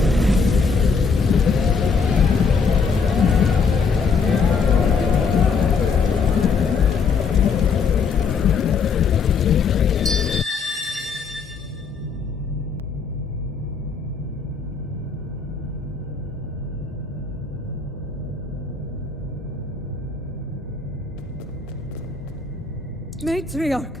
Matriarch!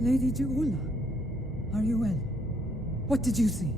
Lady Juula, are you well? What did you see?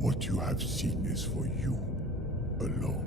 What you have seen is for you alone.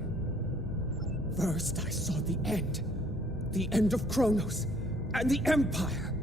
First I saw the end of Kronos, and the Empire.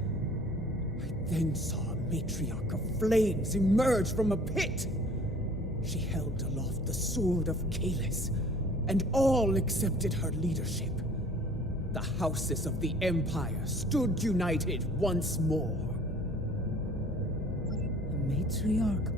I then saw a matriarch of flames emerge from a pit. She held aloft the sword of Kalis, and all accepted her leadership. The houses of the Empire stood united once more. A matriarch?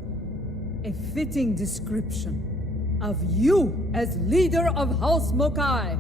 A fitting description of you as leader of House Mokai.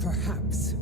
Perhaps,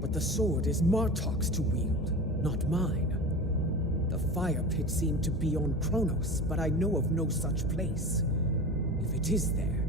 but the sword is Martok's to wield, not mine. The fire pit seemed to be on Kronos, but I know of no such place. If it is there,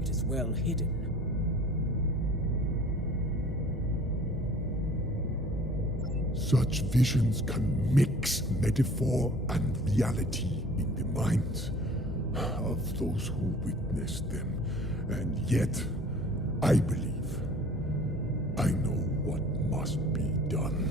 it is well hidden. Such visions can mix metaphor and reality in the minds of those who witness them. And yet, I believe I know what must be done.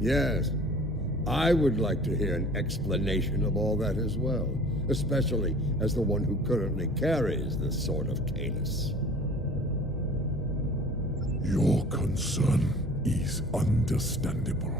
Yes, I would like to hear an explanation of all that as well. especially as the one who currently carries the Sword of Kalis. Your concern is understandable.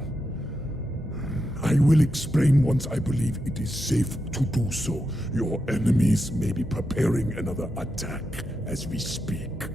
I will explain once I believe it is safe to do so. Your enemies may be preparing another attack as we speak.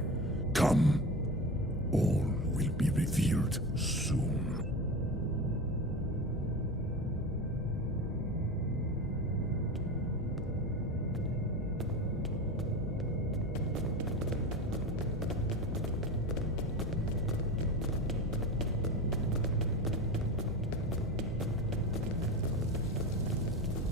Come. All will be revealed soon.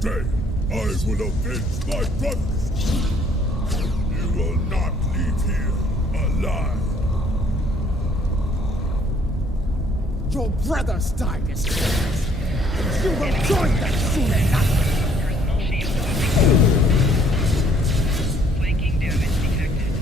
Today, I will avenge my brothers. You will not leave here alive. Your brothers died as killers. You will join them soon enough. Flanking damage detected.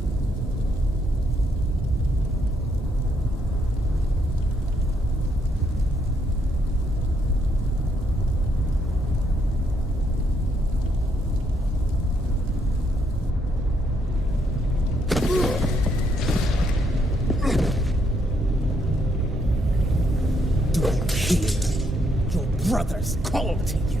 Brothers call to you.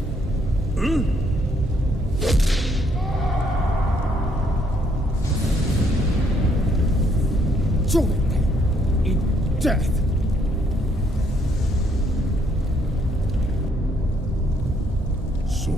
Join them in death. So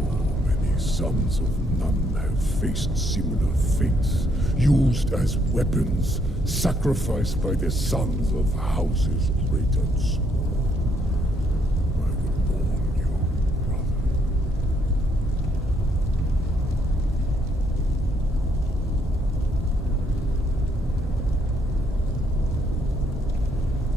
many sons of Nun have faced similar fates, used as weapons, sacrificed by the sons of houses great and small.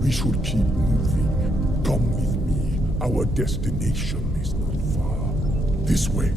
We should keep moving. Come with me. Our destination is not far. This way.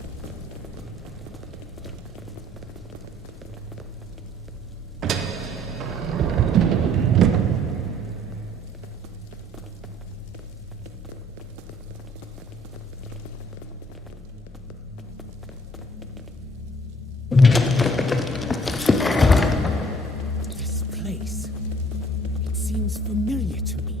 Familiar to me.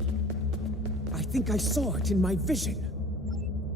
I think I saw it in my vision.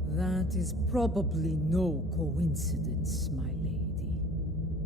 That is probably no coincidence, my lady.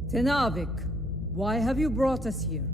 Tenavik, why have you brought us here?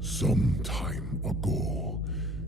Some time ago,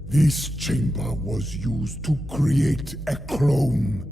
this chamber was used to create a clone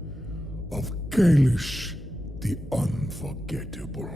of Kalish the Unforgettable.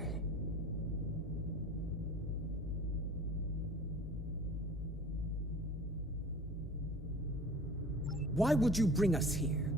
Why would you bring us here?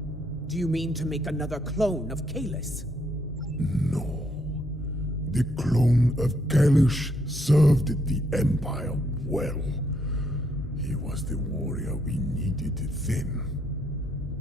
Do you mean to make another clone of Kalis? No. The clone of Kalish served the Empire well. He was the warrior we needed then.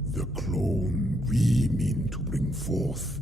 The clone we mean to bring forth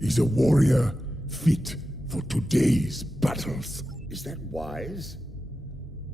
is a warrior fit for today's battles. Is that wise?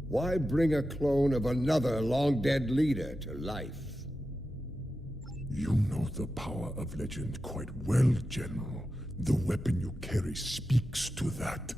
Why bring a clone of another long-dead leader to life? You know the power of legend quite well, General. The weapon you carry speaks to that.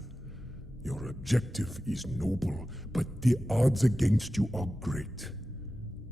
Your objective is noble, but the odds against you are great.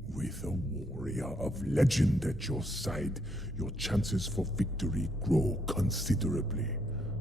With a warrior of legend at your side, your chances for victory grow considerably.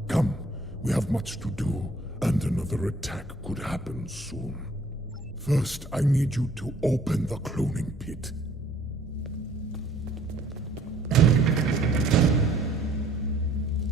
Come, we have much to do, and another attack could happen soon. First, I need you to open the cloning pit.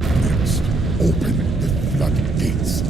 Next, open the floodgates.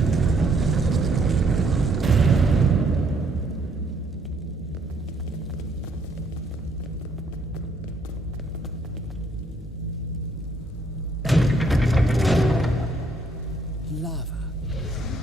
Lava.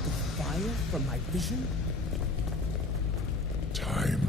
The fire from my vision? Time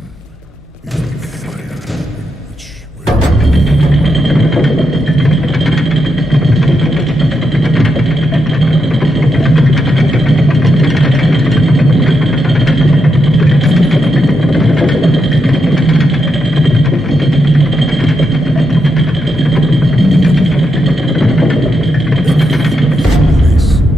is the fire in which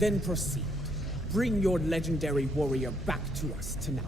Then proceed. Bring your legendary warrior back to us, Tanavik.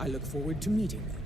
I look forward to meeting them.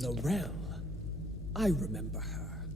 Laurel. I remember her.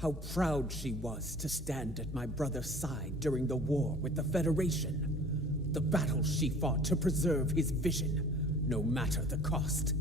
How proud she was to stand at my brother's side during the war with the Federation. The battles she fought to preserve his vision, no matter the cost.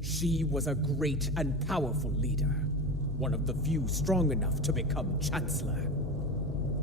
She was a great and powerful leader, one of the few strong enough to become Chancellor.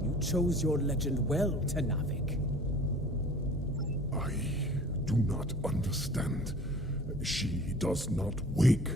You chose your legend well, Tanavik. I do not understand. She does not wake.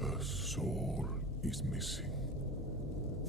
Her soul is missing.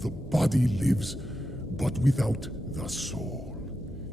The body lives, but without the soul.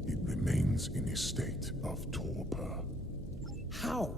It remains in a state of torpor. How?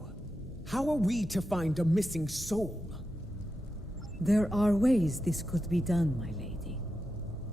How are we to find a missing soul? There are ways this could be done, my lady.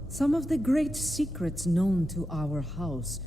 Some of the great secrets known to our house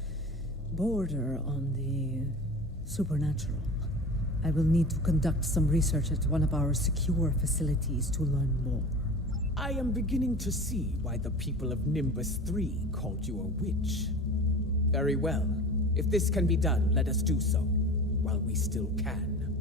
border on the supernatural. I will need to conduct some research at one of our secure facilities to learn more. I am beginning to see why the people of Nimbus 3 called you a witch. Very well. If this can be done, let us do so, while we still can.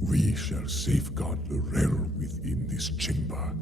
We shall safeguard Laurel within this chamber,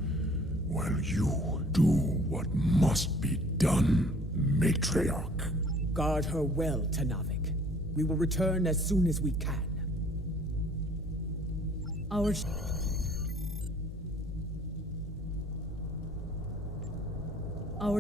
while you do what must be done, Matriarch. Guard her well, Tanavik. We will return as soon as we can. Our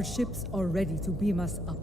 ships are ready to beam us up.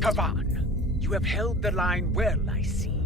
Kavan, you have held the line well, I see.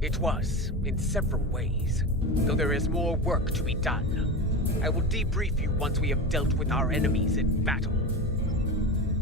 It was, in several ways, though there is more work to be done. I will debrief you once we have dealt with our enemies in battle.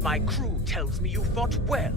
My crew tells me you fought well,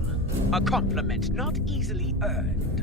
a compliment not easily earned.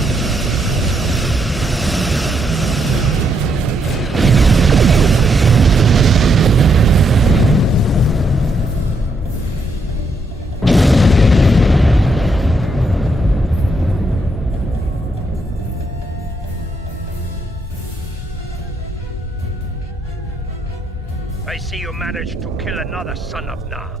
managed to kill another son of Nam.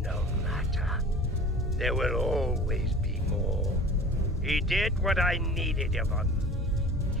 No matter. There will always be more. He did what I needed of him.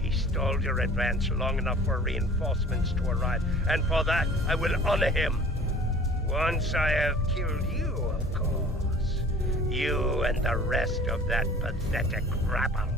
He stalled your advance long enough for reinforcements to arrive, and for that I will honor him. Once I have killed you, of course. You and the rest of that pathetic rabble.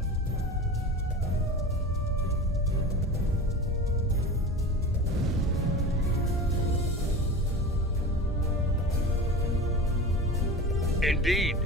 Indeed.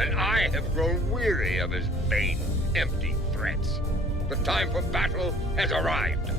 And I have grown weary of his vain, empty threats. The time for battle has arrived.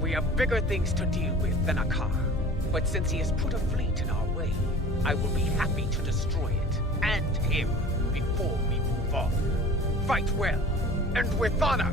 We have bigger things to deal with than a car. But since he has put a fleet in our way, I will be happy to destroy it, and him, before we move on. Fight well, and with honor!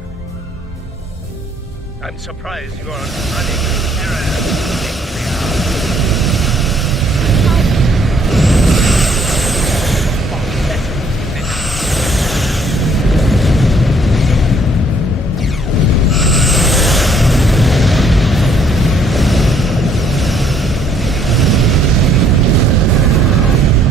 I'm surprised you're running with terror.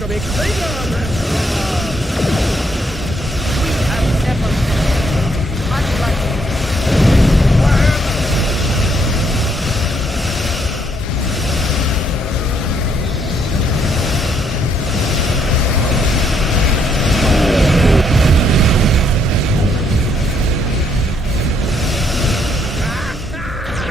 to be Klingon! We have never been unlike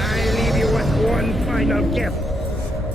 I leave you with one final gift,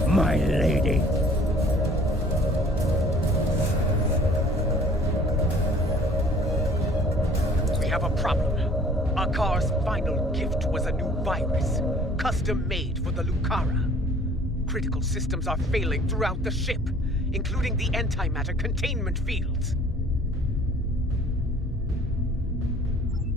my lady. We have a problem. Akar's final gift was a new virus, custom made for the Lucara. Critical systems are failing throughout the ship, including the antimatter containment fields.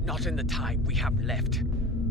Not in the time we have left.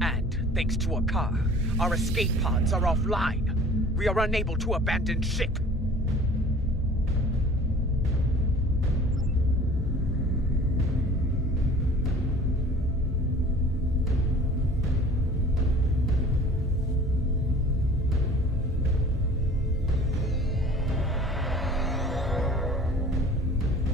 And, thanks to Akar, our escape pods are offline. We are unable to abandon ship.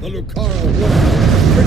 The Lucara warrior.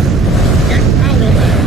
Get out of there!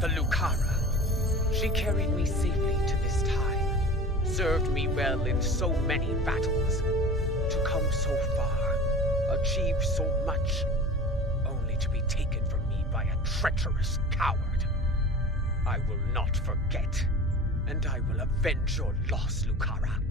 The Lucara. She carried me safely to this time, served me well in so many battles. To come so far, achieve so much, only to be taken from me by a treacherous coward. I will not forget, and I will avenge your loss, Lucara.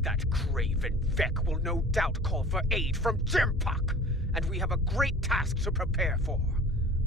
That craven Vec will no doubt call for aid from Jimpak, and we have a great task to prepare for.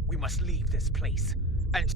We must leave this place, and...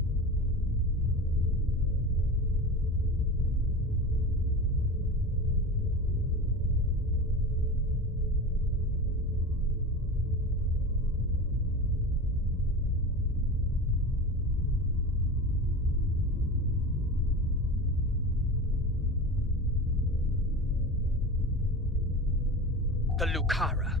The Lucara.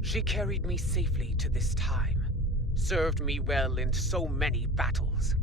She carried me safely to this time, served me well in so many battles.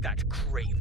That crave.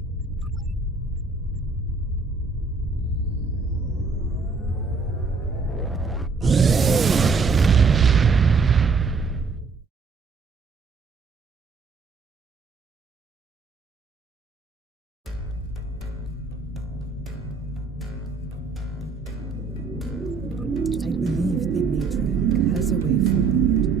I believe the matriarch has a way forward,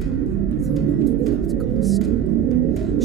though not without cost.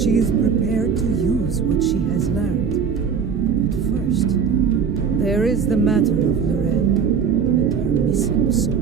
She is prepared to use what she has learned. But first, there is the matter of Lorel and her missing soul.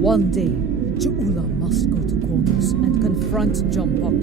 One day, Ju'ula must go to Kronos and confront Jumpok,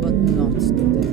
but not today.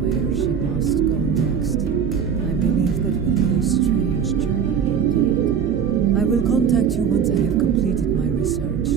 Where she must go next, I believe that will be a strange journey indeed. I will contact you once I have completed my research.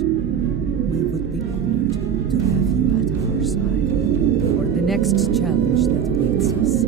We would be honored to have you at our side for the next challenge that awaits us.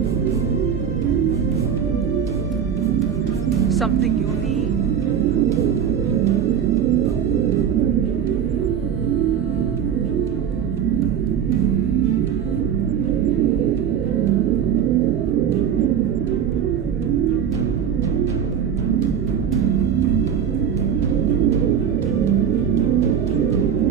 Something you need?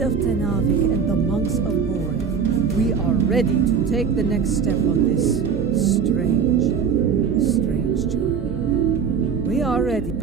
of Tenavik and the monks of Boreth, we are ready to take the next step on this strange journey. We are ready.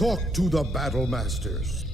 Talk to the battle masters.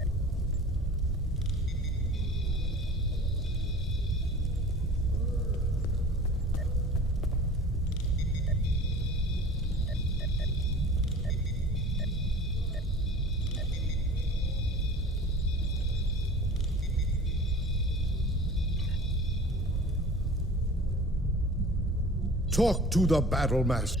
Talk to the battle master.